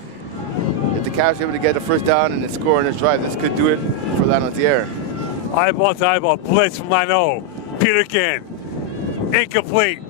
if the Cavs are able to get the first down and score on this drive, this could do it for Lanaudière. Eyeball to eyeball, blitz from Lano. Peterkin, incomplete.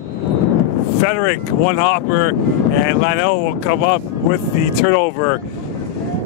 Frederick, one hopper, and Lano will come up with the turnover.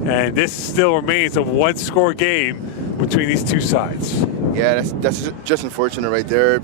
And this still remains a 1-score game between these two sides. Yeah, that's just unfortunate right there.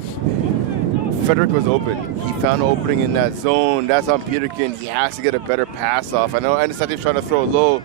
Frederick was open. He found an opening in that zone. That's on Peterkin. He has to get a better pass off. I understand he's trying to throw low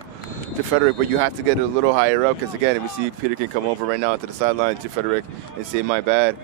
to Frederick, but you have to get it a little higher up, because again, if we see Peterkin come over right now to the sideline to Frederick and say, my bad,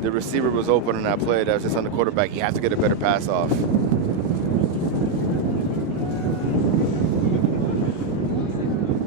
the receiver was open on that play. That was just on the quarterback. He has to get a better pass off.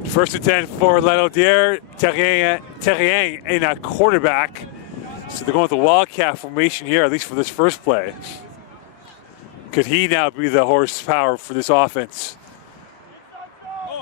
First and 10 for Lanaudière. Terrien in a quarterback. So they're going with the Wildcat formation here, at least for this first play. Could he now be the horsepower for this offense?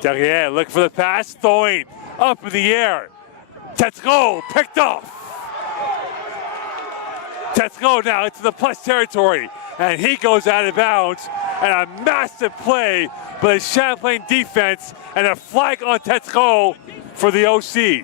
Derrière looking for the pass, throwing up in the air. Tetreault picked off. Tetreault now into the plus territory, and he goes out of bounds. And a massive play by the Champlain defense, and a flag on Tetreault for the OC.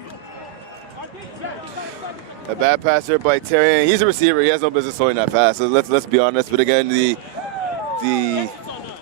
A bad pass there by Terry. He's a receiver. He has no business throwing that pass. So let's be honest. But again, the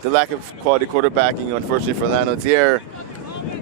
lack of quality quarterbacking, unfortunately for Lanaudière,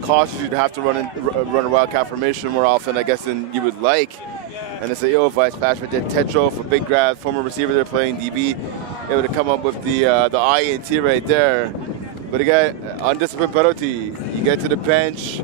causes you to have to run a wildcat formation more often, I guess, than you would like. And it's an ill-advised pass right there. Tetreault for big grab, former receiver there playing DB, able to come up with the INT right there. But again, undisciplined penalty. You get to the bench,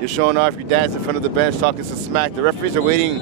you're showing off your dance in front of the bench, talking some smack. The referees are waiting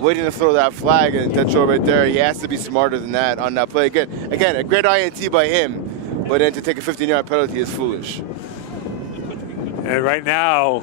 to throw that flag, and Tetreault right there, he has to be smarter than that on that play. Again, a great INT by him, but then to take a 15-yard penalty is foolish. And right now,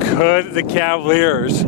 could the Cavaliers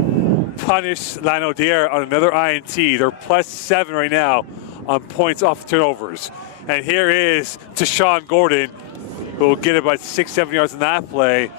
punish Lanaudière on another INT? They're +7 right now on points off turnovers. And here is Tashawn Gordon, who will get about 6-7 yards in that play.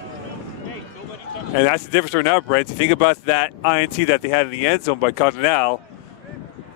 And that's the difference right now, Brent. You think about that INT that they had in the end zone by Cardinal.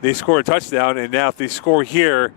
They scored a touchdown, and now if they score here,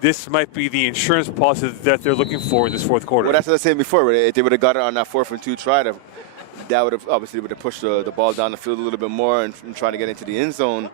this might be the insurance policy that they're looking for in this fourth quarter. Well, that's what I was saying before. If they would have got it on that 4th and 2 try, that would have obviously pushed the ball down the field a little bit more and trying to get into the end zone.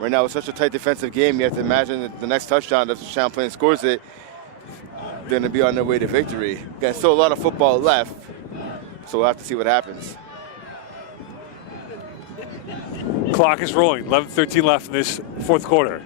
Right now, it's such a tight defensive game. You have to imagine that the next touchdown, if Champlain scores it, they're going to be on their way to victory. Again, still a lot of football left, so we'll have to see what happens. Clock is rolling. 11:13 left in this fourth quarter.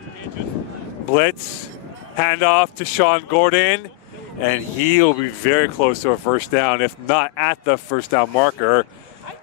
Blitz, handoff to Sean Gordon, and he will be very close to a first down, if not at the first down marker,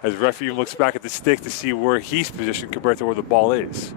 as referee looks back at the stick to see where he's positioned compared to where the ball is.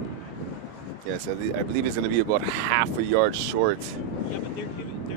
Yes, I believe he's going to be about half a yard short. Yeah, but they're going to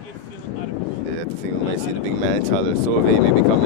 give Phil a lot of. That's the thing. We might see the big man, Tyler Sauvé, maybe come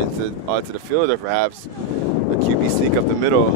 onto the field, or perhaps a QB sneak up the middle.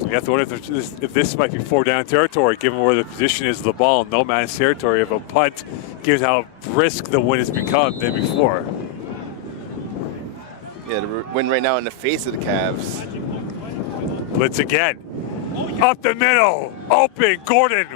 You have to wonder if this might be 4-down territory, given where the position is of the ball, no man's territory of a punt, given how brisk the wind has become than before. Yeah, the wind right now in the face of the Cavs. Blitz again. Up the middle, open, Gordon,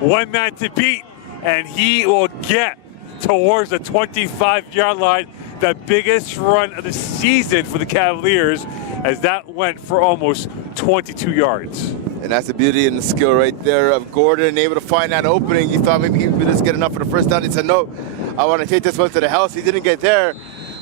one man to beat, and he will get towards the 25-yard line, the biggest run of the season for the Cavaliers, as that went for almost 22 yards. And that's the beauty and the skill right there of Gordon, able to find that opening. He thought maybe he would just get enough for the first down. He said, no, I want to take this one to the house. He didn't get there,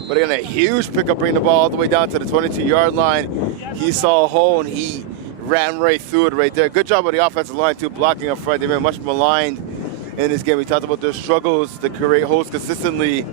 but again, a huge pickup, bringing the ball all the way down to the 22-yard line. He saw a hole, and he ran right through it right there. Good job by the offensive line, too, blocking up front. They've been much maligned in this game. We talked about their struggles to create holes consistently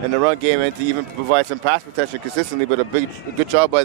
in the run game and to even provide some pass protection consistently, but a good job by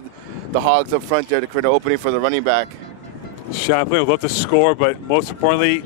the Hogs up front there to create an opening for the running back. Champlain would love to score, but more importantly,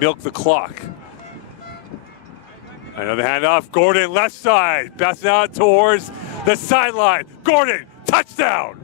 milk the clock. Another handoff, Gordon left side, passing out towards the sideline. Gordon, touchdown!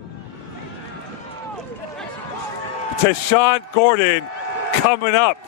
Tashawn Gordon coming up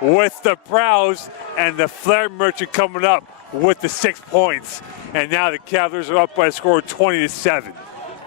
with the browse, and the Flair Merchant coming up with the 6 points. And now the Cavaliers are up by a score of 20-7.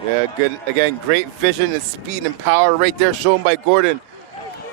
Yeah, good. Again, great vision and speed and power right there shown by Gordon.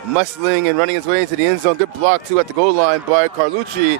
Muscling and running his way into the end zone. Good block, too, at the goal line by Carlucci.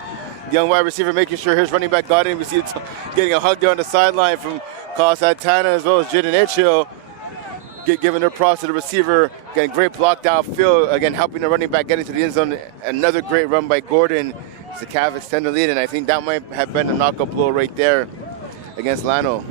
The young wide receiver making sure his running back got in. We see it getting a hug there on the sideline from Carl Santana as well as Jaden Edgehill. Giving their props to the receiver. Again, great block downfield. Again, helping the running back get into the end zone. Another great run by Gordon. The Cavs extend the lead, and I think that might have been a knockout blow right there against Lano.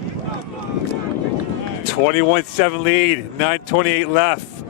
21-7 lead, 9:28 left.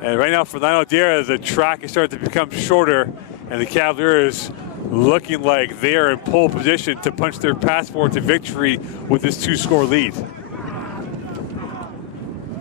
And right now for Lanaudière, the track is starting to become shorter, and the Cavaliers looking like they are in pole position to punch their passport to victory with this 2-score lead.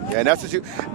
Yeah, and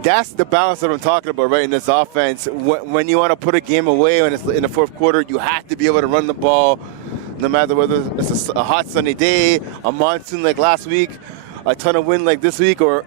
that's the balance that I'm talking about, right, in this offense. When you want to put a game away when it's in the fourth quarter, you have to be able to run the ball, no matter whether it's a hot sunny day, a monsoon like last week, a ton of wind like this week, or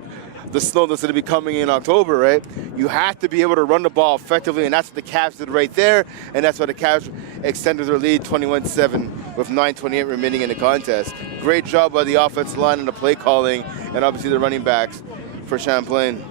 the snow that's going to be coming in October, right? You have to be able to run the ball effectively, and that's what the Cavs did right there, and that's why the Cavs extended their lead 21-7 with 9:28 remaining in the contest. Great job by the offensive line and the play calling, and obviously the running backs for Champlain.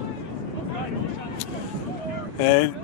And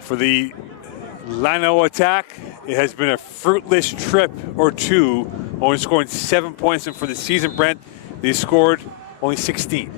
for the Lanaudière attack, it has been a fruitless trip or two, only scoring 7 points, and for the season, Brent, they scored only 16.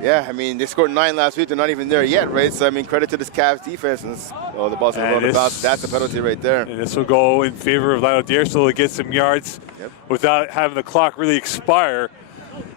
Yeah, I mean, they scored 9 last week. They're not even there yet, right? So, I mean, credit to this Cavs defense. And the ball's going to roll about. That's a penalty right there. And this will go in favor of Lanaudière, so they'll get some yards without having the clock really expire.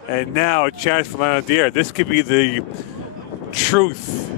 And now a chance for Lanaudière. This could be the truth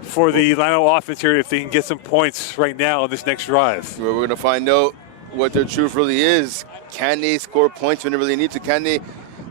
for the Lano offense here if they can get some points right now on this next drive. We're going to find out what their truth really is. Can they score points when they really need to? Can they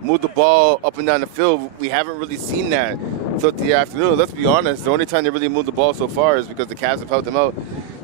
move the ball up and down the field? We haven't really seen that throughout the afternoon. Let's be honest. The only time they really moved the ball so far is because the Cavs have helped them out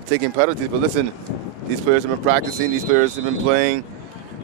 taking penalties. But listen, these players have been practicing. These players have been playing.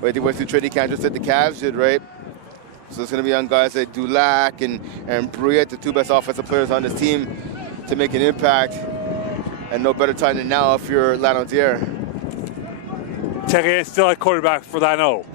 Right, they went through training camp just like the Cavs did, right? So it's going to be on guys like Dulac and Brouillette, the two best offensive players on this team, to make an impact. And no better time than now if you're Lanaudière. Terrier still at quarterback for Lano.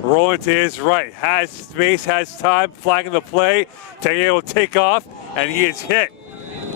Rolling to his right, has space, has time, flagging the play. Terrier will take off, and he is hit.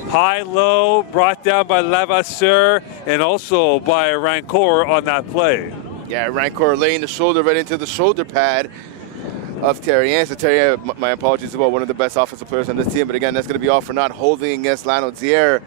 High, low, brought down by Lavasseur, and also by Rancourt on that play. Yeah, Rancourt laying the shoulder right into the shoulder pad of Terrier. So Terrier, my apologies about one of the best offensive players on this team, but again, that's going to be all for not holding against Lanaudière.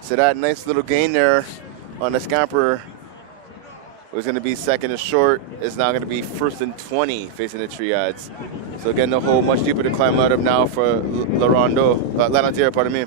So that nice little gain there on the scamper was going to be second and short. It's now going to be 1st and 20 facing the triads. So again, the hole much deeper to climb out of now for Lanaudière, pardon me.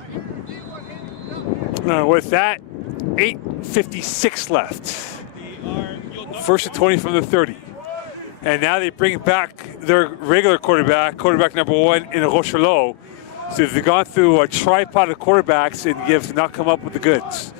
With that, 8:56 left. 1st and 20 from the 30. And now they bring back their regular quarterback number 1 in Rochelot. So they've gone through a tripod of quarterbacks and have not come up with the goods.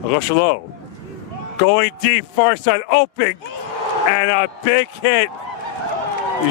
Rochelot going deep, far side open, and a big hit.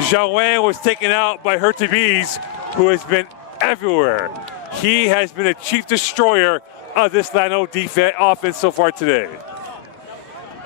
Joanne was taken out by Hurtubise, who has been everywhere. He has been a chief destroyer of this Lano defense offense so far today.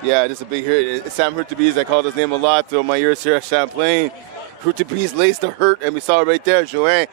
Yeah, this is a big hit. Sam Hurtubise, I called his name a lot through my years here at Champlain. Hurtubise laced the hurt, and we saw it right there. Joanne,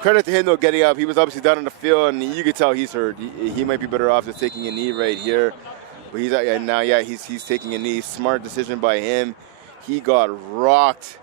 credit to him though, getting up. He was obviously down on the field, and you could tell he's hurt. He might be better off just taking a knee right here. But he's out, and now, yeah, he's taking a knee. Smart decision by him. He got rocked.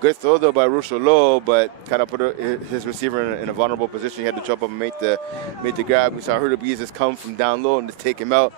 Good throw though by Rochelot, but kind of put his receiver in a vulnerable position. He had to jump up and make the grab. We saw Hurtubise just come from down low and just take him out.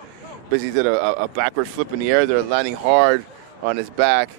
Basically did a backward flip in the air there, landing hard on his back.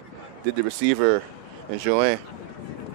Did the receiver and Joanne.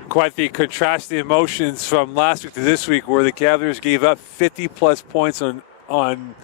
Quite the contrasting emotions from last week to this week, where the Cavaliers gave up 50-plus points on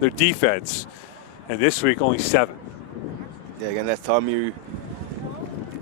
their defense, and this week only 7. Yeah, again, that's Tommy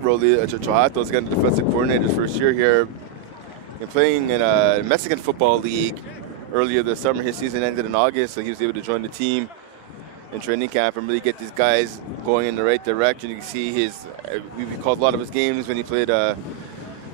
Trojatos, again, the defensive coordinator's first year here. And playing in a Mexican football league earlier this summer. His season ended in August, so he was able to join the team in training camp and really get these guys going in the right direction. You can see we called a lot of his games when he played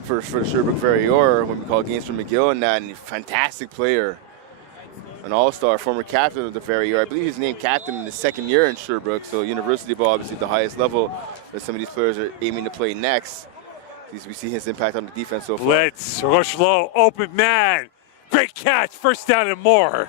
for Sherbrooke Verrier, when we called games for McGill and that, and he's a fantastic player. An all-star, former captain of the Verrier. I believe he's named captain in his second year in Sherbrooke, so university ball obviously the highest level that some of these players are aiming to play next. We see his impact on the defense so far. Blitz, Rochelot, open man. Great catch, first down and more.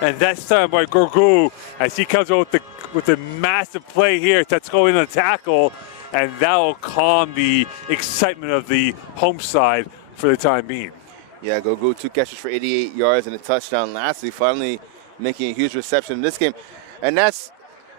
And that's time by Gorgou as he comes out with the massive play here. Tetsuko in the tackle, and that will calm the excitement of the home side for the time being. Yeah, Gorgou, 2 catches for 88 yards and a touchdown last week, finally making a huge reception in this game. And this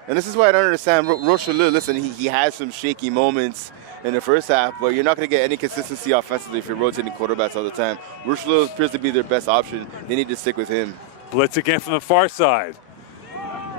is why I don't understand. Rochelot, listen, he has some shaky moments in the first half, but you're not going to get any consistency offensively if you're rotating quarterbacks all the time. Rochelot appears to be their best option. They need to stick with him. Blitz again from the far side.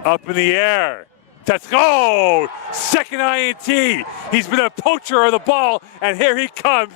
Up in the air. Tetsuko, second INT. He's been a poacher of the ball, and here he comes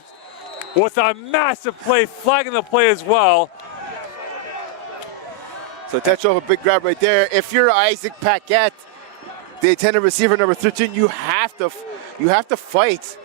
with a massive play, flagging the play as well. So Tetsuko, a big grab right there. If you're Isaac Paquette, the intended receiver number 13, you have to fight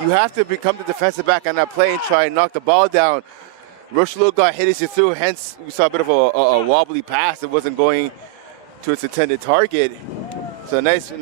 you have to become the defensive back on that play and try and knock the ball down. Rocheleau got hit as through, hence we saw a bit of a wobbly pass. It wasn't going to its intended target. So nice,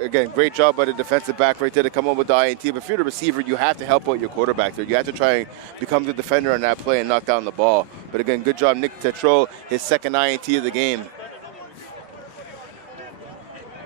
again, great job by the defensive back right there to come up with the INT. But if you're the receiver, you have to help out your quarterback there. You have to try and become the defender on that play and knock down the ball. But again, good job, Nick Tetreault, his second INT of the game.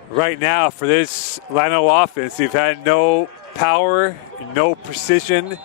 Right now, for this Lano offense, they've had no power, no precision,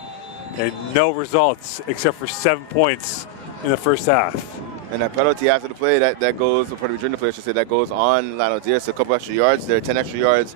and no results except for 7 points in the first half. And that penalty after the play, that goes, or during the play, I should say, that goes on Lanaudière. So a couple extra yards there, 10 extra yards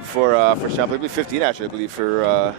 for Champlain. Maybe 15 actually, I believe, for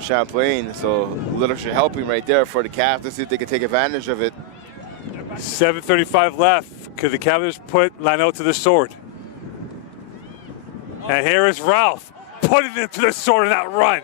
Champlain. So a little extra helping right there for the Cavs. Let's see if they can take advantage of it. 7:35 left. Could the Cavaliers put Lano to the sword? And here is Ralph putting him to the sword in that run.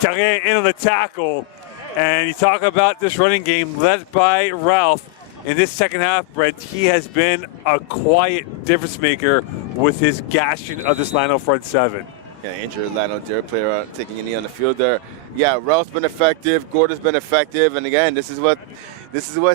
Terrien in on the tackle. And you talk about this running game led by Ralph. In this second half, Brent, he has been a quiet difference maker with his gashing of this Lano front seven. Yeah, injured Lanaudière player taking a knee on the field there. Yeah, Ralph's been effective, Gordon's been effective, and again, this is what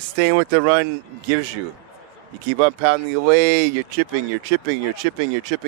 staying with the run gives you. You keep on pounding away, you're chipping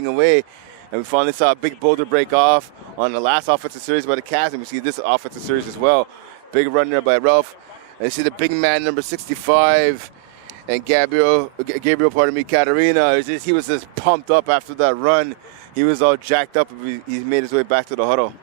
away. And we finally saw a big boulder break off on the last offensive series by the Cavs, and we see this offensive series as well. Big run there by Ralph. And you see the big man, number 65, and Gabriel, Katarina. He was just pumped up after that run. He was all jacked up. He made his way back to the huddle.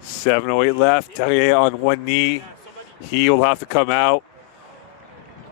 7:08 left. Terrien on one knee. He will have to come out.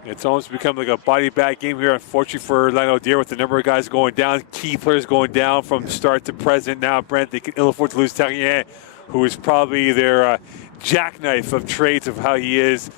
It's almost become like a body bag game here, unfortunately, for Lanaudière with the number of guys going down, key players going down from start to present. Now, Brent, they can ill afford to lose Terrien, who is probably their jackknife of traits of how he is,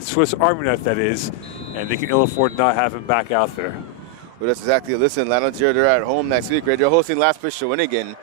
Swiss Army knife that is, and they can ill afford not have him back out there. Well, that's exactly it. Listen, Lanaudière, they're at home next week, right? They're hosting Last Place Shawinigan.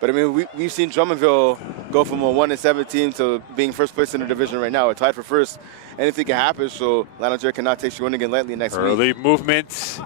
But, I mean, we've seen Drummondville go from a 1-7 team to being first place in the division right now. We're tied for first. Anything can happen, so Lanaudière cannot take Shawinigan lightly next week. Early movement,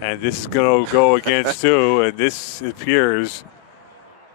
and this is going to go against two, and this appears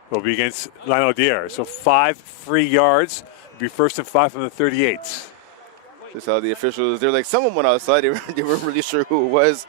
will be against Lanaudière. So 5 free yards, be first and 5 from the 38. Just how the officials, they're like, someone went outside. They weren't really sure who it was.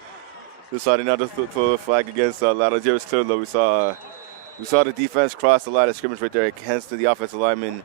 Deciding not to throw the flag against Lanaudière. It's clear, though. We saw the defense cross the line of scrimmage right there. Hence, the offensive lineman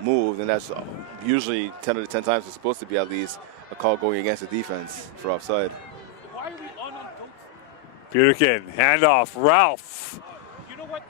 moved, and that's usually 10 out of 10 times it's supposed to be at least a call going against the defense for offside. Peterkin, handoff, Ralph,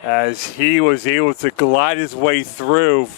as he was able to glide his way through,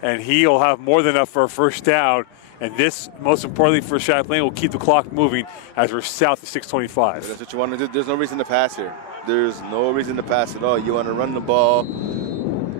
and he'll have more than enough for a first down. And this, most importantly for Champlain, will keep the clock moving as we're south of 6:25. That's what you want to do. There's no reason to pass here. There's no reason to pass at all. You want to run the ball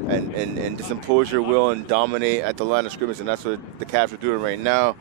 and just impose your will and dominate at the line of scrimmage, and that's what the Cavs are doing right now.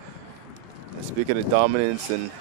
And speaking of dominance and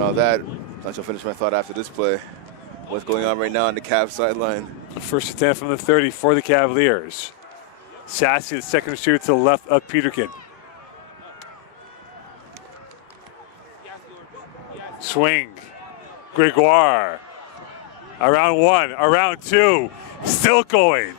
all that, I shall finish my thought after this play. What's going on right now on the Cavs sideline? First and 10 from the 30 for the Cavaliers. Sassy, the second receiver to the left of Peterkin. Swing. Gregoire. Around 1, around 2, still going.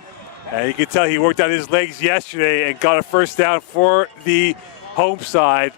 And you can tell he worked out his legs yesterday and got a first down for the home side.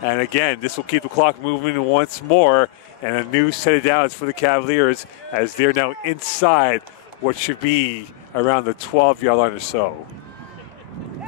And again, this will keep the clock moving once more. And a new set of downs for the Cavaliers as they're now inside what should be around the 12-yard line or so.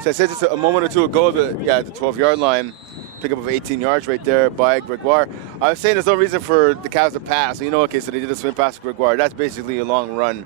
So I said just a moment or two ago that, the 12-yard line, pickup of 18 yards right there by Gregoire. I was saying there's no reason for the Cavs to pass. So, okay, so they did a swing pass to Gregoire. That's basically a long run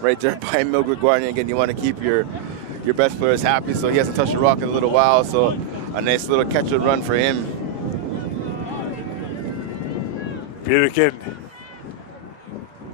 right there by Emile Gregoire. And again, you want to keep your best players happy, so he hasn't touched the rock in a little while. So a nice little catch and run for him. Peterkin.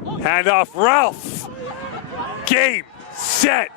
Handoff, Ralph. Game, set,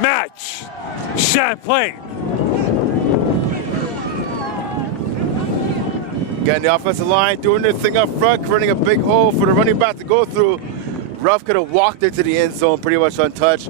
match. Champlain. Again, the offensive line doing their thing up front, creating a big hole for the running back to go through. Ralph could have walked into the end zone pretty much untouched.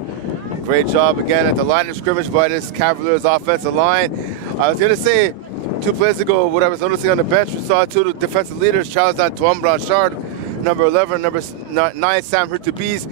Great job again at the line of scrimmage by this Cavaliers offensive line. I was going to say 2 plays ago, what I was noticing on the bench, we saw 2 defensive leaders, Charles Antoine Blanchard, number 11, number 9, Sam Hurtubise.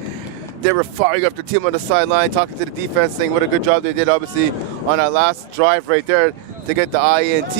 They were firing up their team on the sideline, talking to the defense, saying what a good job they did, obviously, on that last drive right there to get the INT.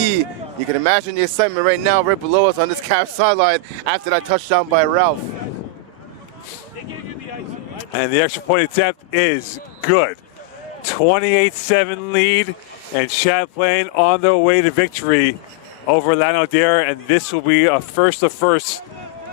You can imagine the excitement right now, right below us on this Cavs sideline after that touchdown by Ralph. And the extra point attempt is good. 28-7 lead, and Champlain on their way to victory over Lanaudière, and this will be a first of first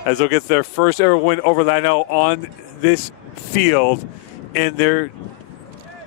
as they'll get their first ever win over Lanau on this field in their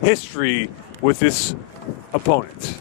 history with this opponent.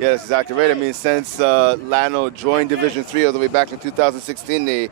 Yeah, that's exactly right. I mean, since Lanau joined Division III all the way back in 2016,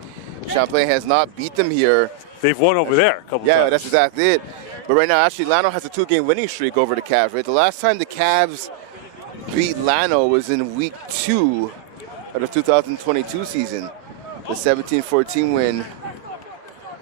Champlain has not beat them here. They've won over there a couple times. Yeah, that's exactly it. But right now, actually, Lanau has a 2-game winning streak over the Cavs, right? The last time the Cavs beat Lanau was in week 2 of the 2022 season, the 17-14 win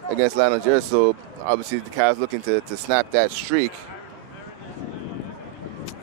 against Lanaudière. So obviously the Cavs looking to snap that streak.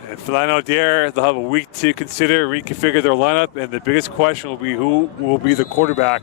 And for Lanaudière, they'll have a week to consider, reconfigure their lineup, and the biggest question will be who will be the quarterback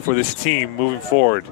for this team moving forward.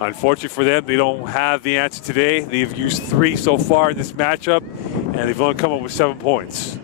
Unfortunately for them, they don't have the answer today. They've used 3 so far in this matchup, and they've only come up with 7 points.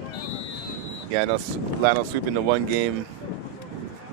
Yeah, I know Lanau sweeping the 1 game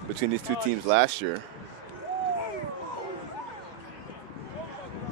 between these 2 teams last year.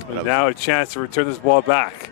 And now a chance to return this ball back.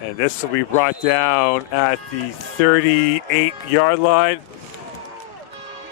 And this will be brought down at the 38-yard line.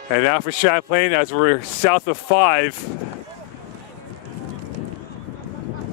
And now for Champlain, as we're south of 5.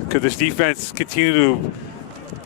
Could this defense continue to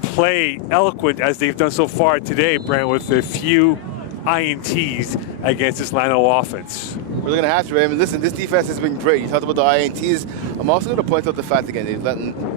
play eloquent as they've done so far today, Brent, with a few INTs against this Lanau offense? We're going to have to, right? I mean, listen, this defense has been great. You talked about the INTs. I'm also going to point out the fact, again,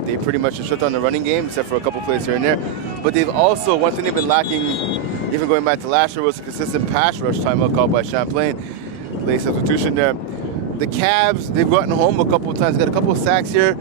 they pretty much shut down the running game, except for a couple plays here and there. But they've also, one thing they've been lacking, even going back to last year, was a consistent pass rush timeout called by Champlain. Late substitution there. The Cavs, they've gotten home a couple of times, got a couple of sacks here.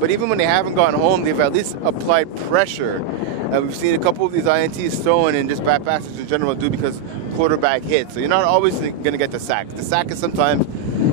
But even when they haven't gotten home, they've at least applied pressure. We've seen a couple of these INTs thrown and just bad passes in general due because quarterback hits. So you're not always going to get the sack. The sack is sometimes,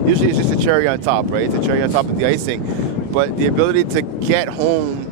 usually it's just a cherry on top, right? It's a cherry on top of the icing. But the ability to get home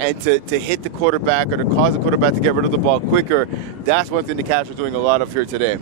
and to hit the quarterback or to cause the quarterback to get rid of the ball quicker, that's one thing the Cavs are doing a lot of here today.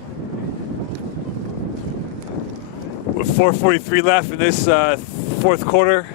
With 4:43 left in this fourth quarter,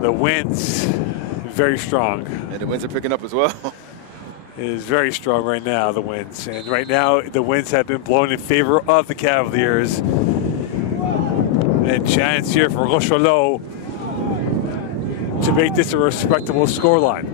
the winds very strong. And the winds are picking up as well. It is very strong right now, the winds. And right now, the winds have been blowing in favor of the Cavaliers. And chance here for Rochelot to make this a respectable scoreline.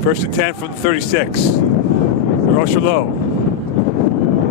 1st and 10 from the 36. Rochelot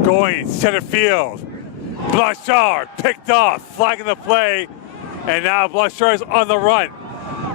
going center field. Blanchard picked off, flagging the play, and now Blanchard is on the run,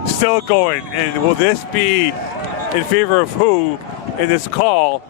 still going. And will this be in favor of who in this call?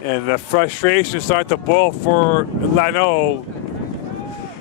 And the frustration starts to boil for Lanau.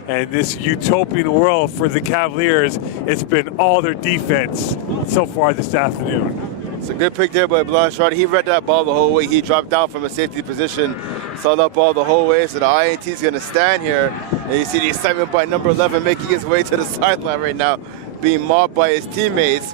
And this utopian world for the Cavaliers, it's been all their defense so far this afternoon. It's a good pick there by Blanchard. He read that ball the whole way. He dropped down from a safety position, saw that ball the whole way. So the INT is going to stand here. And you see the excitement by number 11 making his way to the sideline right now, being mobbed by his teammates.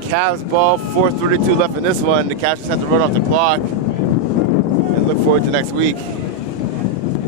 Cavs ball, 4:32 left in this one. The Cavs just have to run off the clock and look forward to next week.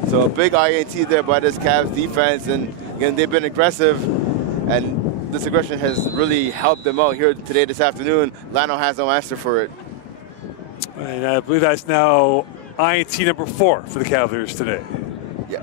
So a big INT there by this Cavs defense. And again, they've been aggressive. And this aggression has really helped them out here today, this afternoon. Lanau has no answer for it. And I believe that's now INT number 4 for the Cavaliers today. Yeah.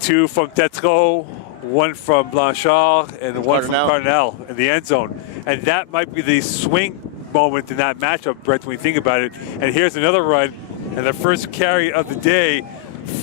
2 from Tetreault, 1 from Blanchard, and 1 from Cardinal in the end zone. And that might be the swing moment in that matchup, Brett, when you think about it. And here's another run, and the first carry of the day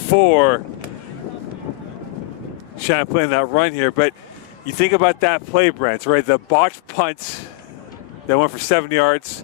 for Champlain, that run here. But you think about that play, Brent, right? The botched punt that went for 7 yards.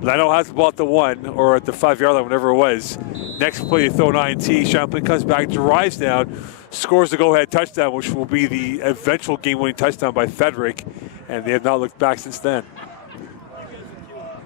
Lanau has the ball at the 1 or at the 5-yard line, whatever it was. Next play, you throw an INT. Champlain comes back, drives down, scores the go-ahead touchdown, which will be the eventual game-winning touchdown by Frederick. And they have not looked back since then.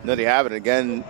No, they haven't. Again,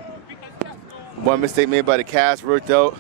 one mistake made by the Cavs worked out.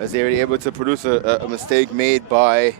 as they were able to produce a mistake made by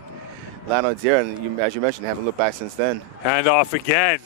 Lanaudière, and as you mentioned, haven't looked back since then. Hand off again,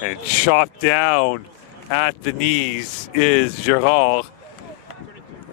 and chopped down at the knees is Gerard.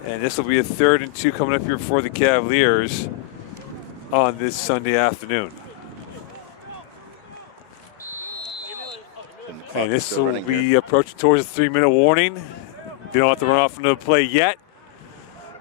And this will be a 3rd and 2 coming up here for the Cavaliers on this Sunday afternoon. And this will be approaching towards the 3-minute warning. They don't have to run off another play yet.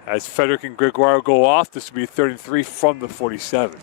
As Frederick and Gregoire go off, this will be a 3rd and 3 from the 47.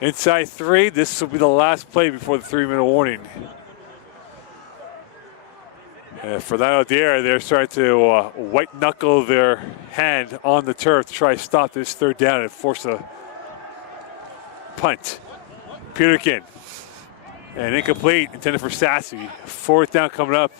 Inside 3, this will be the last play before the 3-minute warning. For Lanaudière, they're starting to white-knuckle their hand on the turf to try to stop this 3rd down and force a punt. Peterkin, and incomplete, intended for Sassy. 4th down coming up.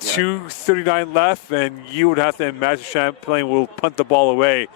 2:39 left, and you would have to imagine Champlain will punt the ball away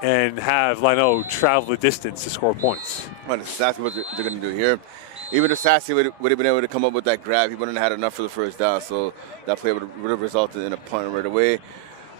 and have Lano travel the distance to score points. Well, that's exactly what they're going to do here. Even if Sassy would have been able to come up with that grab, he wouldn't have had enough for the 1st down, so that play would have resulted in a punt right away.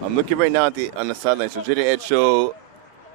I'm looking right now on the sideline. So Jaden Edshow,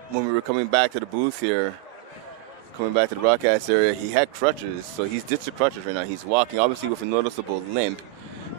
when we were coming back to the booth here, coming back to the broadcast area, he had crutches, so he's ditched the crutches right now. He's walking, obviously with a noticeable limp,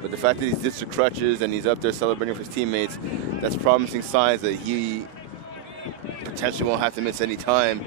but the fact that he's ditched the crutches and he's up there celebrating with his teammates, that's promising signs that he potentially won't have to miss any time.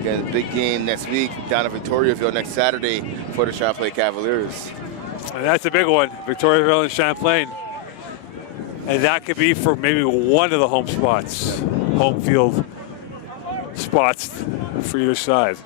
Again, big game next week down at Victoriaville next Saturday for the Champlain Cavaliers. And that's a big one, Victoriaville and Champlain. And that could be for maybe one of the home field spots for either side.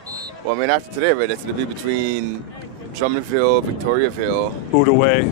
Well, I mean, after today, right, it's going to be between Drummondville, Victoriaville, Outaouais,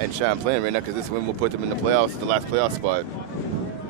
and Champlain right now, because this win will put them in the playoffs, the last playoff spot.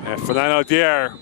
And for Lanaudière,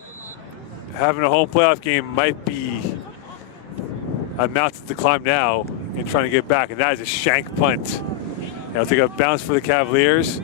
having a home playoff game might be a mountain to climb now in trying to get back, and that is a shank punt. And I'll take a bounce for the Cavaliers.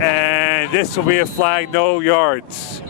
And this will be a flag, no yards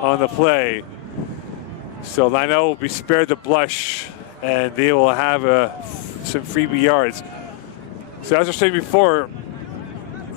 on the play. So Lano will be spared the blush, and they will have some freebie yards. So as I was saying before,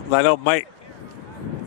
Lano might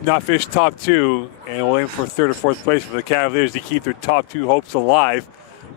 not finish top 2, and we'll aim for 3rd or 4th place for the Cavaliers to keep their top 2 hopes alive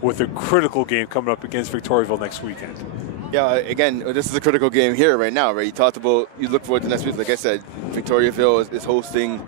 with a critical game coming up against Victoriaville next weekend. Yeah, again, this is a critical game here right now, right? You look forward to next week. Like I said, Victoriaville is hosting,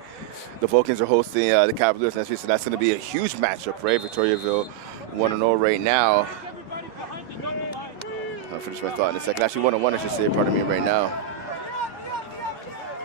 the Vulcans are hosting the Cavaliers next week, so that's going to be a huge matchup, right? Victoriaville 1-0 right now. I'll finish my thought in a second. Actually, 1-1, I should say, pardon me, right now.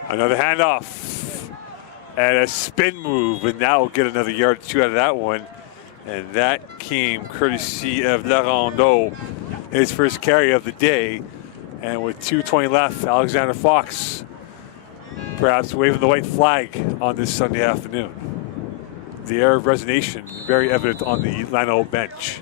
Another handoff and a spin move, and now we'll get another yard or 2 out of that one. And that came courtesy of Laurando, his first carry of the day. And with 2:20 left, Alexander Fox perhaps waving the white flag on this Sunday afternoon. The air of resignation very evident on the Lano bench.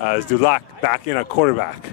As Dulac back in at quarterback.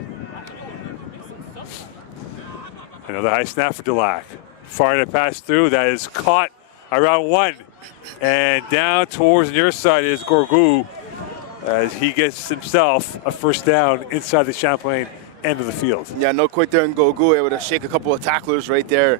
Another high snap for Dulac. Firing a pass through, that is caught around 1. And down towards the near side is Gorgou as he gets himself a 1st down inside the Champlain end of the field. Yeah, no quick there in Gorgou, able to shake a couple of tacklers right there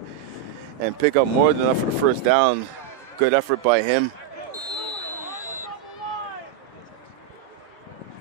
and pick up more than enough for the 1st down. Good effort by him.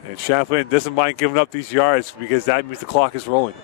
And Champlain doesn't mind giving up these yards because that means the clock is rolling.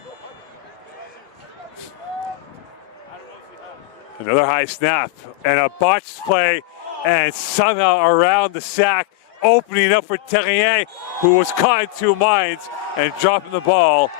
Another high snap and a botched play, and somehow around the sack, opening up for Terrien, who was caught in 2 minds and dropping the ball.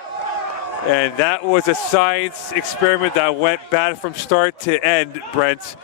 And that was a science experiment that went bad from start to end, Brent.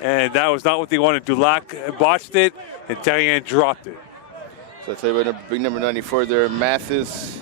And that was not what they wanted. Dulac botched it, and Terrien dropped it. So I'll tell you about big number 94 there, Mathis.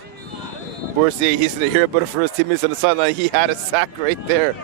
Boursier, he's going to hear about it for his teammates on the sideline. He had a sack right there.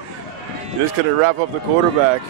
He just couldn't wrap up the quarterback.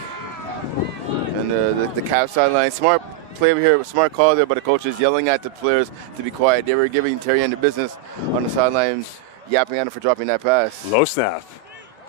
And the Cav sideline, smart play over here, smart call there by the coaches, yelling at the players to be quiet. They were giving Terrien the business on the sidelines, yapping at him for dropping that pass. Low snap,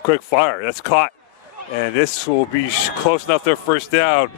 quick fire, that's caught. And this will be close enough their 1st down.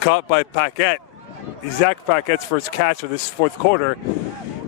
Caught by Paquette. Isaac Paquette's first catch of this 4th quarter.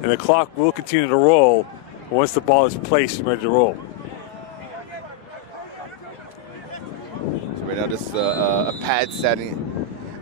and the clock will continue to roll once the ball is placed and ready to roll. So right now, this is a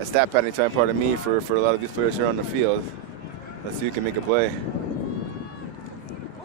stat padding time, pardon me, for a lot of these players here on the field. Let's see who can make a play.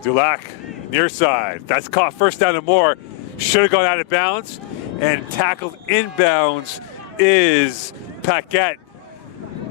Dulac, near side. That's caught first down and more. Should have gone out of bounds, and tackled inbounds is Paquette.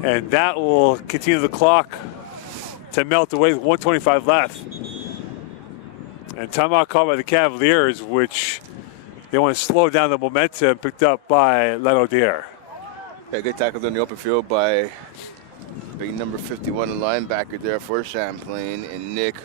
And that will continue the clock to melt away with 1:25 left. And timeout called by the Cavaliers, which they want to slow down the momentum picked up by Lanaudière. Yeah, good tackle in the open field by big number 51 linebacker there for Champlain, and Nick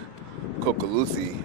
Kokoluzzi.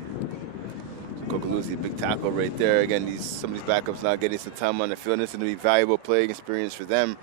Kokoluzzi, big tackle right there. Again, some of these backups now getting some time on the field. This is going to be valuable playing experience for them,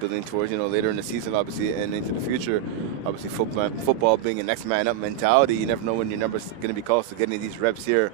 building towards, later in the season, obviously, and into the future. Obviously, football being a next man up mentality, you never know when your number's going to be called. So getting these reps here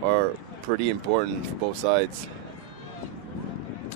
are pretty important for both sides.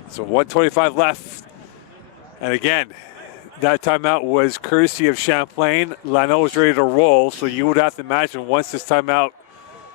So 1:25 left. And again, that timeout was courtesy of Champlain. Lano is ready to roll, so you would have to imagine once this timeout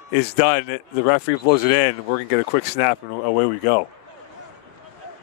is done, the referee blows it in, we're going to get a quick snap and away we go.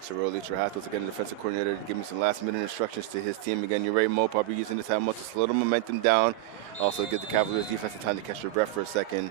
Ciroli Trahatos, again, the defensive coordinator, to give me some last-minute instructions to his team. Again, you're right, Mo, probably using the timeout to slow the momentum down. Also give the Cavaliers defensive time to catch their breath for a second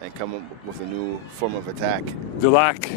and come up with a new form of attack. Dulac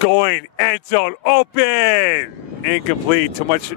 going, end zone, open! Incomplete, too much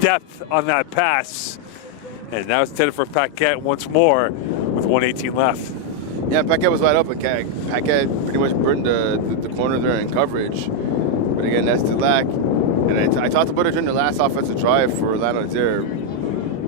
depth on that pass. And now it's intended for Paquette once more with 1:18 left. Yeah, Paquette was wide open. Paquette pretty much burned the corner there in coverage. But again, that's Dulac. And I talked about it during the last offensive drive for Lanaudière.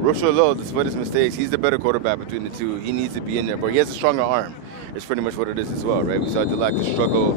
Rocheleau, despite his mistakes, he's the better quarterback between the two. He needs to be in there, but he has a stronger arm. It's pretty much what it is as well, right? We saw Dulac to struggle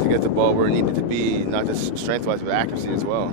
to get the ball where it needed to be, not just strength-wise, but accuracy as well.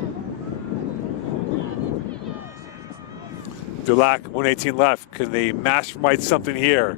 Dulac, 1:18 left. Can they mastermind something here?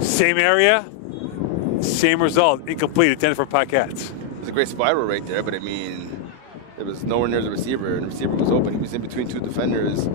Same area, same result. Incomplete, intended for Paquette. It was a great spiral right there, but I mean, it was nowhere near the receiver, and the receiver was open. He was in between two defenders.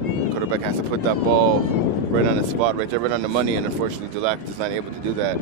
The quarterback has to put that ball right on the spot, right there, right on the money, and unfortunately, Dulac is not able to do that.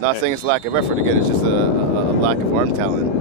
Not saying it's lack of effort again, it's just a lack of arm talent.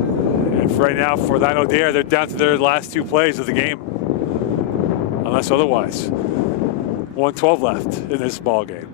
And for right now, for Lanaudière, they're down to their last two plays of the game, unless otherwise. 1:12 left in this ball game.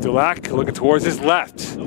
Dulac looking towards his left,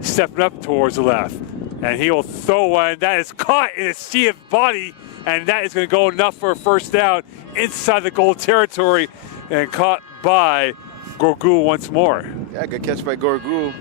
stepping up towards the left, and he will throw one that is caught in a sea of body, and that is going to go enough for a first down inside the goal territory, and caught by Gorgou once more. Yeah, good catch by Gorgou.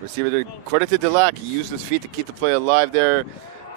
Receiver there, credit to Dulac. He used his feet to keep the play alive there,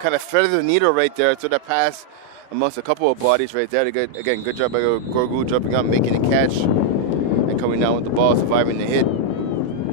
kind of threaded the needle right there to that pass amongst a couple of bodies right there. Again, good job by Gorgou jumping up, making a catch, and coming down with the ball, surviving the hit.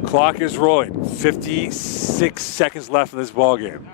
Clock is rolling. 56 seconds left in this ball game.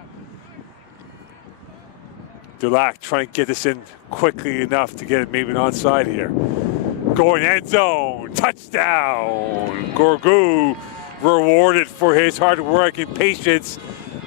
Dulac trying to get this in quickly enough to get it maybe an onside here. Going end zone, touchdown. Gorgou rewarded for his hard work and patience.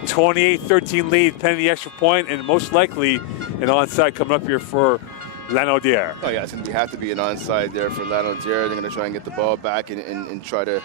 28-13 lead, pending the extra point, and most likely an onside coming up here for Lanaudière. Oh yeah, it's going to have to be an onside there for Lanaudière. They're going to try and get the ball back and try to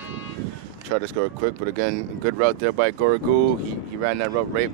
score quick. But again, good route there by Gorgou. He ran that route right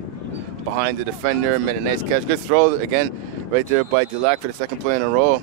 behind the defender, made a nice catch. Good throw again right there by Dulac for the second play in a row.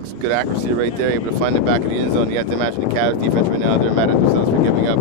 It's good accuracy right there, able to find the back of the end zone. You have to imagine the Cavs defense right now, they're mad at themselves for giving up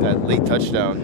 that late touchdown.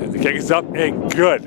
And the kick is up and good.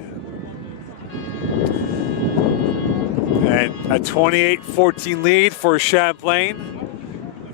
And a 28-14 lead for Champlain.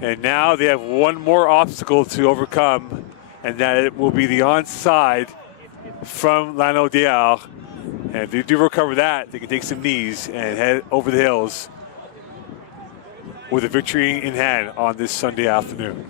And now they have one more obstacle to overcome, and that it will be the onside from Lanaudière. And if they do recover that, they can take some knees and head over the hills with a victory in hand on this Sunday afternoon.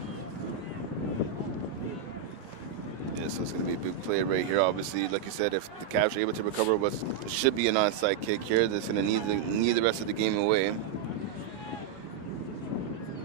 Yeah, so it's going to be a big play right here. Obviously, like you said, if the Cavs are able to recover what should be an onside kick here, that's going to need the rest of the game away.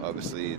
Obviously,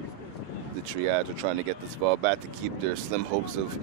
the Triads are trying to get this ball back to keep their slim hopes of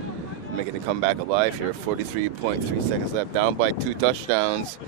making a comeback alive here. 43.3 seconds left, down by 2 touchdowns.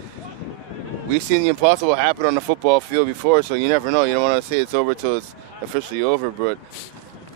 We've seen the impossible happen on the football field before, so you never know. You don't want to say it's over till it's officially over, but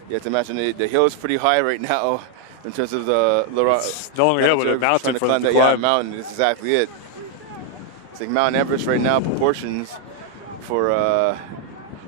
you have to imagine the hill is pretty high right now in terms of the It's no longer hill, but a mountain for the climb. Yeah, mountain. That's exactly it. It's like Mount Everest right now, proportions for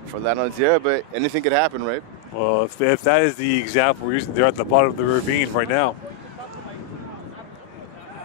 Lanaudière, but anything could happen, right? Well, if that is the example we're using, they're at the bottom of the ravine right now.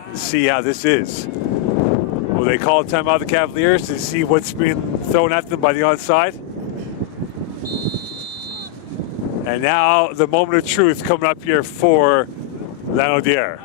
Let's see how this is. Will they call timeout the Cavaliers to see what's being thrown at them by the onside? And now the moment of truth coming up here for Lanaudière.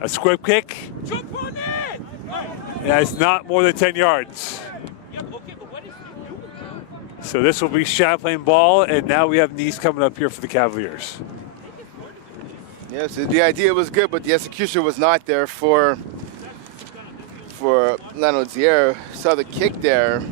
A squib kick. Yeah, it's not more than 10 yards. So this will be Champlain ball, and now we have knees coming up here for the Cavaliers. Yeah, so the idea was good, but the execution was not there for Lanaudière. Saw the kick there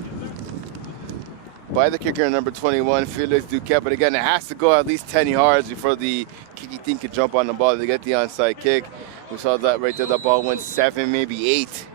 by the kicker number 21, Felix Duquette, but again, it has to go at least 10 yards before the kicky team can jump on the ball to get the onside kick. We saw that right there, the ball went 7, maybe 8.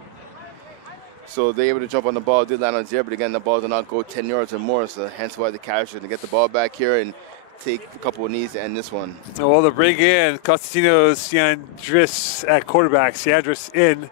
So they're able to jump on the ball, did Lanaudière, but again, the ball did not go 10 yards or more, so hence why the Cavaliers are going to get the ball back here and take a couple of knees to end this one. Well, they bring in Constantino Siandris at quarterback. Siandris in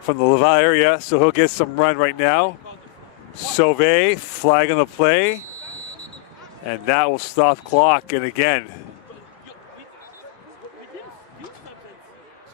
from the Laval area, so he'll get some run right now. Sauvé, flag on the play, and that will stop clock. And again,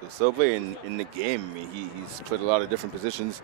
so Sauvé in the game, I mean, he's played a lot of different positions.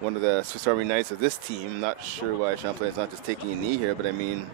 One of the Swiss Army Knights of this team. Not sure why Champlain is not just taking a knee here, but I mean,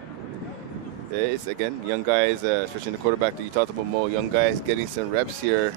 it's again young guys, especially in the quarterback that you talked about, Mo. Young guys getting some reps here.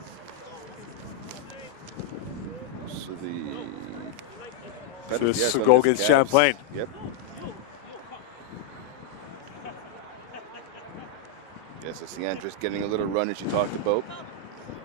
So this will go against Champlain. Yep. Yeah, so Siandris getting a little run as you talked about,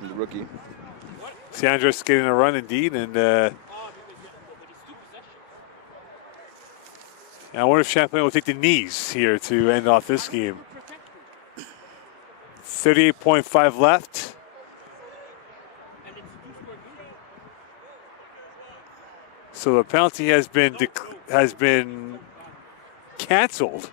the rookie. Siandris getting a run indeed, and I wonder if Champlain will take the knees here to end off this game. 38.5 left. So the penalty has been canceled,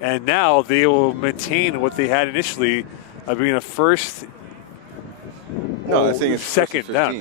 and now they will maintain what they had initially of being a first. No, I think it's second down.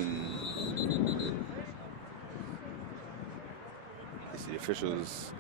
I see the officials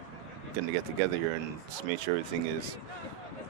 going to get together here and just make sure everything is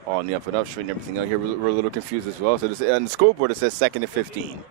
all on the up and up, straighten everything out here. We're a little confused as well. So this, on the scoreboard it says 2nd and 15.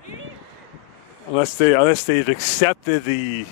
Unless they've accepted the.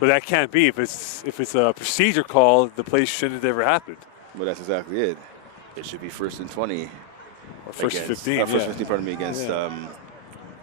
But that can't be. If it's a procedure call, the play shouldn't have ever happened. Well, that's exactly it. It should be 1st and 20. Or 1st and 15. First 15, pardon me,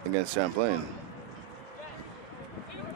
against Champlain.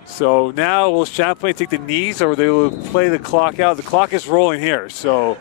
So now will Champlain take the knees, or they will play the clock out? The clock is rolling here, so.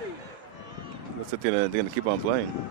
Looks like they're gonna keep on playing.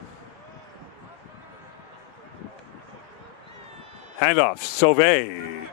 Handoff, Sauvé.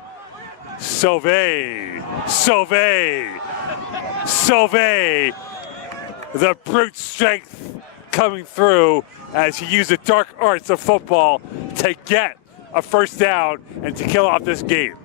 The brute strength coming through as he used the dark arts of football to get a first down and to kill off this game.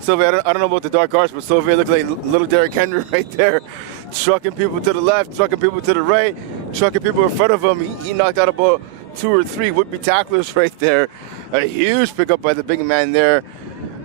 Sauvé, I don't know about the dark arts, but Sauvé looked like little Derrick Henry right there, trucking people to the left, trucking people to the right, trucking people in front of him. He knocked out about 2 or 3 would-be tacklers right there. A huge pickup by the big man there.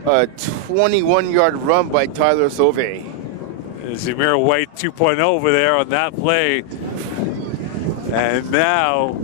A 21-yard run by Tyler Sauvé. Zamir White 2.0 over there on that play. And now,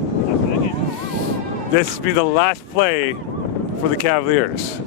this will be the last play for the Cavaliers.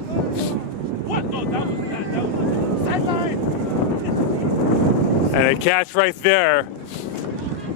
And a catch right there.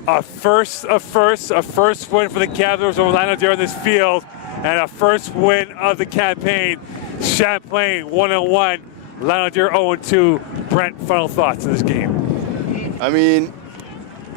A first win for the Cavaliers over Lanaudière in this field, and a first win of the campaign. Champlain 1-1, Lanaudière 0-2. Brent, final thoughts of this game? I mean,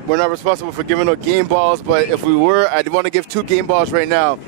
we're not responsible for giving out game balls, but if we were, I'd want to give 2 game balls right now.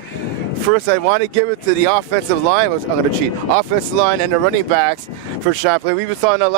First, I want to give it to the offensive line. I'm going to cheat. Offensive line and the running backs for Champlain. We even saw in the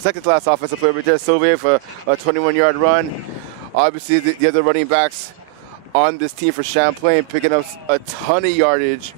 second to last offensive player, right there, Sauvé for a 21-yard run. Obviously, the other running backs on this team for Champlain picking up a ton of yardage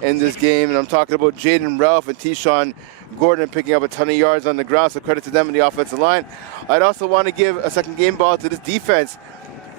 in this game. And I'm talking about Jaden Ralph and Tyshawn Gordon picking up a ton of yards on the ground, so credit to them in the offensive line. I'd also want to give a second game ball to this defense.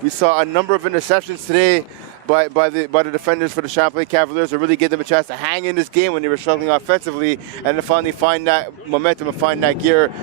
We saw a number of interceptions today by the defenders for the Champlain Cavaliers to really give them a chance to hang in this game when they were struggling offensively, and to finally find that momentum and find that gear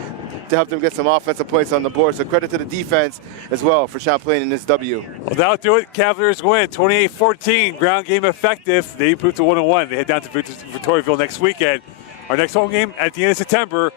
to help them get some offensive points on the board. So credit to the defense as well for Champlain in this W. Well, that'll do it. Cavaliers win 28-14. Ground game effective. They improved to 1-1. They head down to Victoriaville next weekend. Our next home game at the end of September.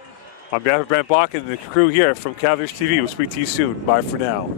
On behalf of Brent Bach and the crew here from Cavaliers TV, we'll speak to you soon. Bye for now.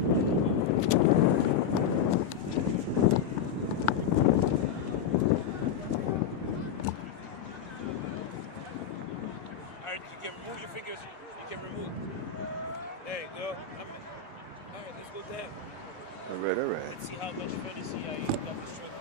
All right. Let's see how much further see I got this truck.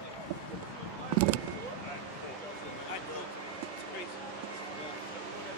I know. It's crazy.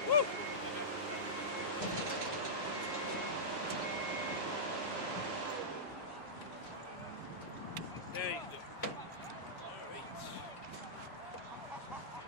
Woo! There you go. All right.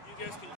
You guys can